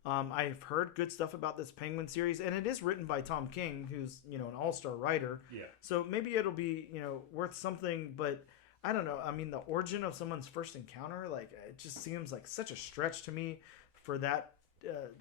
I've heard good stuff about this Penguin series, and it is written by Tom King, who's, an all-star writer. Yeah. So maybe it'll be, worth something, but I don't know. I mean, the origin of someone's first encounter, it just seems like such a stretch to me for that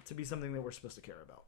to be something that we're supposed to care about.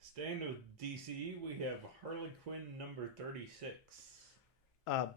Staying with DC, we have Harley Quinn number 36.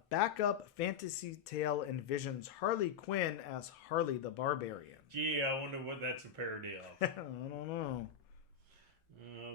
Backup fantasy tale envisions Harley Quinn as Harley the Barbarian. Gee, I wonder what that's a parody of. I don't know.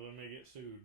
Let me get sued.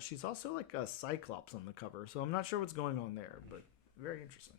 She's also like a Cyclops on the cover, so I'm not sure what's going on there, but very interesting.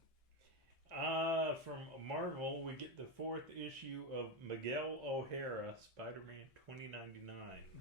From Marvel, we get the 4th issue of Miguel O'Hara, Spider-Man 2099.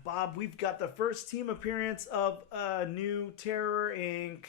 Bob, we've got the first team appearance of new Terror Inc.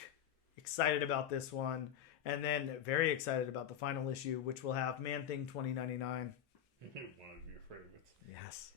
Excited about this one. And then very excited about the final issue, which will have Man-Thing 2099. One of your favorites. Yes.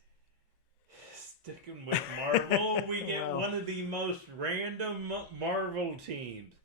Sticking with Marvel, we get one of the most random Marvel teams.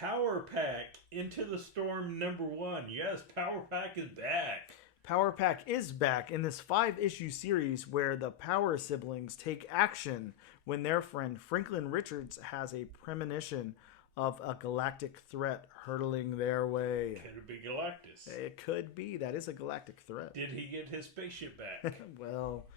Power Pack Into the Storm #1. Yes, Power Pack is back. Power Pack is back in this 5-issue series where the Power siblings take action when their friend Franklin Richards has a premonition of a galactic threat hurtling their way. Could it be Galactus? It could be. That is a galactic threat. Did he get his spaceship back? Well,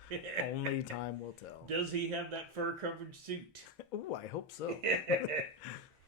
only time will tell. Does he have that fur-covered suit? Ooh, I hope so.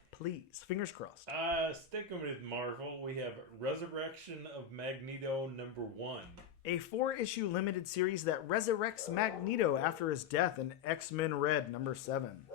Please. Fingers crossed. Sticking with Marvel, we have Resurrection of Magneto #1. A 4-issue limited series that resurrects Magneto after his death in X-Men Red #7.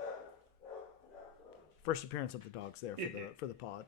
First appearance of the dogs there for the pod.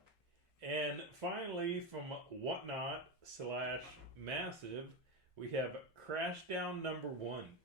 And finally, from Whatnot/Massive, we have Crashdown #1.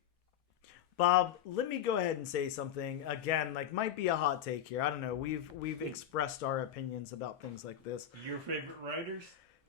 Bob, let me go ahead and say something again. Like, might be a hot take here. I don't know. We've expressed our opinions about things like this. Your favorite writers?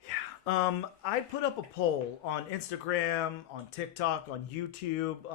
Yeah. I put up a poll on Instagram, on TikTok, on YouTube,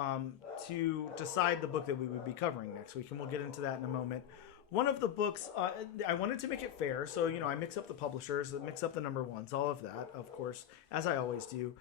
to decide the book that we would be covering next week, and we'll get into that in a moment. One of the books, I wanted to make it fair, so, I mix up the publishers, mix up the #1s, all of that, of course, as I always do.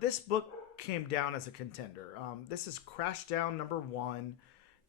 This book came down as a contender. This is Crashdown #1.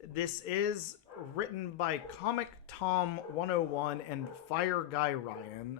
This is written by Comic Tom 101 and Fire Guy Ryan,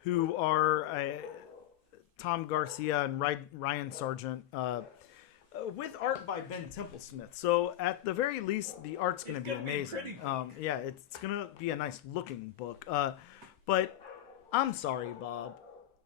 who are Tom Garcia and Ryan Sargent, with art by Ben Templesmith. So at the very least, the art's going to be amazing. Yeah, it's going to be a nice looking book. But I'm sorry, Bob.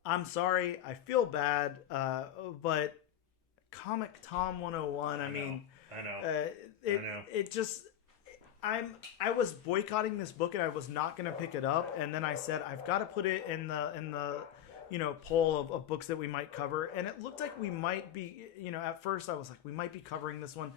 I'm sorry. I feel bad. But Comic Tom 101, I know. It just... I was boycotting this book and I was not going to pick it up. And then I said, I've got to put it in the poll of books that we might cover. And it looked like we might be, at first I was like, we might be covering this one.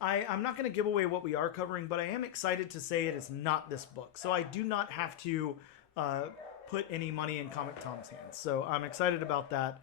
I'm not going to give away what we are covering, but I am excited to say it is not this book. So I do not have to put any money in Comic Tom's hands. So I'm excited about that.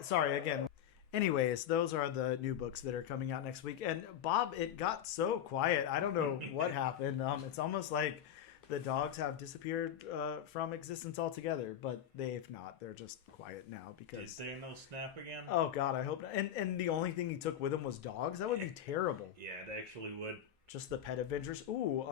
Sorry, again. Anyways, those are the new books that are coming out next week. And Bob, it got so quiet. I don't know what happened. It's almost like the dogs have disappeared from existence altogether, but they've not. They're just quiet now because... Did Thanos snap again? Oh, God, I hope not. And the only thing he took with him was dogs? That would be terrible. Yeah, it actually would. Just the pet Avengers. Ooh,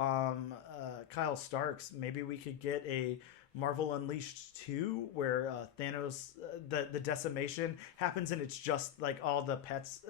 Kyle Starks. Maybe we could get a Marvel Unleashed 2 where Thanos, the decimation happens and it's just like all the pets.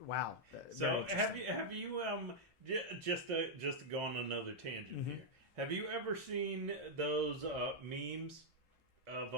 Wow. So have you just to go on another tangent here. Have you ever seen those memes of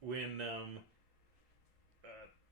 when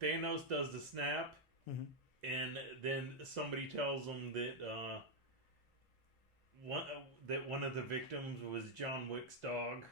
Thanos does the snap and then somebody tells him that one of the victims was John Wick's dog?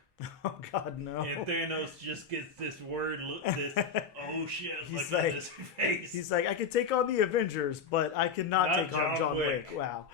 Oh God, no! And Thanos just gets this word, this oh shit, he's like his face. He's like, I could take on the Avengers, but I cannot take on John Wick. Wow,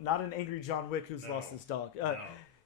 not an angry John Wick who's lost his dog. No.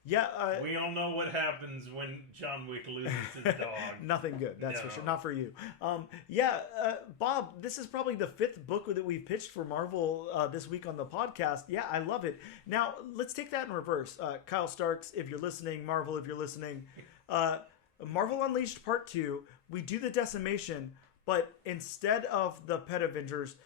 Yeah, we all know what happens when John Wick loses his dog. Nothing good, that's for sure. Not for you. Bob, this is probably the 5th book that we've pitched for Marvel this week on the podcast. Yeah, I love it. Now, let's take that in reverse. Kyle Starks, if you're listening, Marvel, if you're listening, Marvel Unleashed Part 2, we do the decimation, but instead of the Pet Avengers,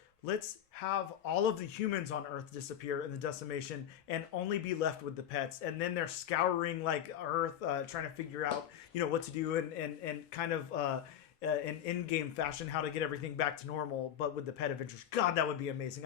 let's have all of the humans on Earth disappear in the decimation and only be left with the pets. And then they're scouring like Earth, trying to figure out, what to do and kind of in in-game fashion how to get everything back to normal, but with the Pet Avengers. God, that would be amazing.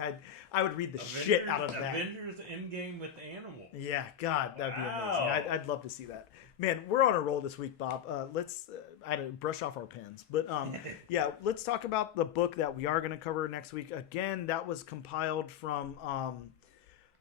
I would read the shit out of that. Avengers in-game with animals. Yeah, God, that'd be amazing. I'd love to see that. Man, we're on a roll this week, Bob. I had to brush off our pens. But yeah, let's talk about the book that we are going to cover next week. Again, that was compiled from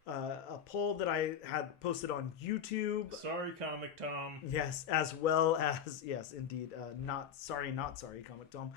a poll that I had posted on YouTube. Sorry, Comic Tom. Yes, as well as, yes, indeed, not sorry, Comic Tom.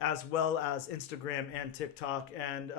As well as Instagram and TikTok. And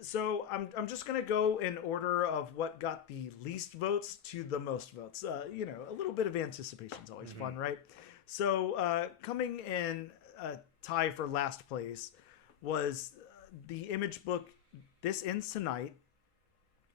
so I'm just going to go in order of what got the least votes to the most votes. A little bit of anticipation is always fun, right? So coming in tie for last place was the Image book This Ends Tonight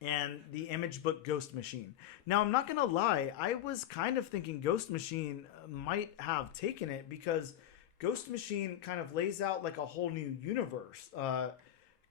and the Image book Ghost Machine. Now, I'm not going to lie, I was kind of thinking Ghost Machine might have taken it because Ghost Machine kind of lays out like a whole new universe.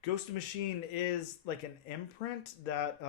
Ghost Machine is like an imprint that...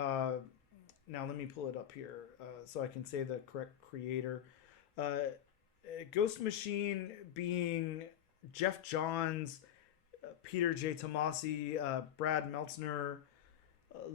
now, let me pull it up here so I can say the correct creator. Ghost Machine being Jeff Johns, Peter J. Tomasi, Brad Meltzner,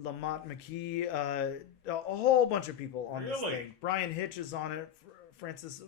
Lamont McKee, a whole bunch of people on this thing. Brian Hitch is on it, Francis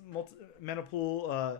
Menopool,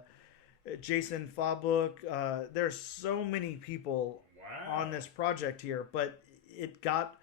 Jason Fabuk. There's so many people on this project here, but it got,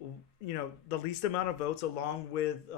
the least amount of votes along with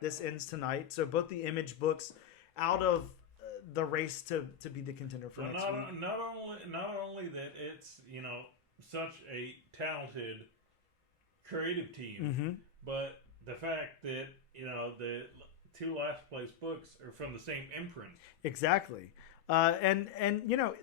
This Ends Tonight. So both the Image books out of the race to be the contender for next week. Not only that it's, such a talented creative team, but the fact that, the two last place books are from the same imprint. Exactly. And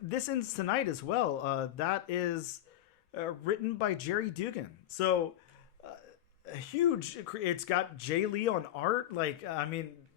This Ends Tonight as well. That is written by Jerry Dugan. So a huge, it's got Jay Lee on art.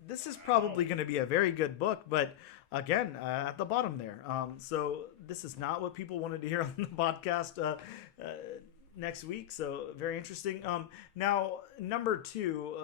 This is probably going to be a very good book, but again, at the bottom there. So this is not what people wanted to hear on the podcast next week. So very interesting. Now, number two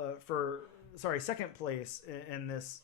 second place in this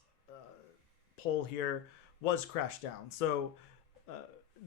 poll here was Crash Down. So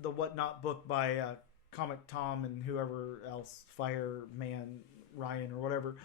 the Whatnot book by Comic Tom and whoever else, Fireman Ryan or whatever.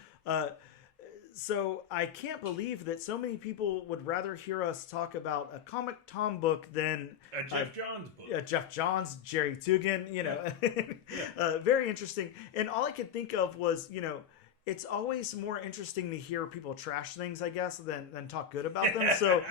So I can't believe that so many people would rather hear us talk about a Comic Tom book than a Jeff Johns book. Jeff Johns, Jerry Dugan, very interesting. And all I could think of was, it's always more interesting to hear people trash things, I guess, than talk good about them. So,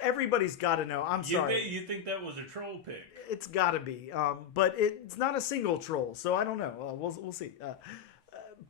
everybody's got to know. I'm sorry. You think that was a troll pick? It's got to be. But it's not a single troll, so I don't know. We'll see.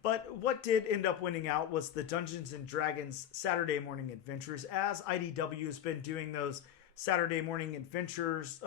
But what did end up winning out was the Dungeons & Dragons Saturday Morning Adventures, as IDW has been doing those Saturday Morning Adventures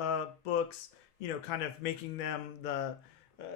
books, kind of making them the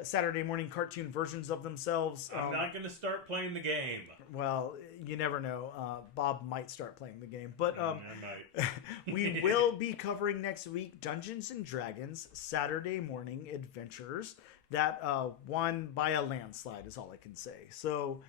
Saturday morning cartoon versions of themselves. I'm not going to start playing the game. Well, you never know. Bob might start playing the game. But I might. We will be covering next week Dungeons & Dragons Saturday Morning Adventures. That won by a landslide is all I can say. So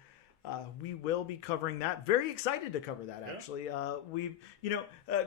we will be covering that. Very excited to cover that, actually. We've,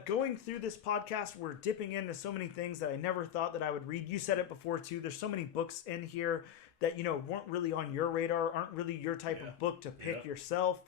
going through this podcast, we're dipping into so many things that I never thought that I would read. You said it before, too. There's so many books in here that, weren't really on your radar, aren't really your type of book to pick yourself.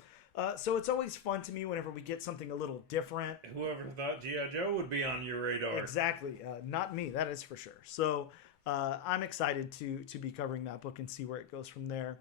So it's always fun to me whenever we get something a little different. Whoever thought G.I. Joe would be on your radar. Exactly. Not me, that is for sure. So I'm excited to be covering that book and see where it goes from there.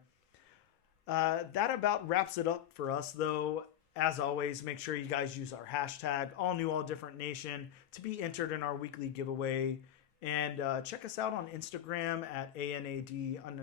That about wraps it up for us, though. As always, make sure you guys use our hashtag AllNewAllDifferentNation to be entered in our weekly giveaway. And check us out on Instagram at ANAD_1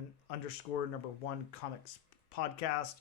Comics Podcast,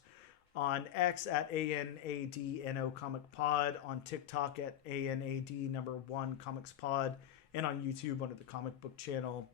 on X at ANADNO Comic Pod, on TikTok at ANAD1 Comics Pod, and on YouTube under the Comic Book Channel.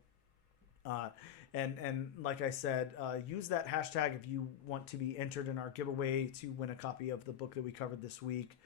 And like I said, use that hashtag if you want to be entered in our giveaway to win a copy of the book that we covered this week.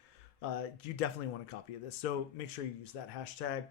You definitely want a copy of this, so make sure you use that hashtag.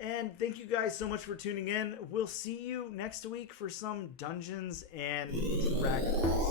And thank you guys so much for tuning in. We'll see you next week for some Dungeons and Dragons.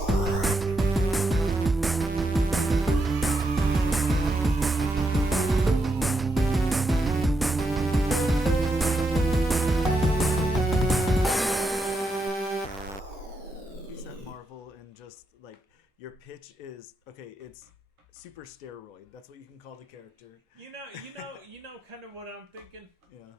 Your pitch is it's super steroid. That's what you can call the character. You know kind of what I'm thinking? Yeah.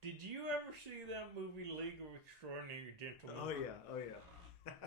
Did you ever see that movie League of Extraordinary Gentlemen? Oh yeah.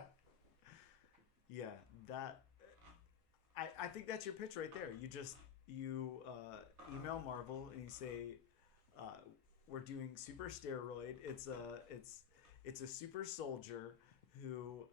Yeah, that I think that's your pitch right there. You email Marvel and you say we're doing super steroid. It's a super soldier who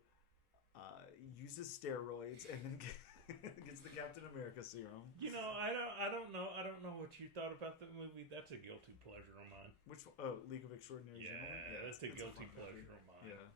uses steroids and then Gets the Captain America serum. You know, I don't know what you thought about the movie. That's a guilty pleasure of mine. Which one? Oh, League of Extraordinary Gentlemen? Yeah, that's a guilty pleasure of mine. Yeah.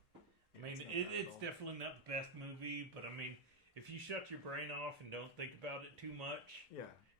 I mean, it's definitely not the best movie, but I mean, if you shut your brain off and don't think about it too much,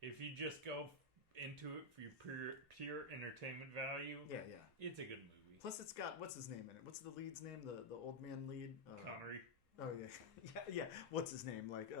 if you just go into it for your pure entertainment value, it's a good movie. Plus, it's got what's his name in it? What's the lead's name? The old man lead? Connery. Oh yeah. What's his name? Like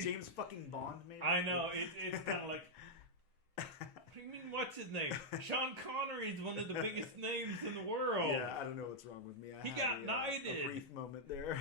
James fucking Bond, maybe. I know it's kind of like. What do you mean? What's his name? Sean Connery's one of the biggest names in the world. Yeah, I don't know what's wrong with me. He got knighted. A brief moment there.